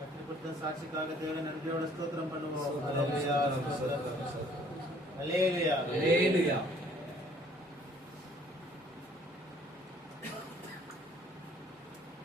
கர்த்தர் கொடுத்த சாட்சிக்காக தேவன் நன்றியோட ஸ்தோத்திரம் பண்ணுவோம். ஸ்தோத்திரம், ஹல்லேலூயா. ஸ்தோத்திரம், ஸ்தோத்திரம். ஹல்லேலூயா. ஹல்லேலூயா.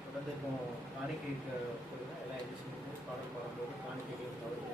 தொடர்ந்து இப்போ காணிக்கைக்கு கொடுங்க. எல்லாம் எதிர்த்து பாடல் பாடும்போது காணிக்கைகளுக்கு தொடர்ந்து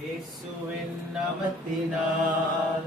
இயேசுவின் நாமத்தினால்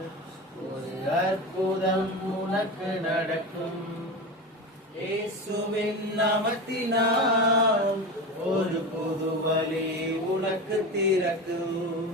ஒரு அற்புதம் உனக்கு நடக்கும். இயேசுவின் நாமத்தினால் ஒரு புது வழி உனக்கு திறக்கும்.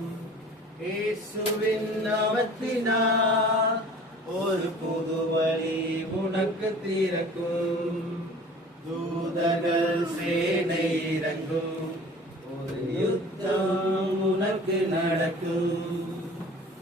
இயேசுவின் நாமத்தினால் ஒரு புது வழி உனக்கு திறக்கும். தூதர்கள் சேனை இறங்கும். ஒரு யுத்தம் உனக்கு நடக்கும்.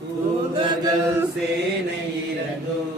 தூதர்கள் சேனை இறங்கும்.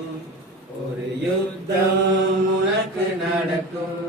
ஒரு யுத்தம் உனக்கு நடக்கும்.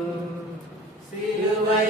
சிலுவை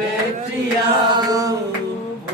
வெற்றியாகும்.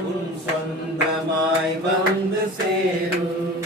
உன் சொந்தமாய் வந்து சேரும்.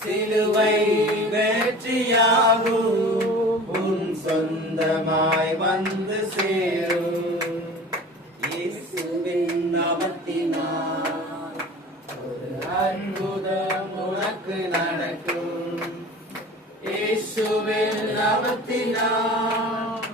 சிலுவை வெற்றியாகும். உன் சொந்தமாய் வந்து சேரும். இயேசுவின் நாமத்தினால் ஒரு அற்புதம் உனக்கு நடக்கும். இயேசுவின் நாமத்தினால்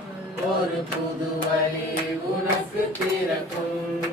ஒரு புது வழி உனக்கு திறக்கும்.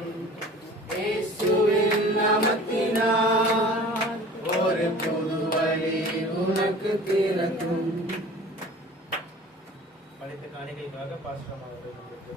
இயேசுவின் நாமத்தினால் ஒரு புது வழி உனக்கு திறக்கும். படித்த காணிக்கைக்காக பாஸ்டர் அவர்கள் நம்மளுக்கு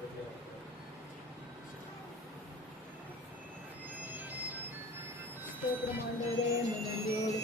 ஸ்தோத்திரம் ஆண்டவரே, உம்மை நன்றியோடு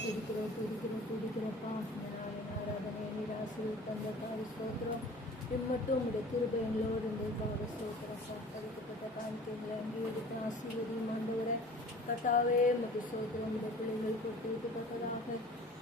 துதிக்கிறப்பா. ஆராதனை நிராசை தந்தக்காரி ஸ்தோத்திரம். இம்மட்டும் உடைய கிருபை எங்களோடு இருந்ததுக்காக ஸ்தோத்திரப்பா. தடுக்கப்பட்ட காணிக்கைகளை அங்கீகரித்து ஆசீர்வதியும் ஆண்டவரே. கர்த்தாவே உமக்கு ஸ்தோத்திரம். உடைய பிள்ளைகள் கொடுத்திருக்கத்தக்கதாக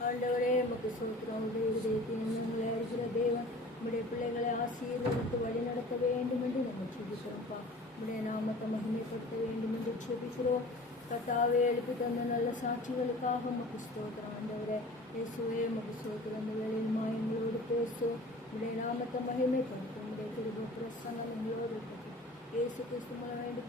ஆண்டவரே உமக்கு ஸ்தோத்திரம். உடைய இதயத்தின் எண்ணங்களை அறிகிற தேவன் உடைய பிள்ளைகளை ஆசீர்வதித்து வழி நடத்த வேண்டும் என்று நம்ம செபிக்கிறோம்ப்பா. உடைய நாமத்தை மகிமைப்படுத்த வேண்டும் என்று செபிக்கிறோம். கர்த்தாவே எழுப்பி தந்த நல்ல சாட்சிகளுக்காக உமக்கு ஸ்தோத்திரம் ஆண்டவரே. இயேசுவே உமக்கு ஸ்தோத்திரம். இந்த வேளையில் எங்களோடு பேசும். உடைய நாமத்தை மகிமைப்படுத்தும். உடைய கிருபை பிரசன்னம் எங்களோடு இருக்கிறது. இயேசு கிறிஸ்து மூலம் வேண்டிக்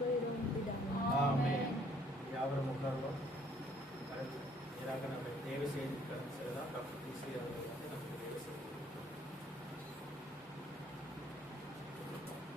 கொள்கிறோம் பிதாவே. ஆமென். யாவரும் உட்கார்வோம். இதற்காக நம்ம தேவை செய்திருக்கிறதான் டாக்டர் பிசி அவர்கள் வந்து நமக்கு தேவை செய்திருக்கிறார்.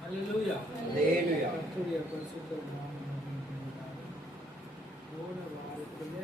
அல்லேலூயா. ஹல்லேலூயா. கர்த்தருடைய பரிசுத்த நாமம் மகிமைப்படுவதாக. போன வாரத்தில்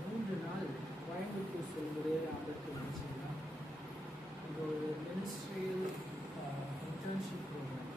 3 நாள் கோயம்புத்தூர் செல்வதே ஆபத்து நினைச்சிங்கன்னா இது ஒரு மினிஸ்ட்ரியல் இன்டர்ன்ஷிப் ப்ரோக்ராம்.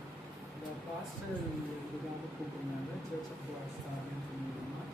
இந்த பாஸ்டர் இதுக்காக கூப்பிட்டுருந்தாங்க. சர்ச் ஆஃப் காட் ஸ்தாபனம் மூலமாக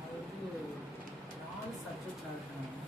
அது வந்து 4 சப்ஜெக்ட் நடத்தினாங்க.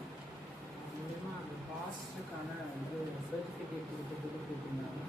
அது மூலமா அந்த பாஸ்டருக்கான இது சர்டிஃபிகேட் கொடுக்கறதுக்கு கூப்பிட்டுருந்தாங்க.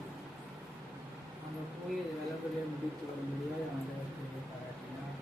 அங்கே போய் விலகுலையை முடித்து வர முடியாது. ஆண்டவருக்கு பாராட்டினார்.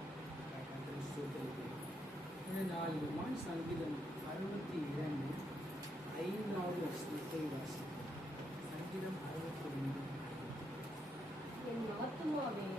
கர்த்தரை ஸ்தோத்திரிக்கிறேன். இந்த நாளிலுமாய் சங்கீதம் 62 5வது வசனத்தை வாசிக்கிறேன். சங்கீதம் 62. என் ஆத்துமாவே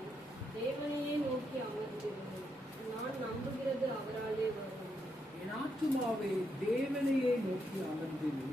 தேவனையே நோக்கி அமர்ந்திருந்தேன். நான் நம்புகிறது அவராலே வரும். என் ஆத்துமாவே தேவனையே நோக்கி அமர்ந்திரு,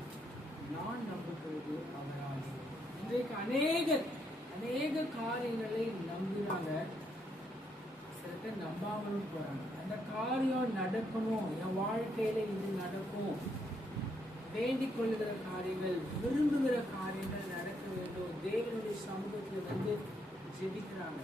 நான் நம்புகிறது அவராலே. இன்றைக்கு அநேக காரியங்களை நம்புகிறாங்க. சில பேர் நம்பாமலும் போறாங்க. அந்த காரியம் நடக்கணும், என் வாழ்க்கையில இது நடக்கும், வேண்டிக் கொள்ளுகிற காரியங்கள், விரும்புகிற காரியங்கள் நடக்க வேண்டும், தேவனுடைய சமூகத்தில் வந்து ஜெபிக்கிறாங்க.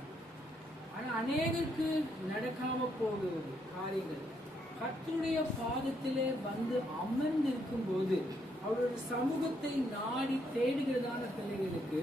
ஆனா அநேகருக்கு நடக்காம போகிறது காரியங்கள். கர்த்தருடைய பாதத்திலே வந்து அமர்ந்து இருக்கும் போது அவருடைய சமூகத்தை நாடி தேடுகிறதான பிள்ளைகளுக்கு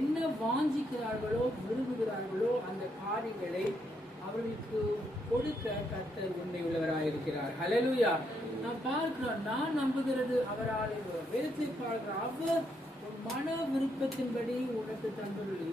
என்ன வாஞ்சிக்கிறார்களோ விரும்புகிறார்களோ அந்த காரியங்களை அவர்களுக்கு கொடுக்க கர்த்தர் உண்மை உள்ளவராயிருக்கிறார். ஹல்லேலூயா. நான் பார்க்கிறோம், நான் நம்புகிறது அவராலே வரும். வேதத்தை பார்க்கிறோம், அவர் மன விருப்பத்தின்படி உனக்கு தந்துள்ளி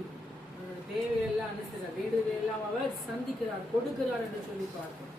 உன்னோட தேவையெல்லாம் அனுசரிக்கிறார், வேண்டுதலையெல்லாம் அவர் சந்திக்கிறார், கொடுக்கிறார் என்று சொல்லி பார்க்கிறோம்.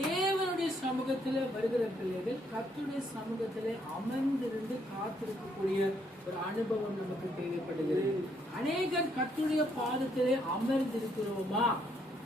தேவனுடைய சமூகத்துல வருகிற பிள்ளைகள் கர்த்தருடைய சமூகத்திலே அமர்ந்திருந்து காத்திருக்கக்கூடிய ஒரு அனுபவம் நமக்கு தேவைப்படுகிறது. அநேகர் கர்த்தருடைய பாதத்திலே அமர்ந்திருக்கிறோமா?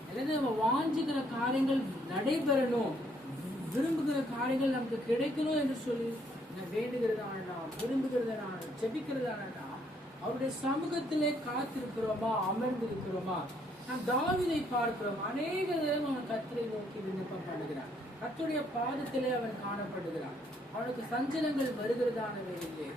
அல்லது நம்ம வாஞ்சிக்கிற காரியங்கள் நடைபெறணும், விரும்புகிற காரியங்கள் நமக்கு கிடைக்கணும் என்று சொல்லி வேண்டுகிறதானா, விரும்புகிறதானா, ஜெபிக்கிறதானா, அவருடைய சமூகத்திலே காத்திருக்கிறோமா, அமர்ந்திருக்கிறோமா? நாம் தாவீதை பார்க்கிறோம், அநேக நேரம் அவன் கர்த்தரை நோக்கி விண்ணப்பம் பண்ணுகிறான், கர்த்தருடைய பாதத்திலே அவன் காணப்படுகிறான். அவனுக்கு சஞ்சலங்கள் வருகிறதானவே இல்லை,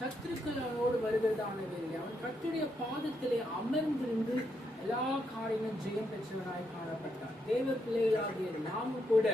சத்துருக்கள் அவனோடு வருகிறதானவே இல்லை. அவன் கர்த்தருடைய பாதத்திலே அமர்ந்திருந்து எல்லா காரியங்களும் ஜெயம் பெற்றவனாய் காணப்பட்டான். தேவ பிள்ளைகளாகிய நாமும் கூட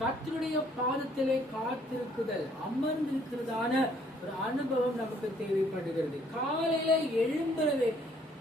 கர்த்தருடைய பாதத்திலே காத்திருக்குதல், அமர்ந்திருக்கிறதான ஒரு அனுபவம் நமக்கு தேவைப்படுகிறது. காலையில எழும்புறவே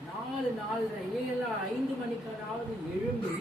4:30 5 மணிக்கானாவது எழும்பி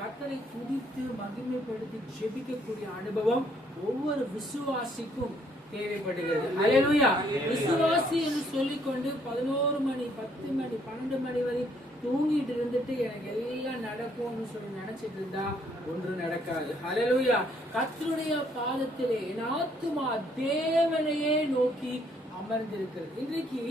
கர்த்தரை துதித்து மகிமைப்படுத்தி ஜெபிக்கக்கூடிய அனுபவம் ஒவ்வொரு விசுவாசிக்கும் தேவைப்படுகிறது. ஹல்லேலூயா. விசுவாசி என்று சொல்லிக்கொண்டு 11 மணி 10 மணி 12 மணி வரை தூங்கிட்டு இருந்துட்டு எனக்கு எல்லாம் நடக்கும்னு சொல்லி நினைச்சிட்டு இருந்தா ஒன்றும் நடக்காது. ஹல்லேலூயா. கர்த்தருடைய பாதத்திலே என் ஆத்துமா தேவனையே நோக்கி அமர்ந்திருக்கிறது. இன்றைக்கு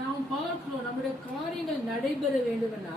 நாம் பார்க்கிறோம், நம்முடைய காரியங்கள் நடைபெற வேண்டும்னா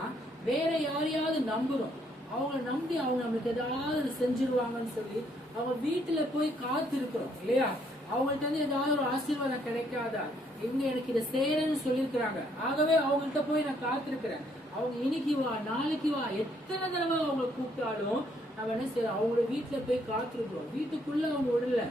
வேற யாரையாவது நம்புறோம், அவங்களை நம்பி அவங்க நம்மளுக்கு ஏதாவது செஞ்சிருவாங்கன்னு சொல்லி அவங்க வீட்டுல போய் காத்திருக்கிறோம் இல்லையா? அவங்கள்ட்ட இருந்து ஏதாவது ஒரு ஆசீர்வாதம் கிடைக்காதா? இவங்க எனக்கு இதை செய்யறேன்னு சொல்லியிருக்கிறாங்க, ஆகவே அவங்கள்ட்ட போய் நான் காத்திருக்கிறேன், அவங்க இன்னைக்கு வா நாளைக்கு வா, எத்தனை தடவை அவங்களை கூப்பிட்டாலும் நம்ம என்ன செய்யறோம், அவங்களோட வீட்டுல போய் காத்திருக்கிறோம். வீட்டுக்குள்ள அவங்க விடல,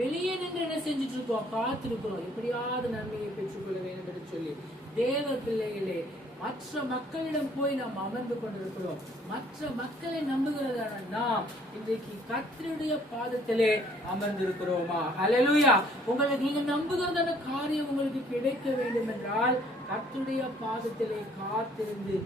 வெளியே நின்று என்ன செஞ்சுட்டு இருக்கோம், காத்திருக்கிறோம், எப்படியாவது நன்மையை பெற்றுக்கொள்ள வேண்டும் என்று சொல்லி. தேவ பிள்ளைகளே, மற்ற மக்களிடம் போய் நாம் அமர்ந்து கொண்டிருக்கிறோம். மற்ற மக்களை நம்புகிறதான நாம் இன்றைக்கு கர்த்தருடைய பாதத்திலே அமர்ந்திருக்கிறோமா? ஹல்லேலூயா. உங்களுக்கு நீங்க நம்புகிறதான காரியம் உங்களுக்கு கிடைக்க வேண்டும் என்றால் கர்த்தருடைய பாதத்திலே காத்திருந்து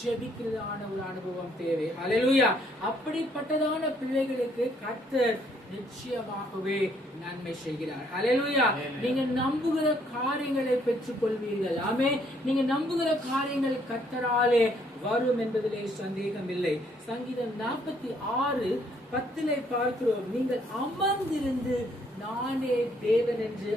ஜெபிக்கிறதான ஒரு அனுபவம் தேவை. ஹல்லேலூயா. அப்படிப்பட்டதான பிள்ளைகளுக்கு கர்த்தர் நிச்சயமாகவே நன்மை செய்கிறார். ஹல்லேலூயா. நீங்க நம்புகிற காரியங்களை பெற்றுக் கொள்வீர்கள். ஆமென். நீங்க நம்புகிற காரியங்கள் கர்த்தராலே வரும் என்பதிலே சந்தேகம் இல்லை. சங்கீதம் 46:10 பார்க்கிறோம், நீங்கள் அமர்ந்திருந்து நானே தேவன் என்று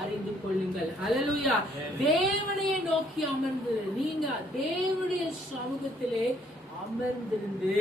அறிந்து கொள்ளுங்கள். ஹல்லேலூயா. தேவனையே நோக்கி அமர்ந்து நீங்க தேவனுடைய சமூகத்திலே அமர்ந்திருந்து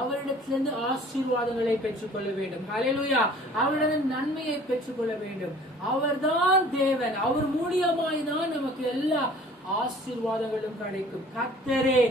அவரிடத்திலிருந்து ஆசீர்வாதங்களை பெற்றுக்கொள்ள வேண்டும். ஹல்லேலூயா. அவரிடம் நன்மையை பெற்றுக்கொள்ள வேண்டும். அவர்தான் தேவன், அவர் மூலியமாய் தான் நமக்கு எல்லா ஆசீர்வாதங்களும் கிடைக்கும். கர்த்தரே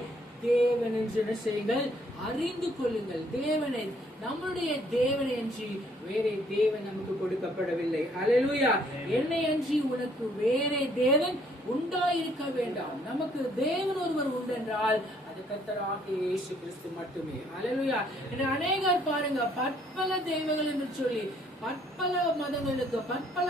தேவன் என்று என்ன செய்யுங்கள், அறிந்து கொள்ளுங்கள். தேவனை, நம்முடைய தேவனை அன்றி வேறே தேவன் நமக்கு கொடுக்கப்படவில்லை. ஹல்லேலூயா. என்னை அன்றி உனக்கு வேறே தேவன் உண்டாயிருக்க வேண்டாம். நமக்கு தேவன் ஒருவர் உண்டென்றால் அது கர்த்தராகிய இயேசு கிறிஸ்து மட்டுமே. ஹல்லேலூயா. இன்று அநேகர் பாருங்க, பற்பல தெய்வங்கள் என்று சொல்லி பற்பல மதங்களுக்கு பற்பல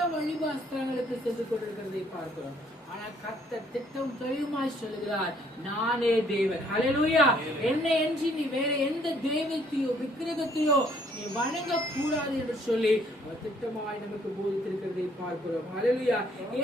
வழிபாஸ்தலங்களுக்கு சென்று கொண்டிருக்கிறதை பார்க்கிறோம். ஆனா கர்த்தர் திட்டம் தெளிவாய் சொல்லுகிறார், நானே தேவன். ஹல்லேலூயா. என்னை அன்றி நீ வேற எந்த தெய்வத்தையோ விக்கிரகத்தையோ நீ வணங்க கூடாது என்று சொல்லி அவர் திட்டமாய் நமக்கு போதித்திருக்கிறதை பார்க்கிறோம். ஹல்லேலூயா.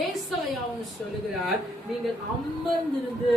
ஏசாயா சொல்லுகிறார், நீங்கள் அமர்ந்திருந்து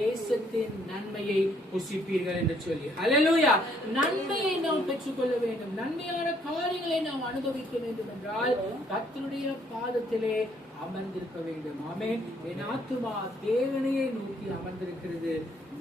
தேசத்தின் நன்மையை புசிப்பீர்கள் என்று சொல்லி. ஹல்லேலூயா. நன்மையை நாம் பெற்றுக்கொள்ள வேண்டும், நன்மையான காரியங்களை நாம் அனுபவிக்க வேண்டும் என்றால் கர்த்தருடைய பாதத்திலே அமர்ந்திருக்க வேண்டும். ஆமென். என் ஆத்துமா தேவனையே நோக்கி அமர்ந்திருக்கிறது,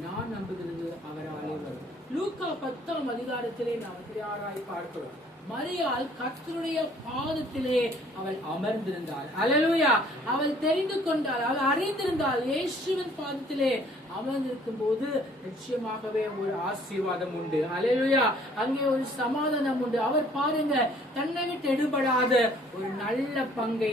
நான் நம்புகிறது அவராலே வரும். லூக்கா 10 நாம் யாராய் பார்க்கிறோம், மரியாள் கர்த்தருடைய பாதத்திலே அவள் அமர்ந்திருந்தாள். ஹல்லேலூயா. அவள் தெரிந்து கொண்டாள், அவள் அறிந்திருந்தாள், இயேசுவின் பாதத்திலே அமர்ந்திருக்கும் போது நிச்சயமாகவே ஒரு ஆசீர்வாதம் உண்டு. ஹல்லேலூயா. அங்கே ஒரு சமாதானம் உண்டு. அவர் பாருங்க, தன்னை விட்டு எடுபடாத ஒரு நல்ல பங்கை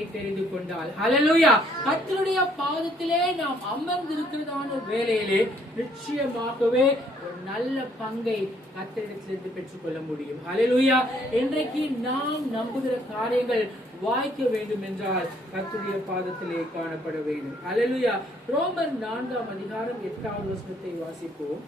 தெரிந்து கொண்டாள். ஹல்லேலூயா. கர்த்தருடைய பாதத்திலே நாம் அமர்ந்திருக்கிறதான வேளையிலே நிச்சயமாகவே ஒரு நல்ல பங்கை கர்த்தரிடத்திலிருந்து பெற்றுக்கொள்ள முடியும். ஹல்லேலூயா. இன்றைக்கு நாம் நம்புகிற காரியங்கள் வாய்க்க வேண்டும் என்றால் கர்த்தருடைய பாதத்திலே காணப்பட வேண்டும். ஹல்லேலூயா. ரோமர் 4ஆம் அதிகாரம் 8வது வசனத்தை வாசிப்போம்.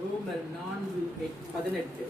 ரோமர் 4:18.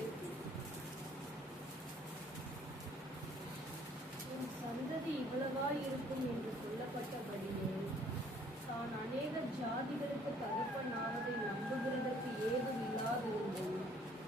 சந்ததி இவ்வளவாய் இருக்கும் என்று சொல்லப்பட்டபடியே தான் அநேக ஜாதிகளுக்கு தகப்பனாவதை நம்புகிறதற்கு ஏதும் இல்லாதிருந்தும்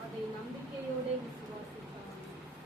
அதை நம்பிக்கையோட விசுவாசித்தான்.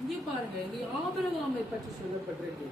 இங்கே பாருங்க, இங்கே ஆபிரகாமை பற்றி சொல்லப்பட்டிருக்கு.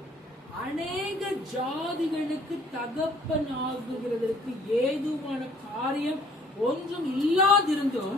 அநேக ஜாதிகளுக்கு தகப்பனாகுகிறதற்கு ஏதுவான காரியம் ஒன்றும் இல்லாதிருந்தும்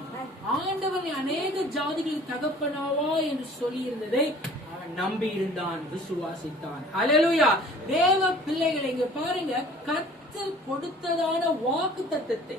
ஆண்டவன் அநேக ஜாதிகளுக்கு தகப்பனாவா என்று சொல்லி இருந்ததை அவன் நம்பி இருந்தான், விசுவாசித்தான். ஹல்லேலூயா. தேவ பிள்ளைகளை இங்க பாருங்க, கர்த்தர் கொடுத்ததான வாக்குத்தத்தத்தை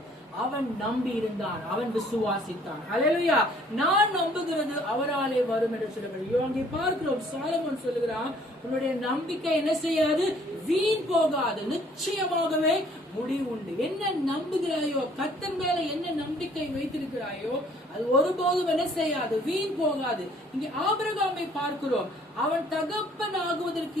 அவன் நம்பி இருந்தான், அவன் விசுவாசித்தான். ஹல்லேலூயா. நான் நம்புகிறது அவராலே வரும் என்று சொல்லப்படுகிறது. அங்கே பார்க்கிறோம், சாலமோன் சொல்லுகிறான், உன்னுடைய நம்பிக்கை என்ன செய்யாது, வீண் போகாது, நிச்சயமாகவே முடிவு உண்டு. என்ன நம்புகிறாயோ, கர்த்தர் மேல என்ன நம்பிக்கை வைத்திருக்கிறாயோ, அது ஒருபோதும் என்ன செய்யாது, வீண் போகாது. இங்கே ஆபிரகாமை பார்க்கிறோம், அவன் தகப்பன் ஆகுவதற்கு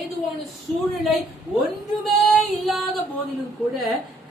ஏதுவான சூழ்நிலை ஒன்றுமே இல்லாத போதிலும் கூட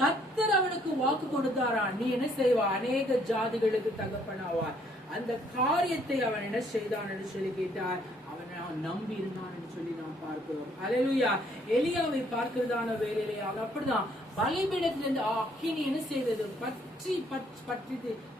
கர்த்தர் அவனுக்கு வாக்கு கொடுத்தாரான், நீ என்ன செய்வா, அநேக ஜாதிகளுக்கு தகப்பனாவார். அந்த காரியத்தை அவன் என்ன செய்தான் என்று சொல்லி கேட்டார். அவன் நம்பி இருந்தான் என்று சொல்லி நாம் பார்க்கிறோம். ஹல்லேலூயா. எலியாவை பார்க்கிறதான வேலையிலே அவன் அப்படிதான் பலிபீடத்திலிருந்து அக்கினி என்ன செய்தது,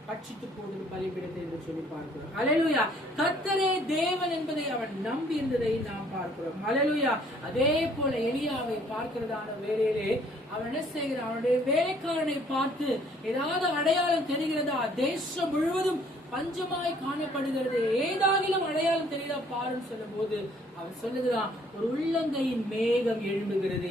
பட்சித்து போனது பலிபீடத்தை என்று சொல்லி பார்க்கிறோம். ஹல்லேலூயா. கர்த்தரே தேவன் என்பதை அவன் நம்பி இருந்ததை நாம் பார்க்கிறோம். ஹல்லேலூயா. அதே போல எலியாவை பார்க்கிறதான வேலையிலே அவன் என்ன செய்கிறான், அவனுடைய வேலைக்காரனை பார்த்து ஏதாவது அடையாளம் தெரிகிறதா, தேசம் முழுவதும் பஞ்சமாய் காணப்படுகிறது, ஏதாகிலும் அடையாளம் தெரியுதா பாருன்னு சொல்லும் போது அவன் சொல்லுகிறான், ஒரு உள்ளங்கையின் மேகம் எழும்புகிறது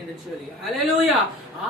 என்று சொல்லி. ஹல்லேலூயா.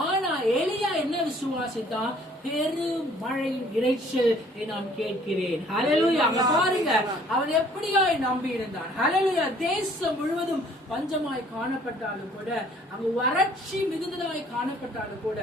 ஆனா எலியா என்ன விசுவாசித்தான், பெரும் மழையின் இறைச்சல் நான் கேட்கிறேன். ஹல்லேலூயா. பாருங்க, அவன் எப்படியாய் நம்பி இருந்தான். ஹல்லேலூயா. தேசம் முழுவதும் பஞ்சமாய் காணப்பட்டாலும் கூட, அங்கு வறட்சி மிகுந்ததாய் காணப்பட்டாலும் கூட,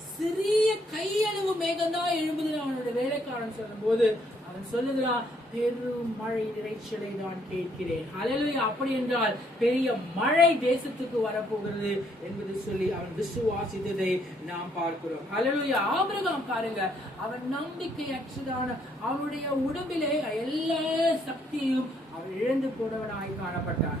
சிறிய கையளவு மேகம்தான் எழும்புதுன்னு அவனுடைய வேலைக்காரன் சொல்லும் போது அவன் சொல்லுகிறான், பெரும் மழை இறைச்சலை நான் கேட்கிறேன். ஹல்லேலூயா. அப்படி என்றால் பெரிய மழை தேசத்துக்கு வரப்போகிறது என்பது சொல்லி அவன் விசுவாசித்ததை நாம் பார்க்கிறோம். ஹல்லேலூயா. ஆபிரகாம் பாருங்க, அவன் நம்பிக்கையற்றதான அவனுடைய உடம்பிலே எல்லா சக்தியும் அவன் இழந்து போனவனாய் காணப்பட்டான்.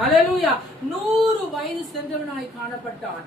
ஹல்லேலூயா. 100 வயது சென்றவனாய் காணப்பட்டான்.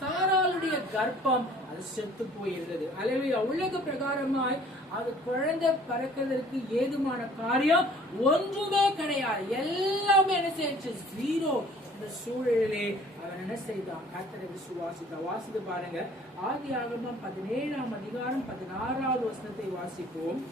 சாராளுடைய கர்ப்பம் அது செத்து போயிருந்தது. ஹல்லேலூயா. உலக பிரகாரமாய் அது குழந்தை பிறக்கிறதுக்கு ஏதுமான காரியம் ஒன்றுமே கிடையாது, எல்லாமே என்ன செய்யுச்சு, ஜீரோ. இந்த சூழலிலே அவன் என்ன செய்தான், கர்த்தரை விசுவாசித்தான். வாசித்து பாருங்க, ஆதியாகமம் 17ஆம் அதிகாரம் 16வது வசனத்தை வாசிப்போம்.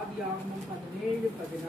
ஆதியாகமம் 17:16.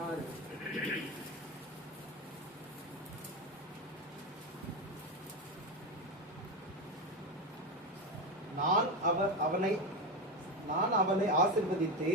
நான் அவளை ஆசீர்வதித்து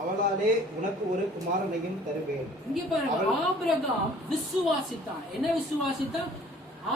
அவளாலே உனக்கு ஒரு குமாரனையும் தருவேன். இங்க பாருங்க, ஆபிரகாம் விசுவாசித்தான். என்ன விசுவாசித்தான்?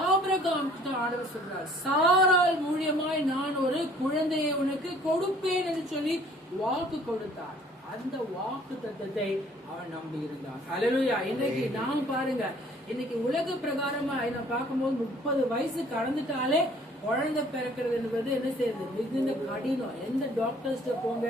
ஆபிரகாம் ஆண்டவர் சொல்றார், சாராள் மூலியமாய் நான் ஒரு குழந்தையை உனக்கு கொடுப்பேன் என்று சொல்லி வாக்கு கொடுத்தார். அந்த வாக்கு தத்தத்தை அவன் நம்பி இருந்தான். ஹல்லேலூயா. இன்னைக்கு நாம் பாருங்க, இன்னைக்கு உலக பிரகாரமா நான் பார்க்கும்போது 30 வயசு கடந்துட்டாலே குழந்தை பிறக்கிறது என்பது என்ன செய்யுது, மிகுந்த கடினம். எந்த டாக்டர்ஸ்ட போங்க,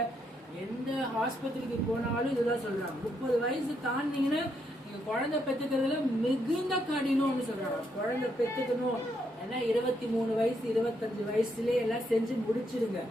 எந்த ஆஸ்பத்திரிக்கு போனாலும் இதுதான் சொல்றாங்க, 30 வயசு தாண்டிங்கன்னா நீங்க குழந்தை பெற்றுக்கிறதுல மிகுந்த கடினம்னு சொல்றாங்க. குழந்தை பெற்றுக்கணும் ஏன்னா 23 வயசு 25 வயசுலயே எல்லாம் செஞ்சு முடிச்சிருங்க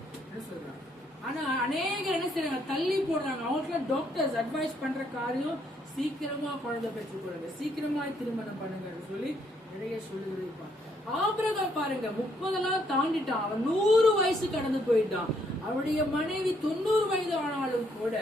சொல்றாங்க. ஆனா அநேகர் என்ன செய்யறாங்க, தள்ளி போடுறாங்க. அவங்களுக்குலாம் டாக்டர்ஸ் அட்வைஸ் பண்ற காரியம் சீக்கிரமா குழந்தை பெற்றுக்கொள்ளுங்க, சீக்கிரமா திருமணம் பண்ணுங்கன்னு சொல்லி நிறைய சொல்லுகிறாங்க. ஆபிரகாம் பாருங்க, 30 தாண்டிட்டான், அவன் 100 வயசு கடந்து போயிட்டான். அவருடைய மனைவி 90 வயது ஆனாலும் கூட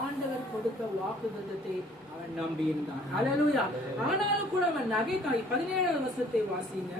ஆண்டவர் கொடுத்த வாக்குத்தத்தத்தை அவன் நம்பி இருந்தான். ஹல்லேலூயா. ஆனாலும் கூட அவன் நகைத்தான். 17வது வசனத்தை வாசிங்க.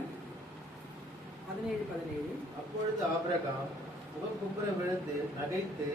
17:17. அப்பொழுது ஆபிரகாம் முகங்குப்புற விழுந்து நகைத்து,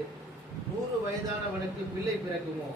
100 வயதானவனுக்கு பிள்ளை பிறக்குமோ,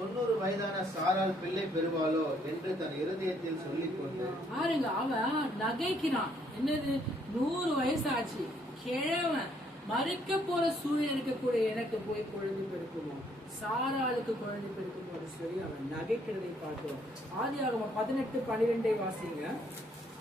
90 வயதான சாரால் பிள்ளை பெறுவாளோ என்று தன் இருதயத்தில் சொல்லிக் கொண்டு பாருங்க, அவன் நகைக்கிறான். என்னது, 100 வயசு ஆச்சு, கிழவன் மறிக்க போற சூரியன் இருக்கக்கூடிய எனக்கு போய் குழந்தை பெருக்குமோ, சாராளுக்கு குழந்தை பெருக்குமோ சொல்லி அவன் நகைக்கிறதை பார்க்கிறோம். ஆதியாகமம் 18:12 வாசிங்க.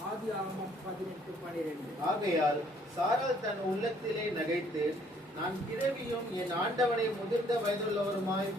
ஆதியாகமம் 18:12. ஆகையால் சாராள் தன் உள்ளத்திலே நகைத்து, நான் பிறவியும் என் ஆண்டவனை முதிர்ந்த வயதுள்ளவருமாய்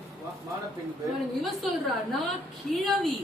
மான பின்பு. இவன் சொல்றார், நான் கிழவி,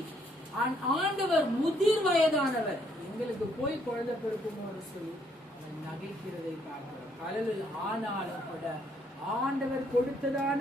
ஆண்டவர் முதிர் வயதானவர், எங்களுக்கு போய் குழந்தை பெருக்குமோன்னு சொல்லி அவன் நகைக்கிறதை பார்க்கிறோம். ஆனாலும் கூட ஆண்டவர் கொடுத்ததான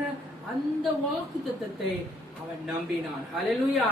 அந்த வாக்குத்தத்தத்தை அவன் நம்பினான். ஹல்லேலூயா.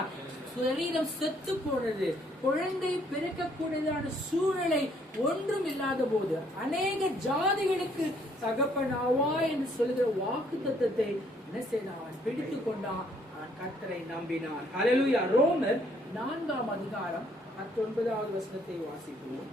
சரீரம் செத்து போனது, குழந்தை பிறக்கக்கூடியதான சூழ்நிலை ஒன்றும் இல்லாத போது அநேக ஜாதிகளுக்கு தகப்பனாவா என்று சொல்லுகிற வாக்குத்தத்தத்தை என்ன செய்தான்? அவன் பிடித்து கொண்டான். அவன் கர்த்தரை நம்பினான். ஹல்லேலூயா. ரோமர் 4 19 வசனத்தை வாசிப்போம்.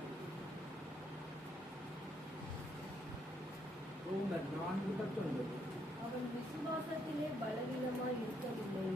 ரோமர் 4:19. அவன் விசுவாசத்திலே பலவீனமாய் இருக்கவில்லை.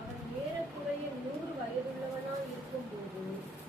அவன் ஏறக்குறைய 100 வயதுள்ளவனாய் இருக்கும்போது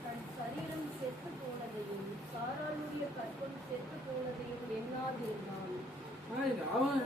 தன் சரீரம் செத்து போனதையும் சாராளுடைய கற்பம் செத்து போனதையும் எண்ணாதிருந்தான். அவன்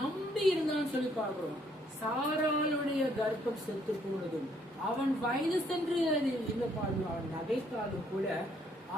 நம்பி இருந்தான்னு சொல்லி பார்க்கிறோம். சாராளுடைய கர்ப்பம் செத்து போனதும் அவன் வயது சென்று அவன் நகைத்தாலும் கூட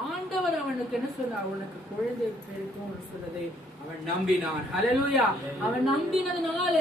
ஆண்டவர் அவனுக்கு என்ன சொன்னார்? அவனுக்கு குழந்தை பிறக்கும் சொன்னதை அவன் நம்பினான். ஹல்லேலூயா. அவன் நம்பினதுனால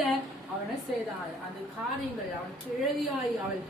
அவன் என்ன செய்தான்? அந்த காரியங்கள் அவள்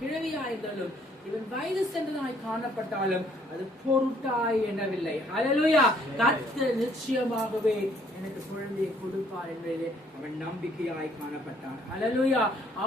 கிழவியாயிருந்தாலும் இவன் வயது சென்றதாய் காணப்பட்டாலும் அது பொருட்டாய் எண்ணவில்லை. ஹல்லேலூயா. கர்த்தர் நிச்சயமாகவே எனக்கு குழந்தையை கொடுப்பார் என்பதிலே அவன் நம்பிக்கையாய் காணப்பட்டான். ஹல்லேலூயா.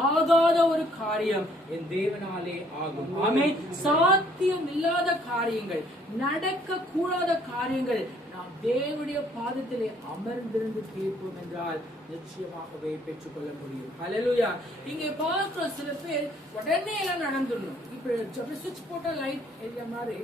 ஆகாத ஒரு காரியம் என் தேவனாலே ஆகும். ஆமென். சாத்தியம் இல்லாத காரியங்கள், நடக்க கூடாத காரியங்கள் நாம் தேவனுடைய பாதத்திலே அமர்ந்திருந்து கேட்போம் என்றால் நிச்சயமாகவே பெற்றுக்கொள்ள முடியும். ஹல்லேலூயா. இங்கே பார்க்கிற சில பேர் உடனே எல்லாம் நடந்துடணும், இப்ப சுவிட்ச் போட்டா லைட் எரிய மாதிரி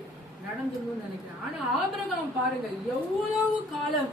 நடந்துடணும்னு நினைக்கிறேன். ஆனா ஆபிரகாம் பாருங்க, எவ்வளவு காலம்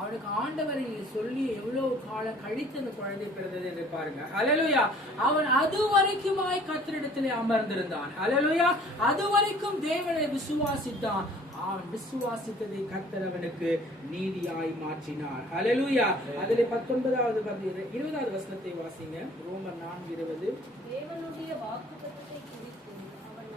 அவனுக்கு ஆண்டவரை சொல்லி எவ்வளவு காலம் கழித்து அந்த குழந்தை பிறந்தது என்று பாருங்க. ஹல்லேலூயா. அவன் அது வரைக்குமாய் கர்த்தரிடத்திலே அமர்ந்திருந்தான். ஹல்லேலூயா. அது வரைக்கும் தேவனை விசுவாசித்தான். அவன் விசுவாசித்ததை கர்த்தர் அவனுக்கு நீதியாய் மாற்றினார். ஹல்லேலூயா. அதிலே 20வது வசனத்தை வாசிங்க. ரோமர் 4:20. தேவனுடைய வாக்குத்தத்தத்தை குறித்து அவன்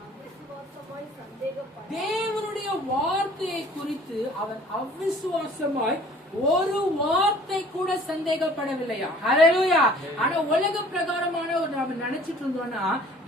அவிசுவாசமாய் சந்தேகப்பட்டான். தேவனுடைய வார்த்தையை குறித்து அவன் அவிசுவாசமாய் ஒரு வார்த்தை கூட சந்தேகப்படவில்லையா? ஹல்லேலூயா. ஆனா உலக பிரகாரமான ஒரு நாம நினைச்சிட்டு இருந்தோம்னா,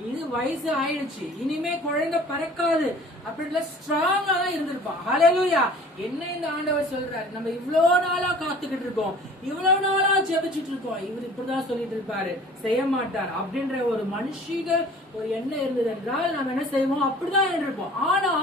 இது வயசு ஆயிடுச்சு, இனிமே குழந்தை பறக்காது அப்படின்ல ஸ்ட்ராங்கா தான் இருந்திருப்பான். ஹல்லேலூயா. என்ன இந்த ஆண்டவர் சொல்றாரு? நம்ம இவ்வளவு நாளா காத்துக்கிட்டு இருக்கோம், இவ்வளவு நாளா ஜெபிச்சுட்டு இருக்கோம், இவர் இப்படிதான் சொல்லிட்டு இருப்பாரு, செய்ய மாட்டார் அப்படின்ற ஒரு மனுஷிக ஒரு எண்ணம் இருந்தது என்றால் நாம் என்ன செய்வோம்? அப்படிதான் இருப்போம். ஆனா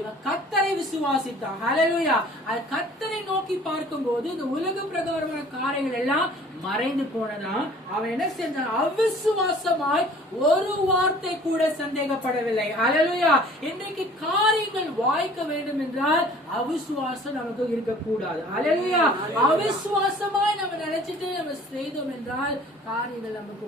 இவன் கர்த்தரை விசுவாசித்தான். ஹல்லேலூயா. அது கர்த்தரை நோக்கி பார்க்கும் போது இந்த உலக பிரகாரமான காரியங்கள் எல்லாம் மறைந்து போனதா. அவன் என்ன செஞ்சான்? அவிசுவாசமாய் ஒரு வார்த்தை கூட சந்தேகப்படவில்லை. ஹல்லேலூயா. இன்றைக்கு காரியங்கள் வாய்க்க வேண்டும் என்றால் அவிசுவாசம் நமக்கு இருக்கக்கூடாது. ஹல்லேலூயா. அவிசுவாசமாய் நம்ம நினைச்சிட்டு நம்ம செய்தோம் என்றால் காரியங்கள் நமக்கு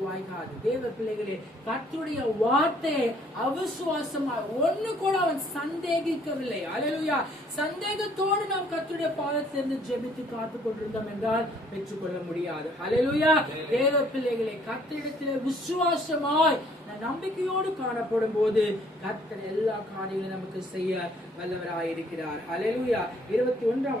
வாய்க்காது. தேவ பிள்ளைகளே, கர்த்தருடைய வார்த்தையை அவிசுவாசமாய் ஒண்ணு கூட அவன் சந்தேகிக்கவில்லை. ஹல்லேலூயா. சந்தேகத்தோடு நாம் கர்த்தருடைய பாதத்திலிருந்து ஜெபித்து காத்துக் கொண்டிருந்தோம் என்றால் பெற்றுக்கொள்ள முடியாது. ஹல்லேலூயா. தேவ பிள்ளைகளே, கர்த்தரிடத்திலே விசுவாசமாய் நம்பிக்கையோடு காணப்படும் போது கர்த்தர் எல்லா காரியங்களும் நமக்கு செய்ய வல்லவராய் இருக்கிறார். ஹல்லேலூயா. 21ஆம்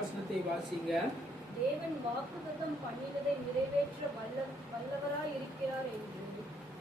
வசனத்தை வாசிங்க. தேவன் வாக்குத்தத்தம் பண்ணினதை நிறைவேற்ற வல்லவராய் இருக்கிறார் என்று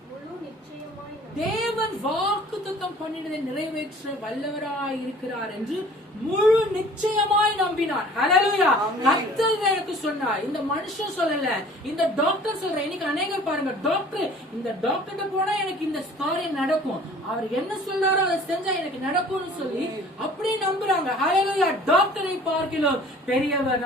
முழு நிச்சயமாய் தேவன் வாக்குத்தத்தம் பண்ணினதை நிறைவேற்ற வல்லவராய் இருக்கிறார் என்று முழு நிச்சயமாய் நம்பினார். ஹல்லேலூயா. கர்த்தர் எனக்கு சொன்னார், இந்த மனுஷன் சொல்லல, இந்த டாக்டர் சொல்ற. இன்னைக்கு அநேகர் பாருங்க, டாக்டர் இந்த டாக்டர்கிட்ட போனா எனக்கு இந்த காரியம் நடக்கும், அவர் என்ன சொல்றாரோ அதை செஞ்சா எனக்கு நடக்கும்னு சொல்லி அப்படி நம்புறாங்க. ஹல்லேலூயா. டாக்டரை பார்க்கிறோம் பெரியவர்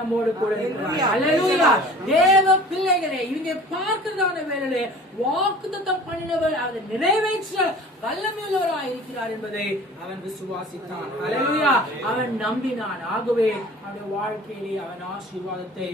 நம்மோடு கூட இருக்கிறார். ஹல்லேலூயா. தேவ பிள்ளைகளே, இவங்க பார்க்கிறதான வேளையிலே வாக்குத்தத்தம் பண்ணினவர் அதை நிறைவேற்ற வல்லமையுள்ளவராய் இருக்கிறார் என்பதை அவன் விசுவாசித்தான். ஹல்லேலூயா. அவன் நம்பினான். ஆகவே அவனுடைய வாழ்க்கையிலே அவன் ஆசீர்வாதத்தை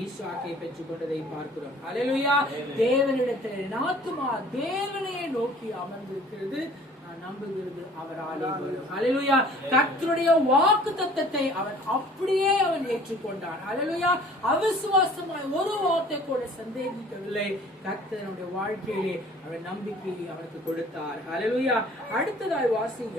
ஈசாக்கை பெற்றுக் கொண்டதை பார்க்கிறோம். ஹல்லேலூயா. தேவனிடத்தில் ஆத்துமா தேவனையே நோக்கி அமர்ந்திருக்கிறது. நான் நான் நம்புகிறது அவராலே வரும். ஹல்லேலூயா. கர்த்தருடைய வாக்குத்தத்தத்தை அவன் அப்படியே அவன் ஏற்றுக்கொண்டான். ஹல்லேலூயா. அவிசுவாசமாய் ஒரு வார்த்தை கூட சந்தேகிக்கவில்லை. கர்த்தருடைய வாழ்க்கையிலே அவன் நம்பிக்கையை அவனுக்கு கொடுத்தார். ஹல்லேலூயா. அடுத்ததாய் வாசிங்க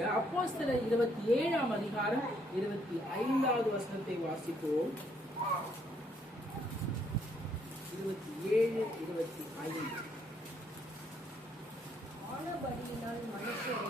அப்போஸ்தலர் 27ஆம் அதிகாரம் 25வது வசனத்தை வாசிப்போம். 27-25. ஆனபடியினால் மனுஷரே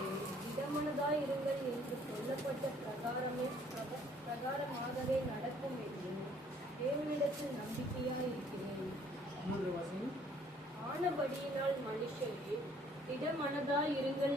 இடமனதாயிருங்கள் என்று சொல்லப்பட்ட பிரகாரமாகவே நடக்கும் என்று தேவனிடத்தில் நம்பிக்கையாயிருக்கிறேன். ஆனபடியினால் மனுஷரே இடமனதாயிருங்கள்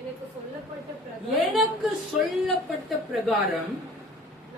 எனக்கு சொல்லப்பட்ட பிரகாரம்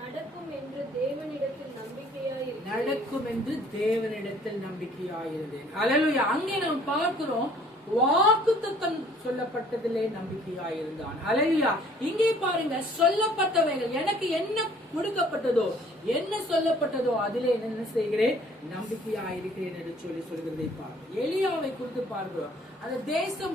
நடக்கும் என்று தேவனிடத்தில் நம்பிக்கையாயிருந்தேன். ஹல்லேலூயா. அங்கே நாம் பார்க்கிறோம் வாக்குத்தத்தம் சொல்லப்பட்டதிலே நம்பிக்கையாயிருந்தான். ஹல்லேலூயா. இங்கே பாருங்க சொல்லப்பட்டவைகள் எனக்கு என்ன கொடுக்கப்பட்டதோ என்ன சொல்லப்பட்டதோ அதிலே என்ன செய்கிறேன் நம்பிக்கையாயிருக்கிறேன் என்று சொல்கிறதை பாருங்க. எலியாவை குறித்து பார்க்கிறோம். அந்த தேசம்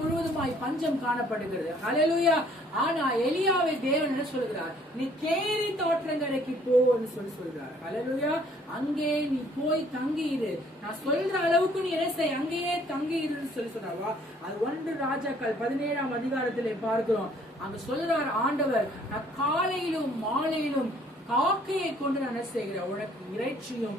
முழுவதுமாய் பஞ்சம் காணப்படுகிறது. ஹல்லேலூயா. ஆனா எலியாவை தேவன் என்ன சொல்கிறார், நீ கேரி தோற்றங்கரைக்கு போன்னு சொல்கிறார். ஹல்லேலூயா. அங்கே நீ போய் தங்கியிரு, நான் சொல்ற அளவுக்கு நீ என்ன செய், அங்கேயே தங்கியிருன்னு சொல்றாவா. அது 1 ராஜாக்கள் 17ஆம் அதிகாரத்திலே பார்க்கிறோம். அங்க சொல்றார் ஆண்டவர், நான் காலையிலும் மாலையிலும் காக்கையை கொண்டு நான் என்ன செய்கிறேன், உனக்கு இறைச்சியும்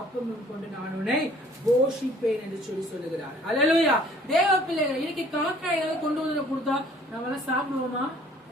அப்பமும் கொண்டு நான் உன்னை போஷிப்பேன் என்று சொல்லுகிறார். ஹல்லேலூயா. தேவ பிள்ளைகள், இன்னைக்கு காக்கா ஏதாவது கொண்டு வந்து கொடுத்தா நம்ம எல்லாம் சாப்பிடுவோமா?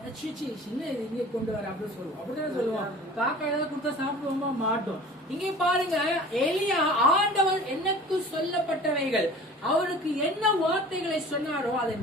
இங்கே கொண்டு வர அப்படின்னு சொல்லுவோம். அப்படிதான் சொல்லுவோம். காக்கா ஏதாவது கொடுத்தா சாப்பிடுவோமா? மாட்டோம். இங்கே பாருங்க, எலியா ஆண்டவர் எனக்கு சொல்லப்பட்டவைகள், அவருக்கு என்ன வார்த்தைகளை சொன்னாரோ அதை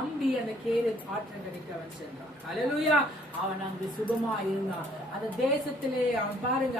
நம்பி அந்த கேரு ஆற்றங்கரைக்கு அவன் சென்றான். ஹல்லேலூயா. அவன் அங்கு சுகமா இருந்தான். அந்த தேசத்திலே அவன் பாருங்க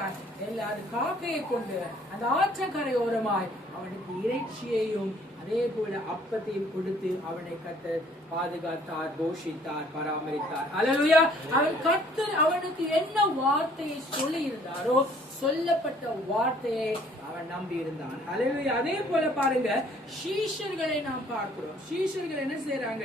எல்லாரும் காக்கையை கொண்டு அந்த ஆற்றங்கரையோரமாய் அவனுக்கு இறைச்சியையும் அதே போல அப்பத்தையும் கொடுத்து அவனை கர்த்தர் பாதுகாத்தார், போஷித்தார், பராமரித்தார். ஹல்லேலூயா. அவன் கர்த்தர் அவனுக்கு என்ன வார்த்தையை சொல்லி இருந்தாரோ சொல்லப்பட்ட வார்த்தையை அவன் நம்பி இருந்தான். ஹல்லேலூயா. அதே போல பாருங்க சீஷர்களை நாம் பார்க்கிறோம். சீஷர்கள் என்ன செய்யறாங்க,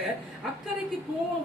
அக்கறைக்கு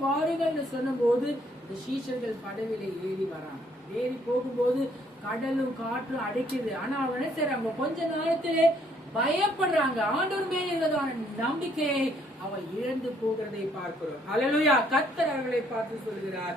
வாருங்கள்னு சொன்னும் போது இந்த சீஷர்கள் படவில ஏறி வராங்க. ஏறி போகும்போது கடலும் காற்றும் அடைக்குது. ஆனா அவன் என்ன செய்யறாங்க, கொஞ்ச நேரத்திலே பயப்படுறாங்க. ஆண்டவர் மேல் இருந்ததான நம்பிக்கையை அவள் இழந்து போகிறதை பார்க்கிறோம். ஹல்லேலூயா. கர்த்தர் அவர்களை பார்த்து சொல்கிறார்,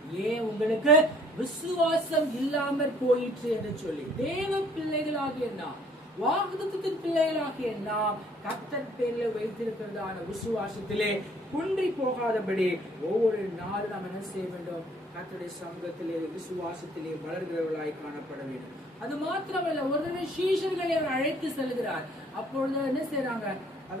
ஏன் உங்களுக்கு விசுவாசம் இல்லாமற் போயிற்று என்று சொல்லி. தேவ பிள்ளைகளாகிய நாம், வாக்குத்தத்தத்தின் பிள்ளைகளாகிய நாம் கர்த்தர் பேரில் வைத்திருக்கிறதான விசுவாசத்திலே குன்றி போகாதபடி ஒவ்வொரு நாளும் நாம் என்ன செய்ய வேண்டும், கர்த்தருடைய சமூகத்திலே விசுவாசத்திலே வளர்கிறவர்களாய் காணப்பட வேண்டும். அது மாத்திரமல்ல, ஒரு சீஷர்களை அவர் அழைத்து செல்கிறார். அப்பொழுது என்ன செய்யறாங்க, அது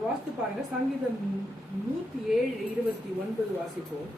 வாசித்து பாருங்க. சங்கீதம் 107:29 வாசிப்போம்.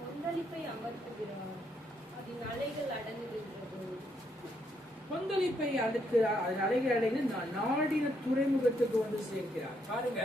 கொந்தளிப்பை அமர்த்துகிறார், அதன் அலைகள் அடங்குகின்றது. கொந்தளிப்பை அலைகள் அடைந்து நாடின துறைமுகத்துக்கு வந்து சேர்க்கிறார். பாருங்க,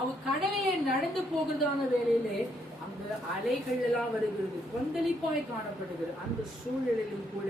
அவர் கடலையை நடந்து போகிறதான வேளையிலே அந்த அலைகள் எல்லாம் வருகிறது, கொந்தளிப்பாய் காணப்படுகிறது. அந்த சூழ்நிலையிலும் கூட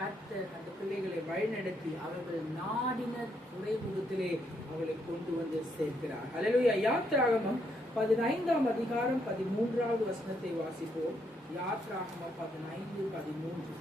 கர்த்தர் அந்த பிள்ளைகளை வழிநடத்தி அவர்கள் நாடின துறைமுகத்திலே அவர்களை கொண்டு வந்து சேர்க்கிறார். ஹல்லேலூயா. யாத்ராகமம் 15ஆம் அதிகாரம் 13வது வசனத்தை வாசிப்போம். யாத்ராகமம் 15:13.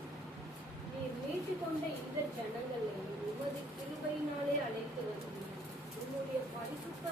நீர் மீட்டுக்கொண்ட இந்த ஜனங்களை உமது கிருபையினாலே அழைத்து வந்தீர். உம்முடைய பரிசுத்த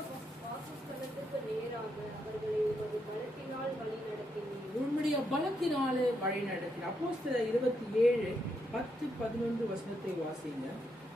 வாசஸ்தலத்துக்கு நேராக அவர்களை உமது பலத்தினால் வழி நடத்தினீர். உம்முடைய பலத்தினாலே வழி நடத்தினார். அப்போஸ்தலர் 27:10-11 வசனத்தை வாசிங்க.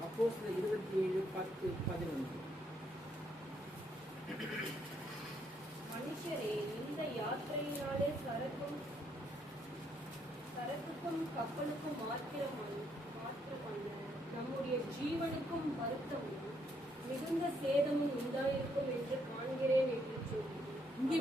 அப்போஸ்தலர் 27:10-11. மனுஷரே, இந்த யாத்திரையினாலே சரக்குக்கும் கப்பலுக்கும் மாத்திரமல்ல, நம்முடைய ஜீவனுக்கும் வருத்தமும் மிகுந்த சேதமும் உண்டாயிருக்கும் என்று காண்கிறேன் என்று சொல்லி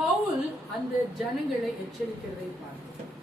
பவுல் அந்த ஜனங்களை எச்சரிக்கிறதை பார்க்கிறோம்.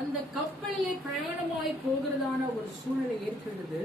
அந்த கப்பலிலே பிரயாணமாய் போகிறதான ஒரு சூழ்நிலை ஏற்படுது.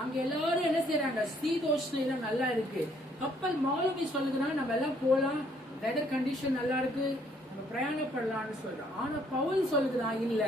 அங்க எல்லாரும் என்ன செய்யறாங்க, சீதோஷ்ணம் நல்லா இருக்கு, கப்பல் மாலுமி சொல்லுகிறான் நம்ம எல்லாம் போலாம், வெதர் கண்டிஷன் நல்லா இருக்கு, நம்ம பிரயாணப்படலாம்னு சொல்றோம். ஆனா பவுல் சொல்லுகிறான், இல்ல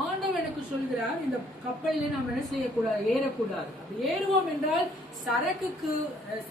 ஆண்டவர் எனக்கு சொல்கிறார், இந்த கப்பலிலே நாம் என்ன செய்யக்கூடாது, ஏறக்கூடாது. அப்படி ஏறுவோம் என்றால் சரக்குக்கு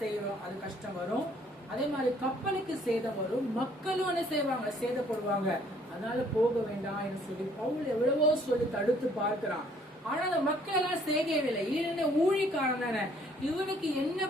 செய்வோம், அது கஷ்டம் வரும். அதே மாதிரி கப்பலுக்கு சேதம் வரும், மக்களும் என்ன செய்வாங்க, சேதப்படுவாங்க. அதனால போக வேண்டாம் என்று சொல்லி பவுல் எவ்வளவோ சொல்லி தடுத்து பார்க்கிறான். ஆனா அந்த மக்கள் எல்லாம் செய்யவில்லை. என்ன ஊழிக்காரன் தானே, இவனுக்கு என்ன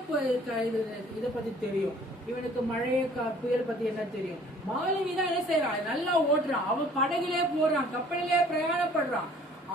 இதை பத்தி தெரியும், இவனுக்கு மழைய புயல் பத்தி என்ன தெரியும். மாலுமிதான் என்ன செய்யறான், நல்லா ஓட்டுறான், அவன் படகுலே போறான், கப்பலிலே பிரயாணப்படுறான்,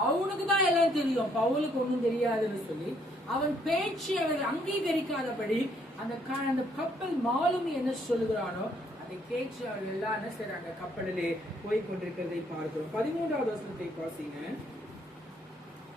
அவனுக்கு தான் எல்லாம் தெரியும், பவுலுக்கு ஒண்ணும் தெரியாதுன்னு சொல்லி அவன் பேச்சு அவர் அங்கீகரிக்காதபடி அந்த கப்பல் மாலுமி என்ன சொல்லுகிறானோ அதை கேட்டு அவர்கள் எல்லாம் என்ன செய்யறாங்க, கப்பலிலே போய் கொண்டிருக்கிறதை பார்க்கிறோம். 13வது வசனத்தை வாசிங்க.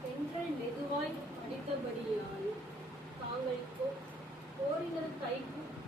பெண்கள் மெதுவாய் அடித்தபடியால் தாங்கள் போரினர்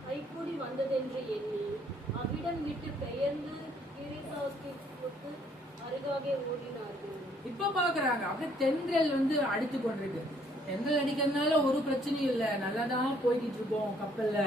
கைகூடி வந்ததென்று எண்ணி அவ்விடம் விட்டு பெயர்ந்து கிரேத்தாவுக்கு அருகாக ஓடினார்கள். இப்ப பாக்குறாங்க அப்படியே தென்றல் அடித்து கொண்டிருக்கு. தென்றல் அடிக்கிறதுனால ஒரு பிரச்சனையும் இல்ல, நல்லாதான் போய்கிட்டு இருக்கோம் கப்பல்ல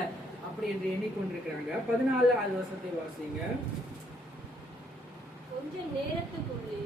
அப்படி என்று எண்ணிக்கொண்டிருக்கிறாங்க. 14வது வசனத்தை வாசிங்க. கொஞ்ச நேரத்துக்குள்ளே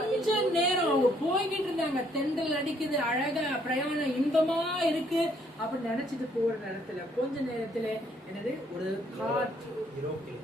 கொஞ்ச நேரம் அவங்க போய்கிட்டு இருந்தாங்க, தென்றல் அடிக்குது, அழகா பிரயாணம் இன்பமா இருக்கு அப்படின்னு நினைச்சிட்டு போற நேரத்துல கொஞ்ச நேரத்துல என்னது ஒரு காற்று,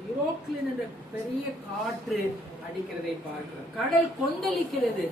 யூரோக்லின் என்ற பெரிய காற்று அடிக்கிறதை பார்க்கிறோம். கடல் கொந்தளிக்கிறது.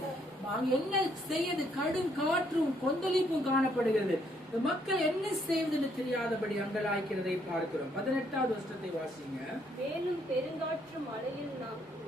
அங்க என்ன செய்யுது, கடும் காற்றும் கொந்தளிப்பும் காணப்படுகிறது. இந்த மக்கள் என்ன செய்வதுன்னு தெரியாதபடி அங்கலாய்க்கிறதை பார்க்கிறோம். 18வது வசனத்தை வாசிங்க. மேலும் பெருங்காற்று மழையில் நாங்கள்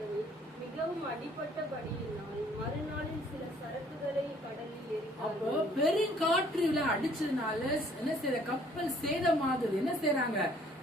மிகவும் அடிபட்டபடியினால் மறுநாளில் சில சரக்குகளை கடலில் எரித்தார்கள். அப்போ பெருங்காற்றுல அடிச்சதுனால என்ன செய்யற, கப்பல் சேதமாகுது. என்ன செய்யறாங்க,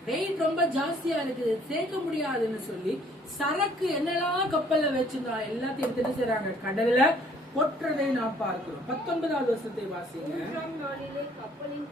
வெயிட் ரொம்ப ஜாஸ்தியா இருக்குது, சேர்க்க முடியாதுன்னு சொல்லி சரக்கு என்னெல்லாம் கப்பல்ல வச்சிருந்தா எல்லாத்தையும் எடுத்து என்ன செய்யறாங்க, கடல்ல கொற்றதை நாம் பார்க்கிறோம். 19வது வசனத்தை வாசிங்க. 3ஆம் நாளிலே கப்பலின்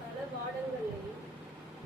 தளவாடங்களை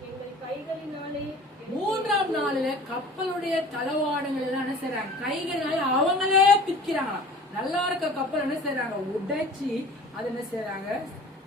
எங்கள் கைகளினாலே 3ஆம் நாளில கப்பலுடைய தளவாடங்கள் எல்லாம் என்ன செய்யறாங்க, கைகளால அவங்களே பிக்கிறாங்க. நல்லா இருக்க கப்பல் என்ன செய்யறாங்க, உடைச்சி அது என்ன செய்யறாங்க,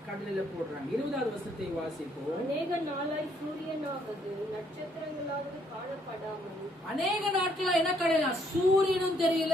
கடலில போடுறாங்க. 20வது வசனத்தை வாசிப்போம். அநேக நாளாய் சூரியனாவது நட்சத்திரங்களாவது காணப்படாமல், அநேக நாட்களா என்ன கிடையாது, சூரியனும் தெரியல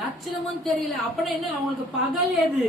நட்சத்திரமும் தெரியல. அப்படின்னா என்ன, அவங்களுக்கு பகல் எது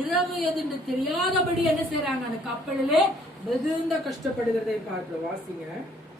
இரவு எதுன்னு தெரியாதபடி என்ன செய்யறாங்க, அந்த கப்பலிலே மிகுந்த கஷ்டப்படுகிறதை பார்க்க வாசிங்க.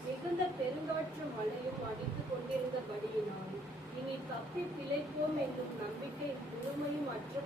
மிகுந்த பெருங்காற்று மழையும் அடித்துக் கொண்டிருந்தபடியினால் இனி தப்பி பிழைப்போம் என்னும் நம்பிக்கை முழுமையும்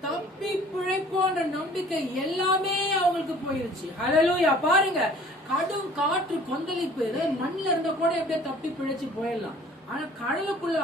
தப்பி பிழைப்போன்ற நம்பிக்கை எல்லாமே அவங்களுக்கு போயிருச்சு. ஹல்லேலூயா. பாருங்க, கடும் காற்று கொந்தளிப்பு, மண்ணில இருந்த கூட எப்படியே தப்பி பிழைச்சு போயிடலாம். ஆனா கடலுக்குள்ள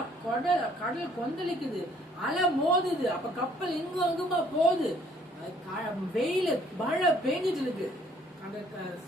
கடல் கொந்தளிக்குது, அலை மோதுது, அப்ப கப்பல் இங்க அங்குமா போகுது, வெயில மழை பெஞ்சிட்டு இருக்கு, அங்க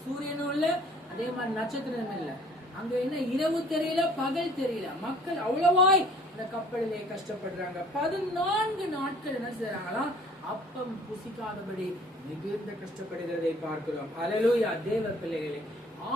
சூரியனும் இல்ல, அதே மாதிரி நட்சத்திரமும் இல்ல, அங்க என்ன இரவு தெரியல பகல் தெரியல, மக்கள் அவ்வளவாய் இந்த கப்பலிலே கஷ்டப்படுறாங்க. 14 நாட்கள் என்ன செய்யறாங்களாம், அப்பம் புசிக்காதபடி மிகுந்த கஷ்டப்படுகிறதை பார்க்கிறோம். ஹல்லேலூயா. தேவ பிள்ளைகளே,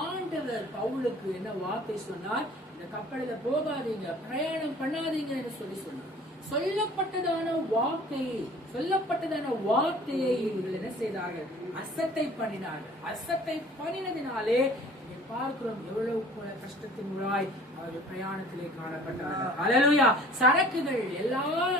ஆண்டவர் பவுலுக்கு என்ன வார்த்தை சொன்னார், இந்த கப்பலில போகாதீங்க, பிரயாணம் பண்ணாதீங்க என்று சொன்னார். சொல்லப்பட்டதான வார்த்தையை இவர்கள் என்ன செய்தார்கள், அசட்டை பண்ணினார்கள். அசட்டை பண்ணினதினாலே பார்க்கிறோம் எவ்வளவு கஷ்டத்தினுள்ளாய் அவர்கள் பிரயாணத்திலே காணப்பட்டார்கள். ஹல்லேலூயா. சரக்குகள் எல்லாம்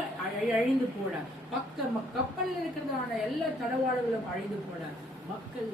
அழிந்து போன, கப்பலில் இருக்கிறதான எல்லா தடவாளர்களும் அழிந்து போன, மக்கள்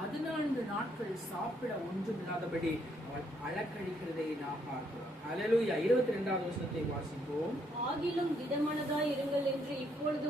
14 நாட்கள் சாப்பிட ஒன்றும் இல்லாதபடி அவள் அலக்கழிக்கிறதை நாம் பார்க்கிறோம். ஹல்லேலூயா. 22வது வசனத்தை வாசிப்போம். ஆகிலும் திடமனதாய் இருங்கள் என்று இப்பொழுது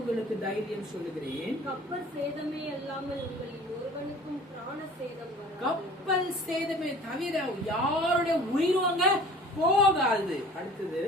உங்களுக்கு தைரியம் சொல்லுகிறேன். கப்பல் சேதமே அல்லாமல் உங்களில் ஒருவனுக்கும் பிராண சேதம் வராது. கப்பல் சேதமே தவிர யாருடைய உயிரும் போகாது. அடுத்தது,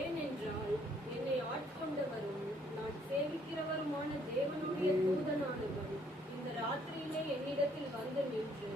ஏனென்றால் என்னை ஆட்கொண்டவரும் நான் சேவிக்கிறவருமான தேவனுடைய தூதனானவர் இந்த ராத்திரியிலே என்னிடத்தில் வந்து நின்று,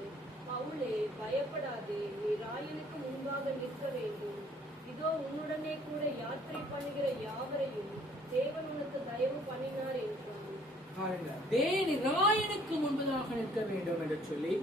பவுலே பயப்படாதே, நீ ராயனுக்கு முன்பாக நிற்க வேண்டும், இதோ உன்னுடனே கூட யாத்திரை பண்ணுகிற யாவரையும் தேவன் உனக்கு தயவு பண்ணினார் என்றார். ராயனுக்கு முன்பதாக நிற்க வேண்டும் என்று சொல்லி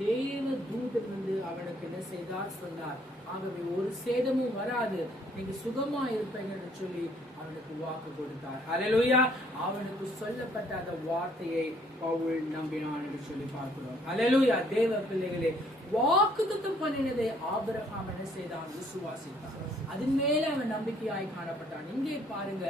தேவ தூதன் வந்து அவனுக்கு என்ன செய்தார் சொன்னார். ஆகவே ஒரு சேதமும் வராது, நீங்க சுகமா இருப்பீங்கன்னு சொல்லி அவனுக்கு வாக்கு கொடுத்தார். ஹல்லேலூயா. அவனுக்கு சொல்லப்பட்ட அந்த வார்த்தையை பவுல் நம்பினான் என்று சொல்லி பார்க்கிறோம். ஹல்லேலூயா. தேவ பிள்ளைகளே, வாக்குத்தத்தம் பண்ணினதை ஆபிரகாம் என்ன செய்தான்? விசுவாசித்தான். அதன் மேல அவன் நம்பிக்கையாய் காணப்பட்டான். இங்கே பாருங்க,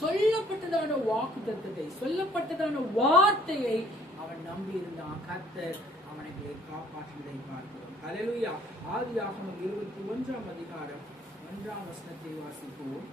சொல்லப்பட்டதான வாக்குத்தத்தத்தை, சொல்லப்பட்டதான வார்த்தையை அவன் நம்பி இருந்தான். கர்த்தர் அவனை காப்பாற்றினதை பார்க்கிறோம். ஹல்லேலூயா. ஆதியாகமம் 21ஆம் அதிகாரம் 1ஆம் வசனத்தை வாசிப்போம்.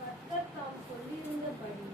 கர்த்தர் தாம் சொல்லியிருந்தபடி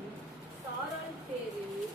சாராள் பேரில்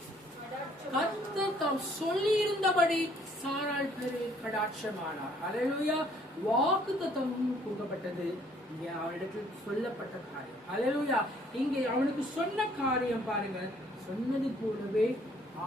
கர்த்தர் தாம் சொல்லியிருந்தபடி சாராள் பேரில் கடாட்சமானார். ஹல்லேலூயா. வாக்குத்தத்தம் கொடுக்கப்பட்டது. இங்கே அவனிடத்தில் சொல்லப்பட்ட காரியம். ஹல்லேலூயா. இங்கே அவனுக்கு சொன்ன காரியம் பாருங்க, சொன்னது போலவே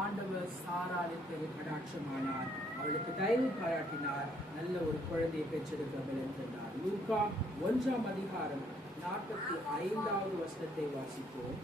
ஆண்டவர் சாராளின் பேரில் கடாட்சமானார். அவளுக்கு தயவு பாராட்டினார். நல்ல ஒரு குழந்தையை பெற்றெடுக்க விளைந்தார். லூக்கா 1ஆம் அதிகாரம் 45வது வசனத்தை வாசிப்போம்.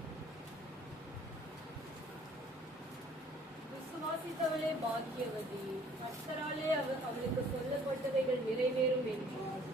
விசுவாசித்தவளே பாக்கியவதி, கர்த்தராலே அவளுக்கு சொல்லப்பட்டவைகள் நிறைவேறும் என்றார்.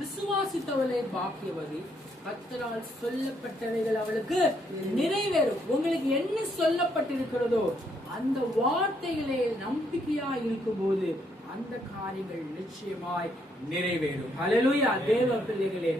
விசுவாசித்தவளே பாக்கியவதி, கர்த்தரால் சொல்லப்பட்டவைகள் அவளுக்கு நிறைவேறும். உங்களுக்கு என்ன சொல்லப்பட்டிருக்கிறதோ அந்த வார்த்தைகளே நம்பிக்கையா இருக்கும் போது அந்த காரியங்கள் நிச்சயமாய் நிறைவேறும். ஹல்லேலூயா. தேவ பிள்ளைகளே,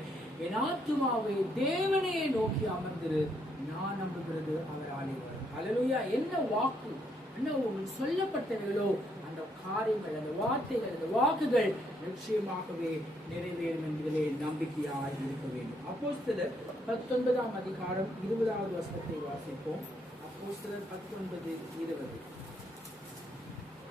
என் ஆத்துமாவை தேவனையே நோக்கி அமர்ந்திரு, நான் நம்புகிறது அவர் ஆளுவார். ஹல்லேலூயா. என்ன வாக்கு, என்ன உங்களுக்கு சொல்லப்பட்டவைகளோ அந்த காரியங்கள், அந்த வார்த்தைகள், அந்த வாக்குகள் நிச்சயமாகவே நிறைவேறும் என்பதிலே நம்பிக்கையாக இருக்க வேண்டும். அப்போஸ்தலர் 19ஆம் அதிகாரம் 20வது வசனத்தை வாசிப்போம். அப்போஸ்தலர் 19:20.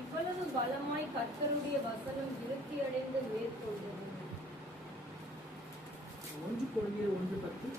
இவ்வளவு பலமாய் கர்த்தருடைய வசனம் விருத்தி அடைந்து மேற்கொண்டது. 1 கொரிந்தியர் 1:10.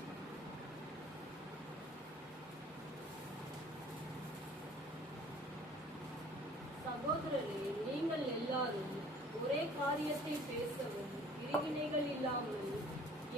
சகோதரரே, நீங்கள் எல்லாரும் ஒரே காரியத்தை பேசவும், பிரிவினைகள் இல்லாமல்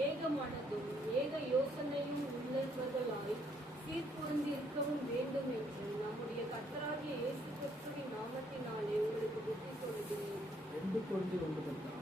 ஏக மனதும் ஏக யோசனையும் உள்ளவர்களாய் சீர்பொருந்தி இருக்கவும் வேண்டும் என்று நம்முடைய கர்த்தராகிய இயேசு கிறிஸ்துவின் நாமத்தினாலே உங்களுக்கு புத்தி சொல்கிறேன். 2 கொரிந்தியர் 1:10.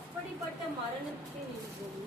அப்படிப்பட்ட மரணத்தின் இன்றும்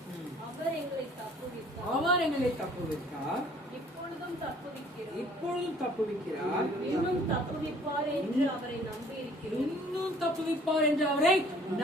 அவர் எங்களை தப்புவித்தார். அவர் எங்களை தப்புவித்தார். இப்பொழுதும் தப்புவிக்கிறார். இப்பொழுதும் தப்புவிக்கிறார். இன்னும் தப்புவிப்பார் என்று அவரை நம்பி இருக்கிறோம். இன்னும் தப்புவிப்பார் என்று அவரை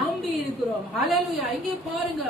நம்பி இருக்கிறோம். ஹல்லேலூயா. இங்கே பாருங்க,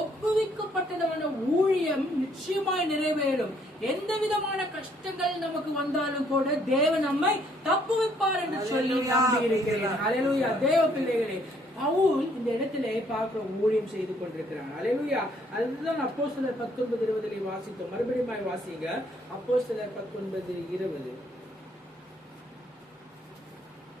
ஒப்புவிக்கப்பட்டதான ஊழியம் நிச்சயமாய் நிறைவேறும். எந்த விதமான கஷ்டங்கள் நமக்கு வந்தாலும் கூட தேவன் நம்மை தப்புவிப்பார் என்று சொல்லி நம்பி இருக்கிறேன். ஹல்லேலூயா. தேவ பிள்ளைகளே, பவுல் இந்த இடத்திலே பார்க்கிற ஊழியம் செய்து கொண்டிருக்கிறான். ஹல்லேலூயா. அதுதான் அப்போஸ்தலர் 19:20 வாசித்தோம். மறுபடியும் வாசிங்க. அப்போஸ்தலர் 19:20.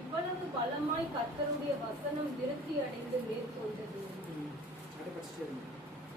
இவ்வளவு பலமாய் கர்த்தருடைய வசனம் விருத்தி அடைந்து மேற்கொண்டது.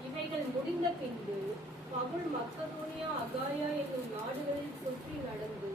இவைகள் முடிந்த பின்பு பவுல் மக்கதோனியா, அகாயா என்னும் நாடுகளில் சுற்றி நடந்து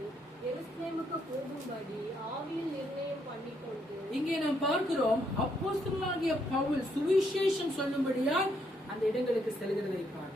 எருசலேமுக்கு போகும்படி ஆவியில் நிர்ணயம் பண்ணிக்கொண்டு. இங்கே நாம் பார்க்கிறோம், அப்போஸ்தலனாகிய பவுல் சுவிசேஷம் சொல்லும்படியால் அந்த இடங்களுக்கு செல்கிறதை பார்க்கிறோம்.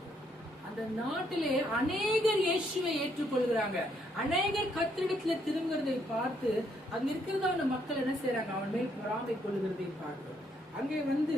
அந்த நாட்டிலே அநேகர் இயேசுவை ஏற்றுக்கொள்கிறாங்க. அநேகர் கர்த்தரிடத்துல திரும்புகிறதை பார்த்து அங்க இருக்கிறதான மக்கள் என்ன செய்யறாங்க? அவன் மேல் பொறாமை கொள்ளுகிறதை பார்க்கிறோம். அங்கே வந்து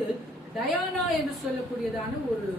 டயானா என்று சொல்லக்கூடியதான ஒரு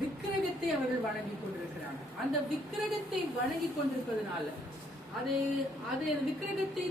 விக்கிரகத்தை அவர்கள் வணங்கி கொண்டிருக்கிறாங்க. அந்த விக்கிரகத்தை வணங்கி கொண்டிருப்பதனால அதை விக்கிரகத்தை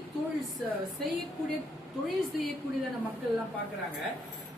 தொழில் செய்யக்கூடியதான மக்கள் எல்லாம் பாக்குறாங்க.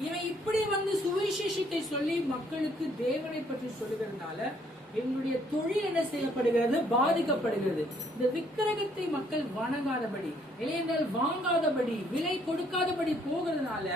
இவன் இப்படி வந்து சுவிசேஷத்தை சொல்லி மக்களுக்கு தேவனை பற்றி சொல்லுகிறதுனால எங்களுடைய தொழில் என்ன செய்யப்படுகிறது? பாதிக்கப்படுகிறது. இந்த விக்கிரகத்தை மக்கள் வணங்காதபடி, இல்லையென்றால் வாங்காதபடி, விலை கொடுக்காதபடி போகிறதுனால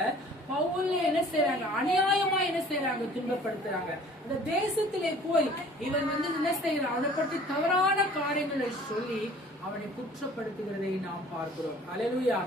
பவுல் என்ன செய்யறாங்க? அநியாயமா என்ன செய்யறாங்க? துன்பப்படுத்துறாங்க. இந்த தேசத்திலே போய் இவன் வந்து என்ன செய்யறான்? அவனை பற்றி தவறான காரியங்களை சொல்லி அவனை குற்றப்படுத்துகிறதை நாம் பார்க்கிறோம். ஹல்லேலூயா.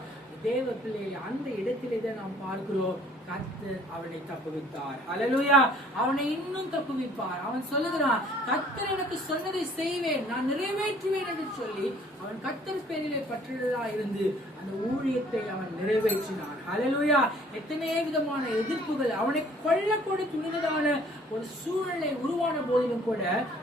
தேவ பிள்ளைகளை அந்த இடத்திலே தான் நாம் பார்க்கிறோம். கர்த்தர் அவனை தப்புவித்தார். ஹல்லேலூயா. அவனை இன்னும் தப்புவிப்பார். அவன் சொல்லுகிறான், கர்த்தர் எனக்கு சொன்னதை செய்வேன், நான் நிறைவேற்றி நிறைவேற்றுவேன் என்று சொல்லி அவன் கர்த்தர் பேரிலே பற்றுள்ளதா இருந்து அந்த ஊழியத்தை அவன் நிறைவேற்றினான். ஹல்லேலூயா. எத்தனை விதமான எதிர்ப்புகள் அவனை கொல்லக்கூட துணிந்ததான ஒரு சூழ்நிலை உருவான போதிலும் கூட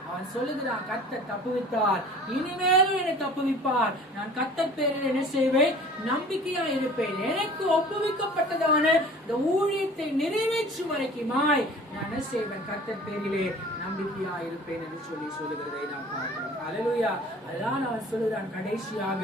அவன் சொல்லுகிறான், கர்த்தர் தப்புவித்தார், இனிமேலும் என்னை தப்புவிப்பார், நான் கர்த்தர் பேரில் என்ன செய்வேன், நம்பிக்கையா இருப்பேன், எனக்கு ஒப்புவிக்கப்பட்டதான இந்த ஊழியத்தை நிறைவேற்றும் வரைக்குமாய் நான் என்ன செய்வேன், கர்த்தர் பேரிலே நம்பிக்கையா இருப்பேன் என்று சொல்லி சொல்லுகிறதை நாம் பார்க்கிறோம். ஹல்லேலூயா. அதான் அவன் சொல்லுகிறான், கடைசியாக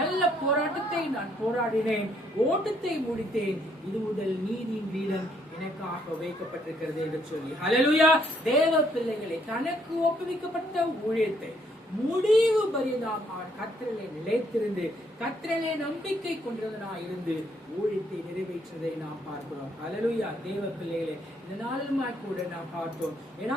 நல்ல போராட்டத்தை நான் போராடினேன், ஓட்டத்தை முடித்தேன், இது முதல் நீதியின் கிரீடம் எனக்காக வைக்கப்பட்டிருக்கிறது என்று சொல்லி. ஹல்லேலூயா. தேவ பிள்ளைகளை தனக்கு ஒப்புவிக்கப்பட்ட ஊழியத்தை முடிவு பரியதாம் அவன் கர்த்தரிலே நிலைத்திருந்து கர்த்தரிலே நம்பிக்கை கொண்டவனாய் இருந்து ஊழியத்தை நிறைவேற்றதை நாம் பார்க்கிறோம். ஹல்லேலூயா. தேவ பிள்ளைகளே, இந்த நாளுமாய் கூட நாம் பார்த்தோம், என்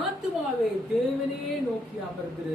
ஆத்துமாவே தேவனே நோக்கி அமர்ந்து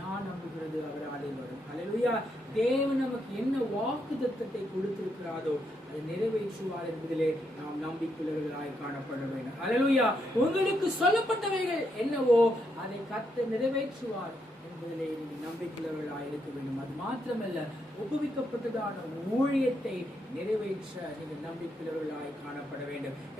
நான் நம்புகிறது அவராலே வரும். ஹல்லேலூயா. தேவன் நமக்கு என்ன வாக்குத்தத்தத்தை கொடுத்திருக்கிறாரோ அதை நிறைவேற்றுவார் என்பதிலே நாம் நம்பிக்கையுள்ளவர்களாய் காணப்பட வேண்டும். ஹல்லேலூயா. உங்களுக்கு சொல்லப்பட்டவைகள் என்னவோ அதை கர்த்தர் நிறைவேற்றுவார் என்பதிலே நீங்கள் நம்பிக்கையுள்ளவர்களாய் இருக்க வேண்டும். அது மாத்திரமல்ல, ஒப்புவிக்கப்பட்டதான ஊழியத்தை நிறைவேற்ற நீங்கள் நம்பிக்கையுள்ளவர்களாய் காணப்பட வேண்டும்.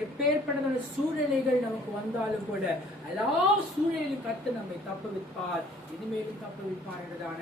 எப்பேற்பட்டதான சூழ்நிலைகள் நமக்கு வந்தாலும் கூட எல்லா சூழ்நிலையும் கர்த்தர் நம்மை தப்புவிப்பார், இனிமேலும் தப்புவிப்பார் என்றதான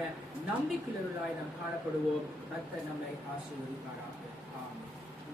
நம்பிக்கையுள்ளவர்களாய் நாம் காணப்படுவோம். கர்த்தர் நம்மை ஆசீர்வதிப்பாராக. ஆமென்.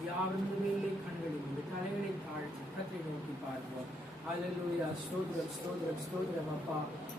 யாரும் கண்களில் தலைகளை தாழ்த்தி கர்த்தரை நோக்கி பார்ப்போம். ஹல்லேலூயா. ஸ்தோத்திரம், ஸ்தோத்திரம், ஸ்தோத்திரம். அப்பா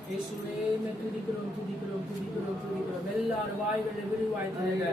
இயேசுவே, துதிக்கிறோம், துதிக்கிறோம், துதிக்கிறோம், துதிக்கிறோம். எல்லாரும் வாய்களை விரிவாய் தருங்க.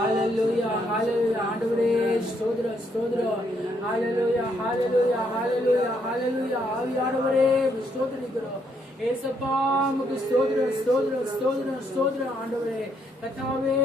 ஹல்லேலூயா, ஹல்லேலூயா. ஆண்டவரே ஸ்தோத்திரம், ஸ்தோத்திரம். ஹல்லேலூயா, ஹல்லேலூயா, ஹல்லேலூயா, ஹல்லேலூயா. ஆவியானவரே ஸ்தோத்திரிக்கிறோம். ஏசப்பா உமக்கு ஸ்தோத்திரம், ஸ்தோத்திரம், ஸ்தோத்திரம், ஸ்தோத்திரம். ஆண்டவரே கர்த்தாவே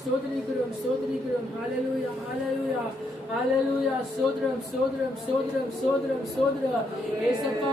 ஸ்தோத்திரிக்கிறோம், ஸ்தோத்திரிக்கிறோம். ஹல்லேலூயா, ஹல்லேலூயா, ஹல்லேலூயா. ஸ்தோத்திரம், ஸ்தோத்திரம், ஸ்தோத்திரம், ஸ்தோத்திரம், ஸ்தோத்திரம். ஏசப்பா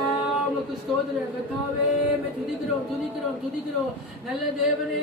உமக்கு ஸ்தோத்திரம். கர்த்தாவே துதிக்கிறோம், துதிக்கிறோம், துதிக்கிறோம். நல்ல தேவனே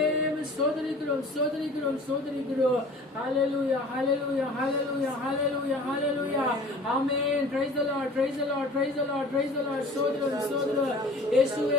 ஸ்தோத்திரிக்கிறோம், ஸ்தோத்திரிக்கிறோம், ஸ்தோத்திரிக்கிறோம். Hallelujah, hallelujah, hallelujah, hallelujah, hallelujah. Amen. Praise the Lord, praise the Lord, praise the Lord, praise the Lord. ஸ்தோத்திரம், ஸ்தோத்திரம். இயேசுவே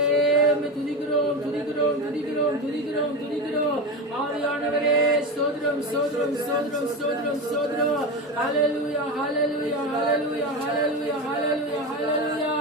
துதிக்கிறோம், துதிக்கிறோம், துதிக்கிறோம், துதிக்கிறோம், துதிக்கிறோம். ஆவியானவரே ஸ்தோத்திரம், ஸ்தோத்திரம், ஸ்தோத்திரம், ஸ்தோத்திரம், ஸ்தோத்திரம். ஹல்லேலூயா, hallelujah, hallelujah, hallelujah, hallelujah, hallelujah.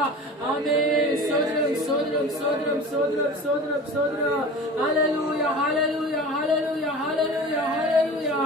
ஆமென். ஸ்தோத்திரம், ஸ்தோத்திரம், ஸ்தோத்திரம், ஸ்தோத்திரம், ஸ்தோத்திரம், ஸ்தோத்திரம். ஹல்லேலூயா, ஹல்லேலூயா, ஹல்லேலூயா, ஹல்லேலூயா, ஹல்லேலூயா.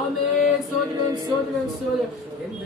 ஆமென். ஸ்தோத்திரம், ஸ்தோத்திரம், ஸ்தோத்திரம். என்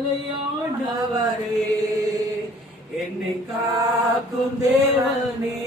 கண்மலையானவரே, என்னை காக்கும் தேவனே,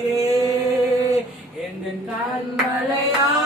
என் கண்மலையானவரே,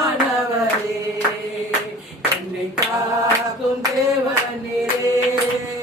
என்னை காக்கும் தேவனே,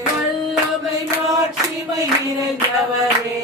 வல்லமை மாட்சிமை நிறைந்தவரே,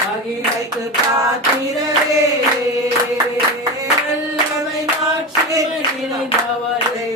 மகிமைக்கு பாத்திரரே, வல்லமை மாட்சிமை நிறைந்தவரே,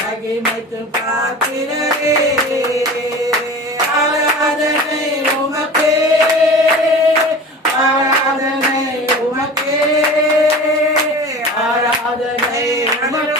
மகிமைக்கு பாத்திரரே. ஆராதனை உமக்கே, ஆராதனை உமக்கே, ஆராதனை உமக்கே,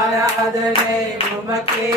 ஆராதனை உமக்கே,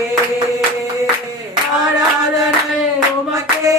ஆராதனை உமக்கே,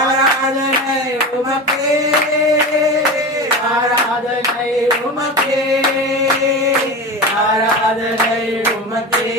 ஆராதனை உமக்கே, ஆராதனை உமக்கே, ஆராதனை உமக்கே.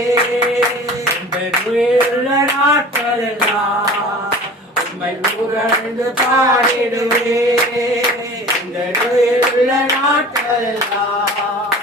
உள்ள நாட்களெல்லாம் உம்மை புகழ்ந்து பாடிடுவே, இந்த உள்ள நாட்களெல்லாம்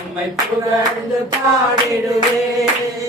உம்மை புகழ்ந்து பாடிடுவே.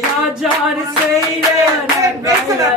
ராஜாரு செய்த நன்மைகளை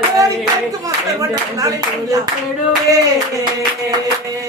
துதித்திடுவே,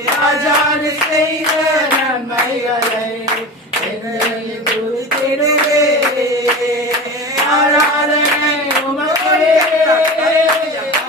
ராஜாரு செய்த நன்மைகளை துதித்திடுவே. ஆராதனை உமக்கே,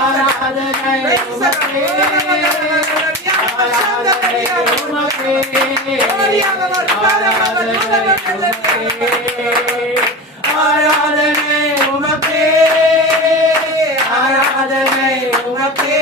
ஆராதனை உமக்கே, ஆராதனை உமக்கே, ஆராதனை உமக்கே, ஆராதனை உமக்கே,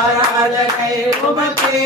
ஆராதனை உமக்கே,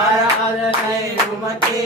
ஆராதனை உமக்கே.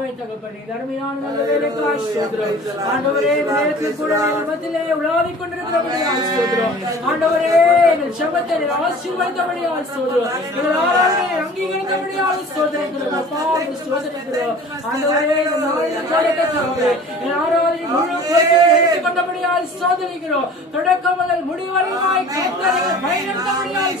வருகிறீராய் தகப்பனே. தர்மையான நல்ல வேலைக்காய் ஸ்தோத்திரம். ஆண்டவரே, நேரத்தில் கூட எங்கள் மத்தியிலே உலாவிக் கொண்டிருக்கிறபடியால் ஸ்தோத்திரம். ஆண்டவரே, எங்கள் ஜெபத்தை ஆசீர்வதித்தபடியால் ஸ்தோத்திரம். எங்கள் ஆராதனையை அங்கீகரித்தபடியால் ஸ்தோத்திரிக்கிறோம். அப்பா, ஸ்தோத்திரிக்கிறோம். ஆண்டவரே, இந்த நாளின் தொடக்கத்தாகவே எங்கள் ஆராதனை முழு பொறுப்பை எடுத்துக்கொண்டபடியால் ஸ்தோத்திரிக்கிறோம். தொடக்கம் முதல் முடிவரையாய் கர்த்தரை பயன்படுத்தபடியால்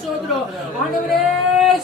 ஸ்தோத்திரம். ஆண்டவரே,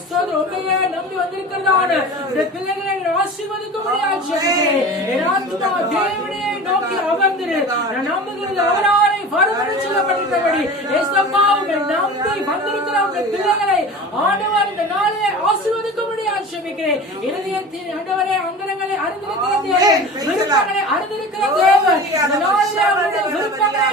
ஸ்தோத்திரம். உண்மையே நம்பி வந்திருக்கிறதான இந்த பிள்ளைகளை ஆசீர்வதிக்கும்படியால் ஜெபிக்கிறேன். என் ஆத்துமா தேவனை நோக்கி அமர்ந்திரு. நான் நம்புகிறது அவராரை வரும் என்று சொல்லப்பட்டிருக்கிறபடி ஏசப்பா, உம்மை நம்பி வந்திருக்கிற உங்கள் பிள்ளைகளை ஆண்டவர் இந்த நாளை ஆசீர்வதிக்கும்படியால் ஜெபிக்கிறேன். இருதயத்தின் ஆண்டவரே அந்தரங்களை அறிந்திருக்கிற தேவன், விருப்பங்களை அறிந்திருக்கிற தேவன், இந்த நாளிலே உங்களுடைய விருப்பங்களை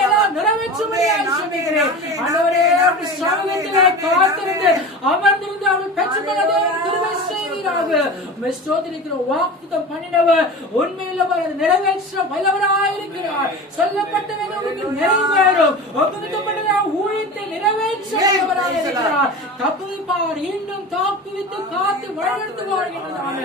எல்லாம் நிறைவேற்றும்படியால் ஜெபிக்கிறேன். ஆண்டவரே, உம்முடைய சமூகத்திலே காத்திருந்து அமர்ந்திருந்து அவர்கள் பெற்றுக்கொள்ள தேவன் கிருபை செய்வீராக. உம்மை ஸ்தோத்திரிக்கிறோம். வாக்குத்தத்தம் பண்ணினவர் உண்மையுள்ளவர், அதை நிறைவேற்ற வல்லவராயிருக்கிறார். சொல்லப்பட்டவைகள் உங்களுக்கு நிறைவேறும். ஒப்புவிக்கப்பட்ட ஊழியத்தை நிறைவேற்ற வல்லவராயிருக்கிறார். தப்புவிப்பார், இன்னும் தாக்குவித்து காத்து வழிநடத்துவார் என்பதான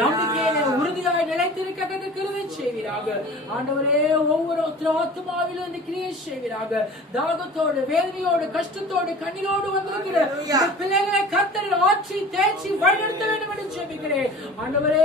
நம்பிக்கையிலே உறுதியாய் நிலைத்திருக்க கிருபை செய்வீராக. ஆண்டவரே, ஒவ்வொரு ஆத்துமாவிலும் இந்த கிரியை செய்வீராக. தாகத்தோடு, வேதனையோடு, கஷ்டத்தோடு, கண்ணீரோடு வந்திருக்கிற இந்த பிள்ளைகளை கர்த்தர் ஆற்றி தேய்ச்சி வழிநடத்த வேண்டும் என்று ஜெபிக்கிறேன். ஆண்டவரே,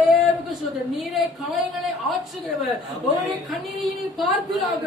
நீரே காயங்களை ஆற்றுகிறவர். ஒவ்வொரு கண்ணீரையும் பார்ப்பீராக,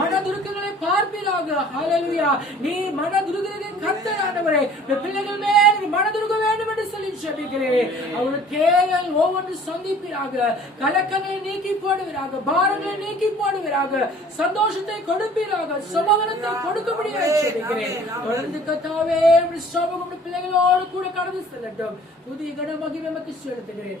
மனதுருக்கங்களை பார்ப்பீராக. ஹல்லேலூயா. நீ மனதுருக்கிறதை கர்த்தர் ஆண்டவரே, பிள்ளைகள் மேல் மனதுருக்க வேண்டும் என்று சொல்லி ஜெபிக்கிறேன். அவருடைய தேவைகள் ஒவ்வொன்று சந்திப்பீராக. கலக்கங்களை நீக்கி போடுவீராக, பாரங்களை நீக்கி போடுவீராக, சந்தோஷத்தை கொடுப்பீராக, சமாதானத்தை கொடுக்கும்படியாக ஜெபிக்கிறேன். தொடர்ந்து கர்த்தாவே, உம்முடைய பிள்ளைகளோடு கூட கடந்து செல்லட்டும். புதிய கன மகிமைக்கு செலுத்துகிறேன்.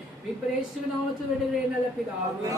மீட்பரேசுவின் நாமத்தில் வேண்டுகிறேன் நல்ல பிதாவே.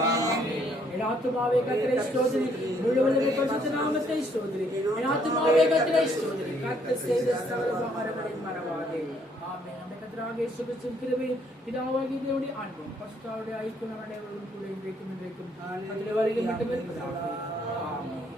என் ஆத்துமாவே கர்த்தரை ஸ்தோத்திரி, முழுவதுமே பரிசுத்த நாமத்தை ஸ்தோத்திரி. என் ஆத்துமாவே கர்த்தரை ஸ்தோத்திரி, கர்த்தர் செய்த சகல உபகாரங்களை மறவாதே. ஆமென். நம்முடைய கர்த்தராகிய இயேசு கிறிஸ்துவின் கிருபையும் பிதாவாகிய தேவனுடைய அன்பும் பரிசுத்தாவிய ஐக்கியம் நம் அனைவரோடும் கூட இன்றைக்கும் அதில் வருகை மட்டும் இருப்பதாக. ஆமென்.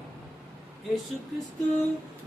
இயேசு கிறிஸ்து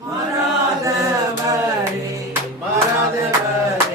மாறாதவரே, மாறாதவரே.